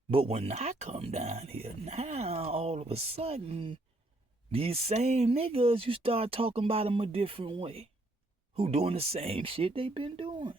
But when I come down here now, all of a sudden, these same niggas, you start talking about them a different way. Who doing the same shit they been doing.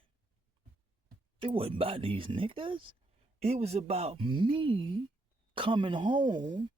It wasn't about these niggas. It was about me coming home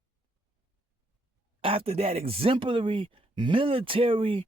after that exemplary military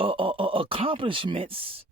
accomplishments,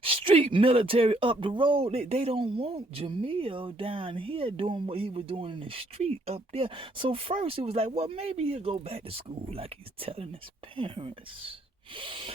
street military up the road. They don't want Jamil down here doing what he was doing in the street up there. So first it was like, well, maybe he'll go back to school like he's telling his parents.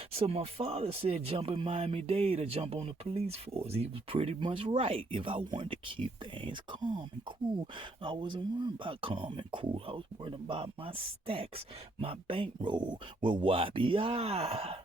So my father said jump in Miami-Dade or jump on the police force. He was pretty much right. If I wanted to keep things calm and cool, I wasn't worried about calm and cool. I was worried about my stacks, my bankroll with YBI.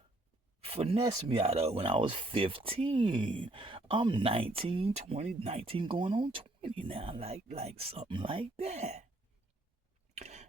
Finessed me out of when I was 15. I'm 19 going on 20 now, like something like that.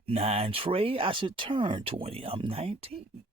9 trade, I should turn 20. I'm 19.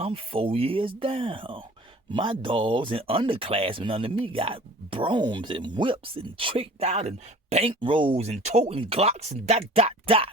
I'm 4 years down. My dogs and underclassmen under me got broms and whips and tricked out and bankrolls and toting Glocks and dot.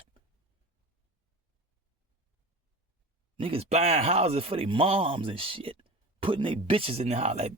Niggas buying houses for their moms and shit. Putting their bitches in the house like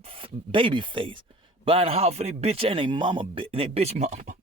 baby face. Buying a house for their bitch and their mama and their bitch mama.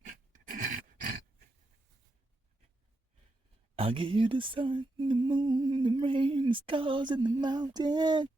I'll give you the sun, the moon, the rain, the stars, and the mountain.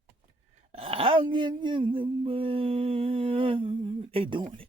I'll give you the world. They doing it.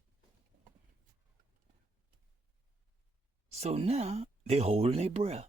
So now they holding their breath.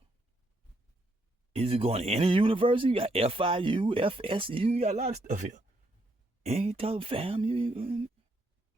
Is it going to any university? You got FIU, FSU, you got a lot of stuff here. Ain't talking family,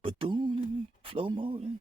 Bethune, Flomo.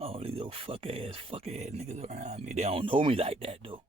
All these old fuck ass niggas around me. They don't know me like that though.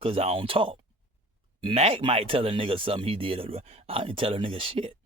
Cause I don't talk. Mac might tell a nigga something he did. I didn't tell a nigga shit.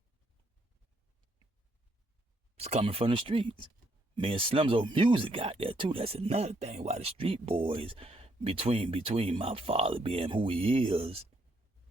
It's coming from the streets. Me and Slim's old music out there too. That's another thing why the street boys, between my father being who he is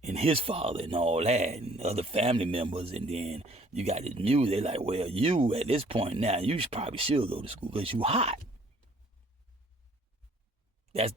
and his father and all that and other family members, and then you got this music. They like, well, you at this point now, you probably should go to school because you hot. That's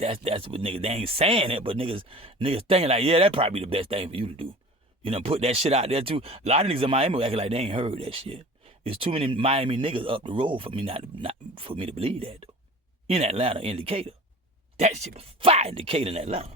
what niggas, they ain't saying it, but niggas thinking like, yeah, that probably the best thing for you to do. You know, put that shit out there too. A lot of niggas in Miami acting like they ain't heard that shit. There's too many Miami niggas up the road for me not for me to believe that though. In Atlanta, in Decatur. That shit was fire in Decatur in Atlanta.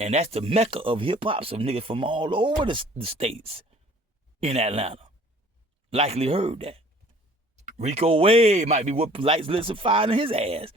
And that's the mecca of hip-hop. Some niggas from all over the states in Atlanta likely heard that. Rico Wade might be what lights lit some fire in his ass.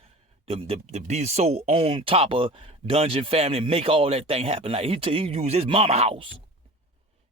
To be so on top of Dungeon Family and make all that thing happen. Like he used his mama house.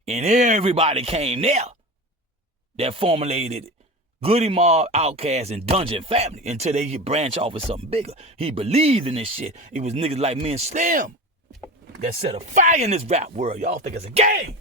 And everybody came there that formulated Goody Mob, Outkast, and Dungeon Family until they get branch off with something bigger. He believed in this shit. It was niggas like me and Slim that set a fire in this rap world. Y'all think it's a game.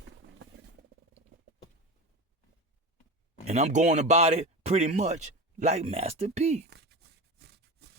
And I'm going about it pretty much like Master P.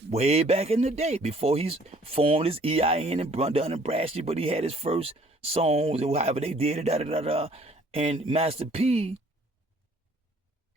Way back in the day, before he formed his EIN and Dun & Bradstreet, but he had his first songs or however they did it, And Master P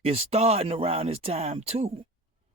is starting around this time too.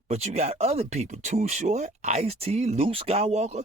But you got other people, Too Short, Ice-T, Luke Skywalker,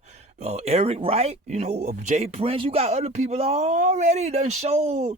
Eric Wright, of Jay Prince. You got other people already done showed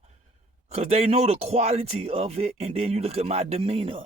because they know the quality of it. And then you look at my demeanor.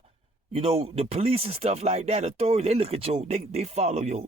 The police and stuff like that, authority, they look at they follow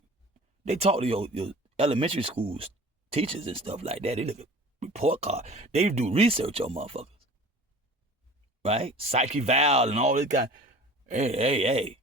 they talk to your elementary schools, teachers and stuff like that. They look at report card. They do research on motherfuckers. Right? Psyche Val and all this guy. Hey.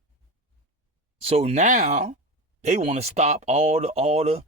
So now they want to stop all the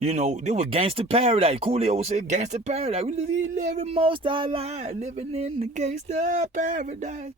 they were gangster paradise. Coolio would say gangster paradise. We living most our lives, living in the gangster paradise.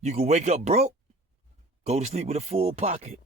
You can wake up broke, go to sleep with a full pocket.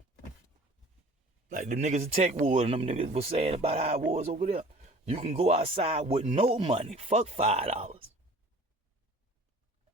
Like the niggas at Techwood and them niggas was saying about how it was over there. You can go outside with no money. Fuck $5.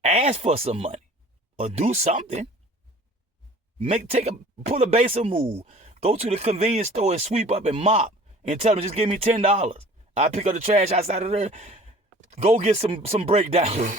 Ask for some money or do something. Pull a base move. Go to the convenience store and sweep up and mop and tell them just give me $10. I pick up the trash outside of there. Go get some breakdown.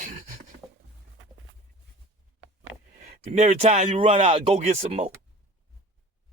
And every time you run out, go get some more.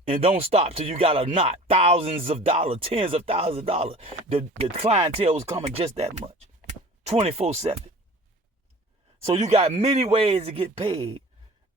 And don't stop till you got a knot. Thousands of dollars, tens of thousands of dollars. The clientele was coming just that much. 24/7. So you got many ways to get paid.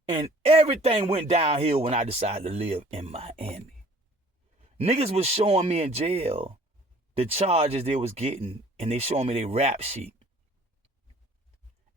And everything went downhill when I decided to live in Miami. Niggas was showing me in jail the charges they was getting, and they showing me their rap sheet.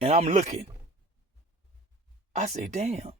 And I'm looking. I say, damn,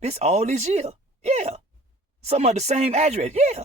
this all this year. Yeah. Some of the same address. Yeah.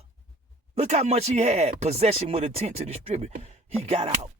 Look how much he had. Possession with intent to distribute. He got out.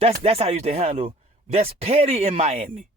That's how I used to handle. That's petty in Miami.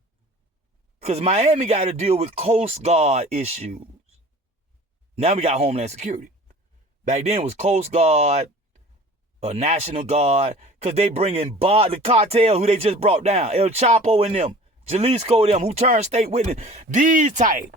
Because Miami got to deal with Coast Guard issues. Now we got Homeland Security. Back then it was Coast Guard, National Guard, because they bring in the cartel who they just brought down. El Chapo and them. Jalisco them, who turned state witness. These type.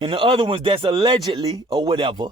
And the other ones that's allegedly or whatever.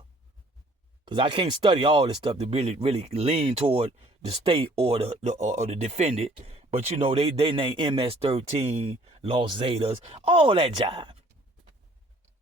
Because I can't study all this stuff to really lean toward the state or the defendant. But they name MS-13, Los Zetas, all that jive.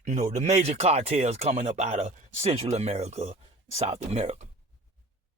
The major cartels coming up out of Central America, South America,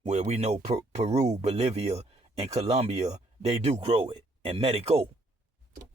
where we know Peru, Bolivia, and Colombia, they do grow it. And Mexico,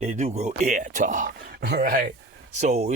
they do grow it. All right? So,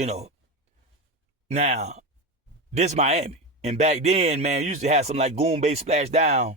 now, this Miami. And back then, man, you used to have something like Goon Bay Splash Down.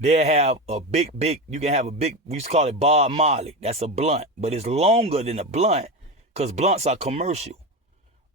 They'll have a big, you can have a big, we used to call it Bob Marley. That's a blunt, but it's longer than a blunt because blunts are commercial.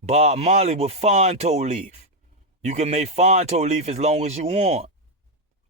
Bob Marley with Fonto leaf. You can make Fonto leaf as long as you want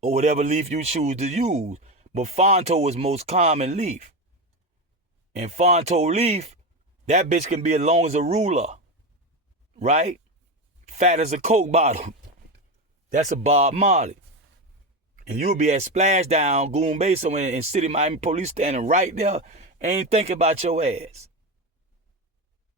or whatever leaf you choose to use. But Fonto is most common leaf. And Fonto leaf, that bitch can be as long as a ruler, right? Fat as a Coke bottle. That's a Bob Marley. And you'll be at Splashdown, Goon Bay somewhere, and City Miami police standing right there, ain't thinking about your ass.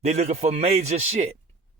They looking for major shit,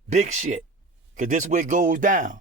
big shit, because this way it goes down.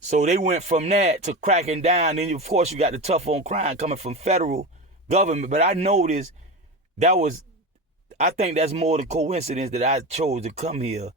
So they went from that to cracking down. Then, of course, you got the tough on crime coming from federal government. But I noticed I think that's more the coincidence that I chose to come here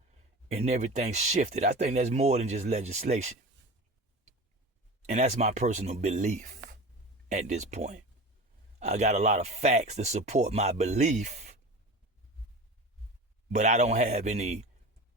and everything shifted. I think that's more than just legislation. And that's my personal belief at this point. I got a lot of facts to support my belief, but I don't have any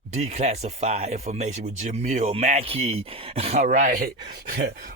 declassified information with Jamil Mackey, all right?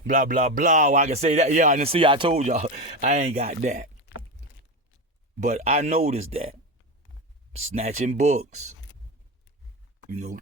Blah, blah, blah. Well, I can say that. Yeah, and see, I told y'all, I ain't got that. But I noticed that. Snatching books,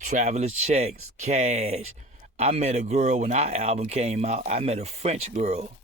traveler's checks, cash. I met a girl when our album came out. I met a French girl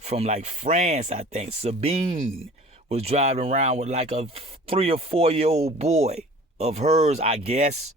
from France, I think. Sabine was driving around with a 3 or 4 year old boy of hers, I guess.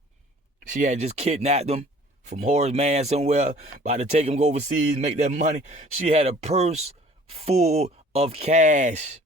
She had just kidnapped him from Horace Mann somewhere, about to take him overseas, make that money. She had a purse full of cash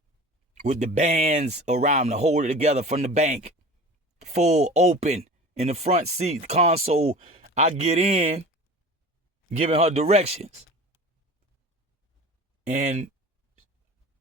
with the bands around to hold it together from the bank. Full open in the front seat console. I get in, giving her directions. And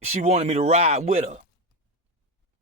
she wanted me to ride with her.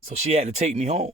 So she had to take me home.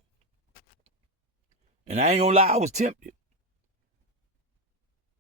And I ain't gonna lie, I was tempted.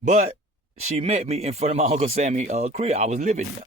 But she met me in front of my Uncle Sammy crib. I was living there,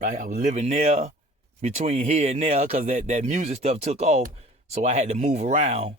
right? I was living there between here and there because that music stuff took off. So I had to move around,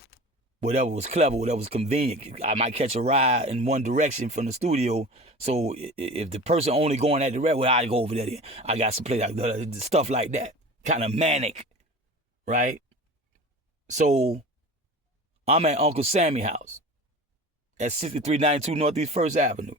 whatever was clever, whatever was convenient. I might catch a ride in one direction from the studio. So if the person only going that direction, well, I'd go over there then. I got some place, stuff like that. Kind of manic, right? So I'm at Uncle Sammy's house at 6392 Northeast 1st Avenue.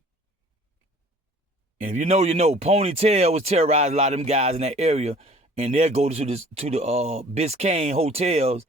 And if you know, you know. Ponytail was terrorizing a lot of them guys in that area. And they'll go to the Biscayne hotels,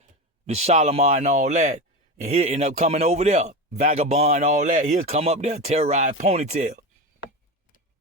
the Shalimar and all that. And he'll end up coming over there. Vagabond, all that. He'll come up there, terrorize Ponytail.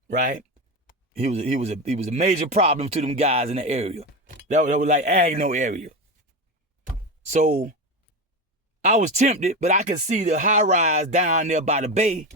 Right? He was a major problem to them guys in the area. That was like Agno area. So I was tempted, but I could see the high rise down there by the bay.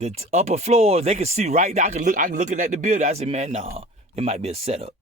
The upper floors, they could see right there. I can look at the building. I said, man, nah, it might be a setup.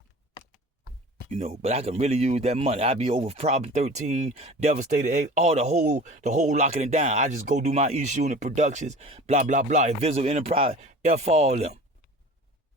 You know, but I can really use that money. I'd be over Problem 13, Devastated X, all the whole locking it down. I just go do my East Unit Productions, blah, blah, blah, Invisible Enterprise, F all them.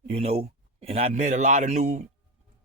You know, and I met a lot of new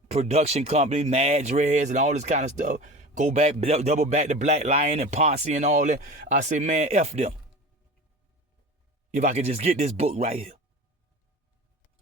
production companies, Mad Dreads and all this kind of stuff. Go back, double back to Black Lion and Ponce and all that. I say, man, F them. If I could just get this book right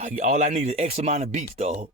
here. All I need is X amount of beats, dog.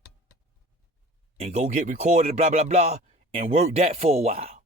And go get recorded, blah, blah, blah, and work that for a while.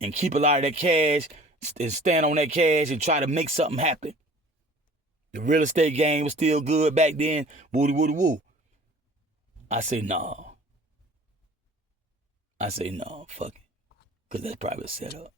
And keep a lot of that cash, and stand on that cash and try to make something happen. The real estate game was still good back then. Woody, woody, woo. I say, nah. Fuck it. Because that's probably a setup.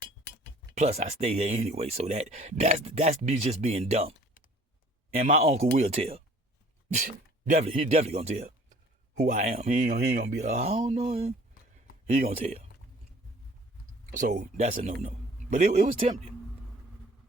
Plus, I stay here anyway, so that's me just being dumb. And my uncle will tell. He definitely gonna tell who I am. He ain't gonna be, I don't know him. He gonna tell. So that's a no-no. But it was tempting.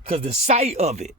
Because the sight of it,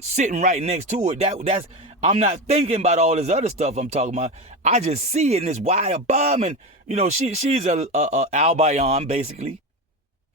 sitting right next to it, that's I'm not thinking about all this other stuff I'm talking about. I just see it in this wire bomb, and you know, she's a Albayan, basically.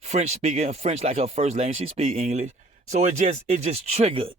French like her first language. She speak English. So it just triggered.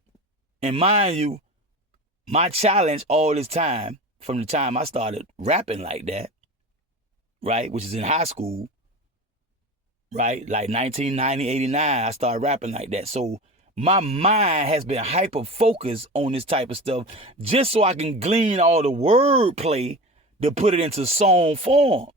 And mind you, my challenge all this time, from the time I started rapping like that, right, which is in high school, right, like 1990, 89, I started rapping like that. So my mind has been hyper-focused on this type of stuff just so I can glean all the wordplay to put it into song form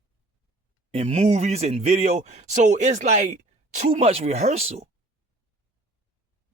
in movies and video. So it's like too much rehearsal.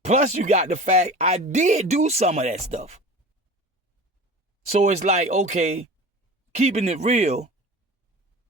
Plus you got the fact I did do some of that stuff. So it's like, okay, keeping it real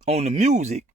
on the music,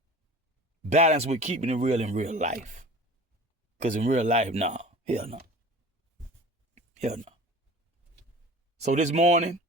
balanced with keeping it real in real life. Because in real life, nah, hell no. Hell no. So this morning,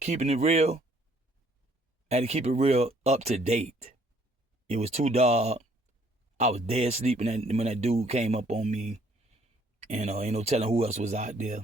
keeping it real, I had to keep it real up to date. It was too dark. I was dead sleeping when that dude came up on me. And ain't no telling who else was out there.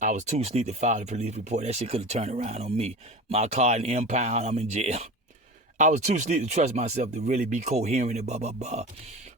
I was too asleep to file the police report. That shit could have turned around on me. My car in impound, I'm in jail. I was too asleep to trust myself to really be coherent and blah, blah, blah.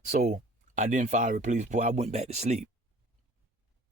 So I didn't file the police report. I went back to sleep.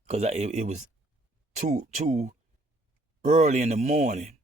Because it was too early in the morning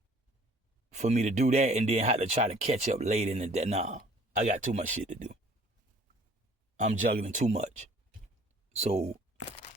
for me to do that and then have to try to catch up late in the day. Nah, I got too much shit to do. I'm juggling too much. So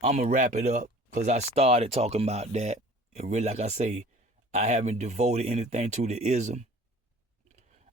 I'm going to wrap it up because I started talking about that. And really, like I say, I haven't devoted anything to the ism.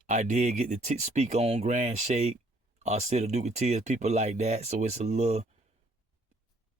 I did get to speak on Grand Shake, Arcilla Duke of Tears, people like that. So it's a little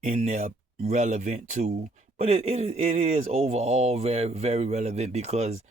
in there relevant too. But it is overall very, very relevant because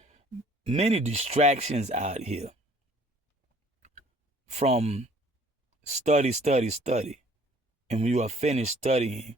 many distractions out here from study. And when you are finished studying,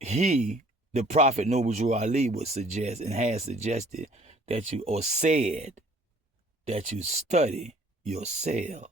the Prophet Noble Drew Ali would suggest and has suggested that you, or said that you study yourselves.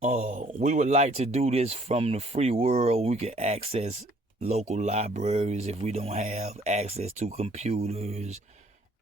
We would like to do this from the free world. We can access local libraries if we don't have access to computers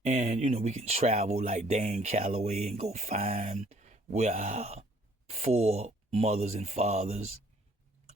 And, you know, we can travel like Dan Calloway and go find where our foremothers and fathers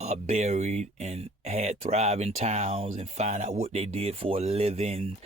are buried and had thriving towns and find out what they did for a living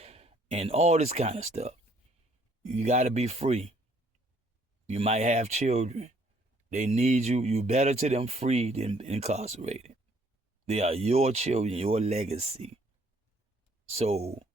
and all this kind of stuff. You got to be free. You might have children. They need you. You better to them free than incarcerated. They are your children, your legacy. So,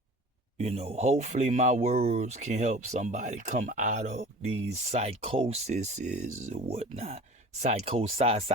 you know, hopefully my words can help somebody come out of these psychoses or whatnot. Psychoses,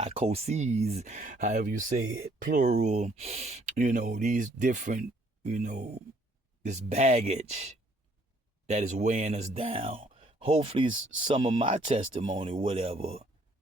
however you say it, plural, you know, these different, you know, this baggage that is weighing us down. Hopefully some of my testimony, whatever,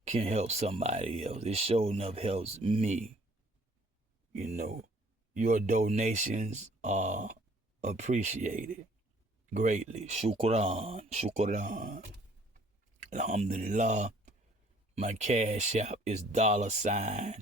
can help somebody else. It sure enough helps me. You know, your donations are appreciated greatly. Shukran, shukran. Alhamdulillah. My Cashapp is $HAWTYYY.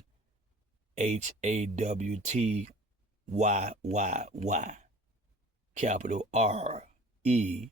Capital REDDD.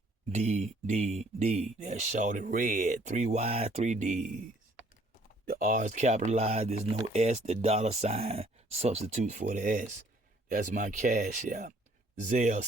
That's shorted red. 3 Y, 3 D's. The R is capitalized. There's no S. The dollar sign substitutes for the S. That's my Cashapp. Zelle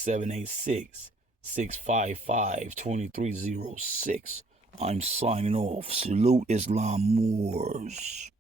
786-655-2306. I'm signing off. Salute Islam, Moors.